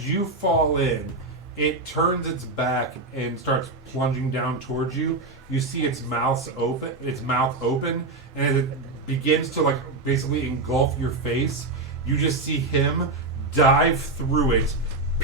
you fall in, it turns its back and starts plunging down towards you. You see its mouth open, and as it begins to like basically engulf your face, you just see him dive through it,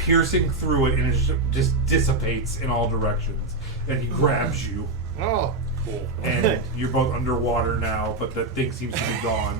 piercing through it, and it just dissipates in all directions. And he grabs you, Oh. Cool. and you're both underwater now, but the thing seems to be gone.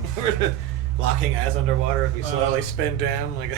Locking eyes underwater. We slowly spin down like.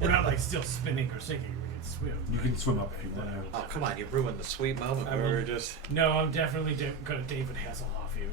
We're not like still spinning or sinking. We can swim. You can swim up if you want. Oh come on! You ruined the sweet moment I where we will- were just. No, I'm definitely gonna David Hasselhoff you.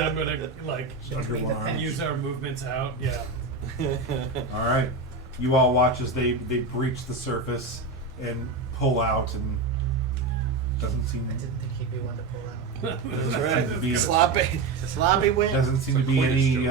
I'm gonna like Underwater. use our movements out. Yeah. All right, you all watch as they breach the surface and pull out, and doesn't seem I didn't think he'd be one to pull out. That's right. Be- Sloppy win. doesn't seem to be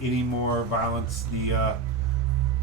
any more violence.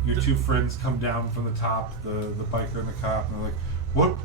Your two friends come down from the top, the biker and the cop, and they're like, "What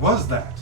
was that?"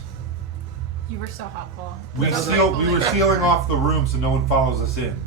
You were so helpful. We So were grateful. sealing off the room so no one follows us in.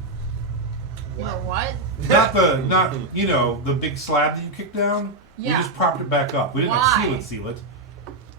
You were what? Not the big slab that you kicked down. Yeah. We just propped it back up. We didn't Why? seal it.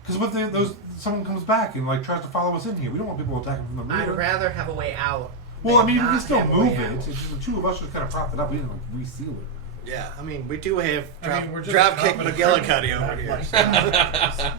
Because what if someone comes back and like tries to follow us in here? We don't want people attacking from the I'd rear. rather have a way out. Well, I than mean, we can not still have a move way it. out. It's just the two of us just kind of propped it up. We didn't like reseal it. Yeah, I mean we do have We're just dropkick dropping a McGillicuddy criminal over here. back.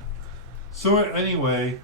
So anyway,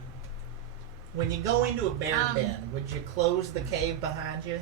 When you go into a bear Um, den, would you close the cave behind you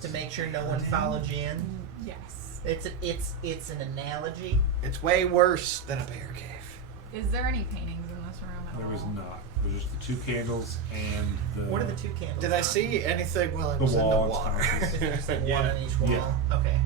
to make sure no one followed you in? Yes. It's an analogy. It's way worse than a bear cave. Is there any paintings in this room at there all? was not. There's just the two candles and the. What are the two candles? Did I on? see anything while I The was in the wall and water? stuff. Is there just like one Yeah. on each wall? Yeah. Okay.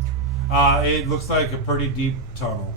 It looks like a pretty deep tunnel.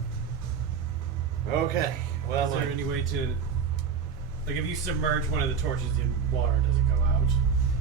Okay. Well, Is there any way to, like, if you submerge one of the torches in water, does it go out?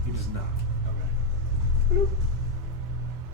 He does not. Okay.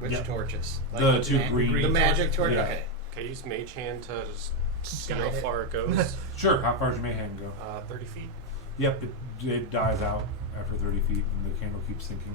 which Yep. torches? The two green. The magic torch. Yeah. Okay. Can I use Mage Hand to just see Guide how it. far it goes? Sure. How far does your Mayhem go? 30 feet. Yep. It dies out after 30 feet, and the candle keeps sinking.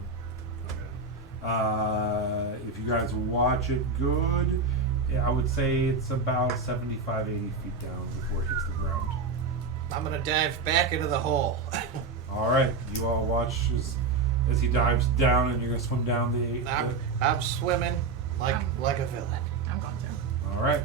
If you guys watch it good, yeah, I would say it's about 75, 80 feet down before it hits the ground. I'm gonna dive back into the hole. All right, you all watch as he dives down, and you're gonna swim down the. I'm swimming like a villain. I'm going to. All right,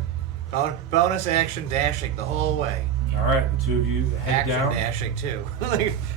Bonus action dashing the whole way. all right. The two of you head Action down. dashing too.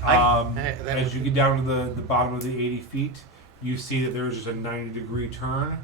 As you get down to the bottom of the 80 feet, you see that there's just a 90-degree turn,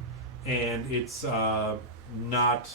and it's not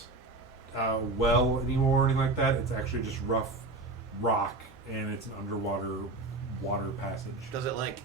well anymore or anything like that. It's actually just rough rock, and it's an underwater water passage. Does it like?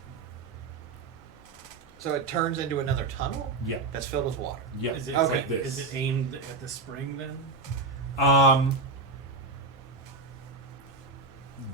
So it turns into another tunnel Yeah. that's filled with water. Yeah. Is it, Okay. like this. Is it aimed at the spring then?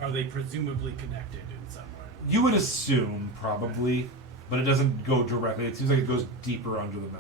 Are they presumably connected in some way? You would assume probably, but it doesn't go directly. It seems like it goes deeper under the mountain,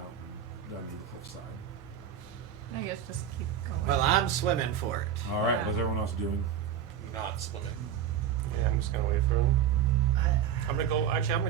under the cliffside. I guess just keep going. Well, I'm swimming for it. All right. What's everyone else doing? Not swimming. Yeah, I'm just gonna wait for him. I, I'm gonna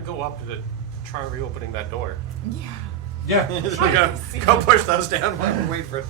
go up to try reopening that door. Yeah. Yeah. Go push those down while we wait for it.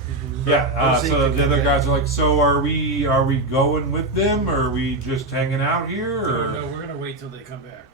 Yeah. Or So Zeke the other can guys are like, so are we going with them, or are we just hanging out here? Or? No, we're gonna wait till they come back.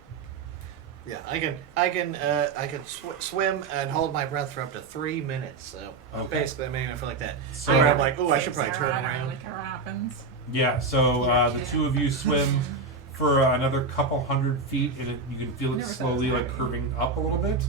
Yeah, I can swim and hold my breath for up to 3 minutes. So Okay. basically, I'm aiming for like that. So- Where I'm like, ooh, I should Same probably Sarah, turn I don't around. really care what happens. Yeah. So the two of you swim for another couple hundred feet, and you can feel it Never thought slowly it was like hard. curving up a little bit.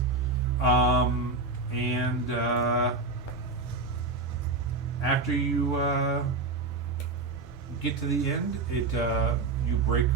And after you get to the end, you break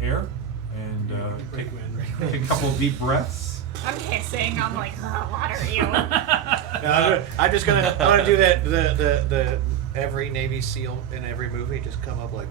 air and Break wind. take a couple of deep breaths. I'm hissing. I'm like, what are you? No, I'm just gonna. I want to do that. The every Navy SEAL in every movie just come up like.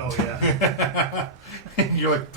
Oh yeah. And you're like,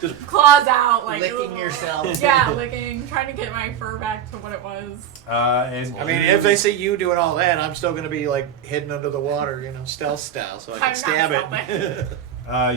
Just claws out, like licking ugh. yourself. Yeah, licking, trying to get my fur back to what it was. and I mean, if they see you doing all that, I'm still gonna be like hidden under the water, stealth style, so I can I'm not stab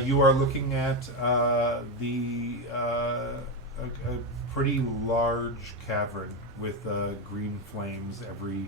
it. You are looking at a pretty large cavern with green flames every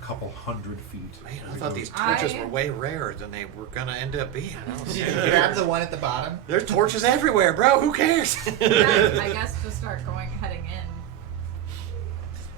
couple hundred feet. Man, I thought these torches I- were way rarer than they were gonna end up being. Grab the one at the bottom. There's torches everywhere, bro. Who cares? Yeah, I guess just start heading in.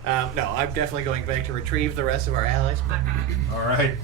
No, I'm definitely going back to retrieve the rest of our allies. All right.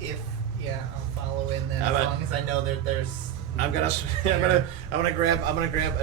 I'll follow in then How as about- long as I know that there's. I'm gonna grab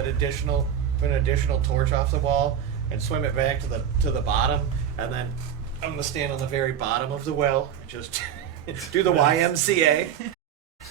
an additional torch off the wall and swim it back to the bottom, and then I'm gonna stand on the very bottom of the well and just do the YMCA.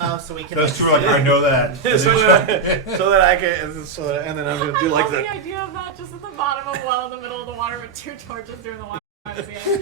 Oh, so we can. Those two are like, I know that. so that I can, and then I'm gonna do like I love the, the idea of that, just at the bottom of a well in the middle of the water with 2 torches doing the YMCA.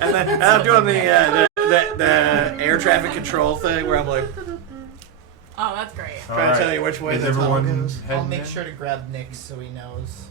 and then I'm doing the air traffic control thing where I'm like Oh, that's great. All trying right. to tell you which way Is the tunnel everyone goes. I'll heading make in? sure to grab Nick so he knows.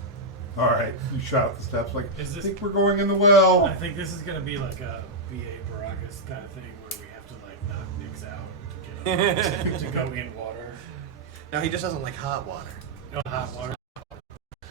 All right. You shout out the steps like, Is I this- think we're going in the well. I think this is gonna be like a B.A. Baracus kind of thing where we have to like knock Nyx out to get him to go in water. No, he just doesn't like hot water. No hot water.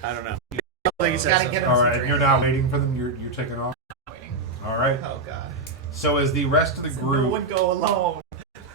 I don't know. I don't think he said Gotta so. get him All some right. drink. You're now waiting for them. You're taking off. Waiting. All right. Oh God. So as the rest of the No group, one go alone.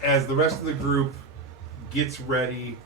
as the rest of the group gets ready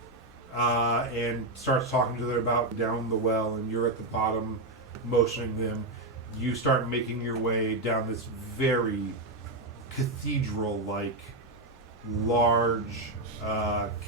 and starts talking to them about down the well, and you're at the bottom, motioning them, you start making your way down this very cathedral-like, large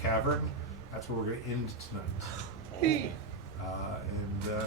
cavern. That's where we're going to end tonight.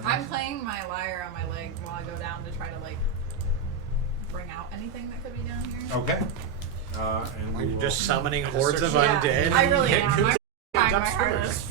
I'm playing my lyre on my leg while I go down to try to like bring out anything that could be down here. Okay. And Are we you will- just summoning hordes of Yeah, undead? I really am. I'm trying my Jumps hardest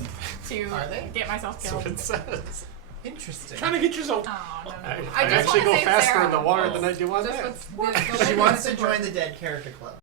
to Are they? get myself That's what killed. it says. Interesting. Trying to get yourself. Oh, no, no. I I just actually wanna go save faster Sarah. in the water than I do on Just land. what's the She wants to join the dead character club.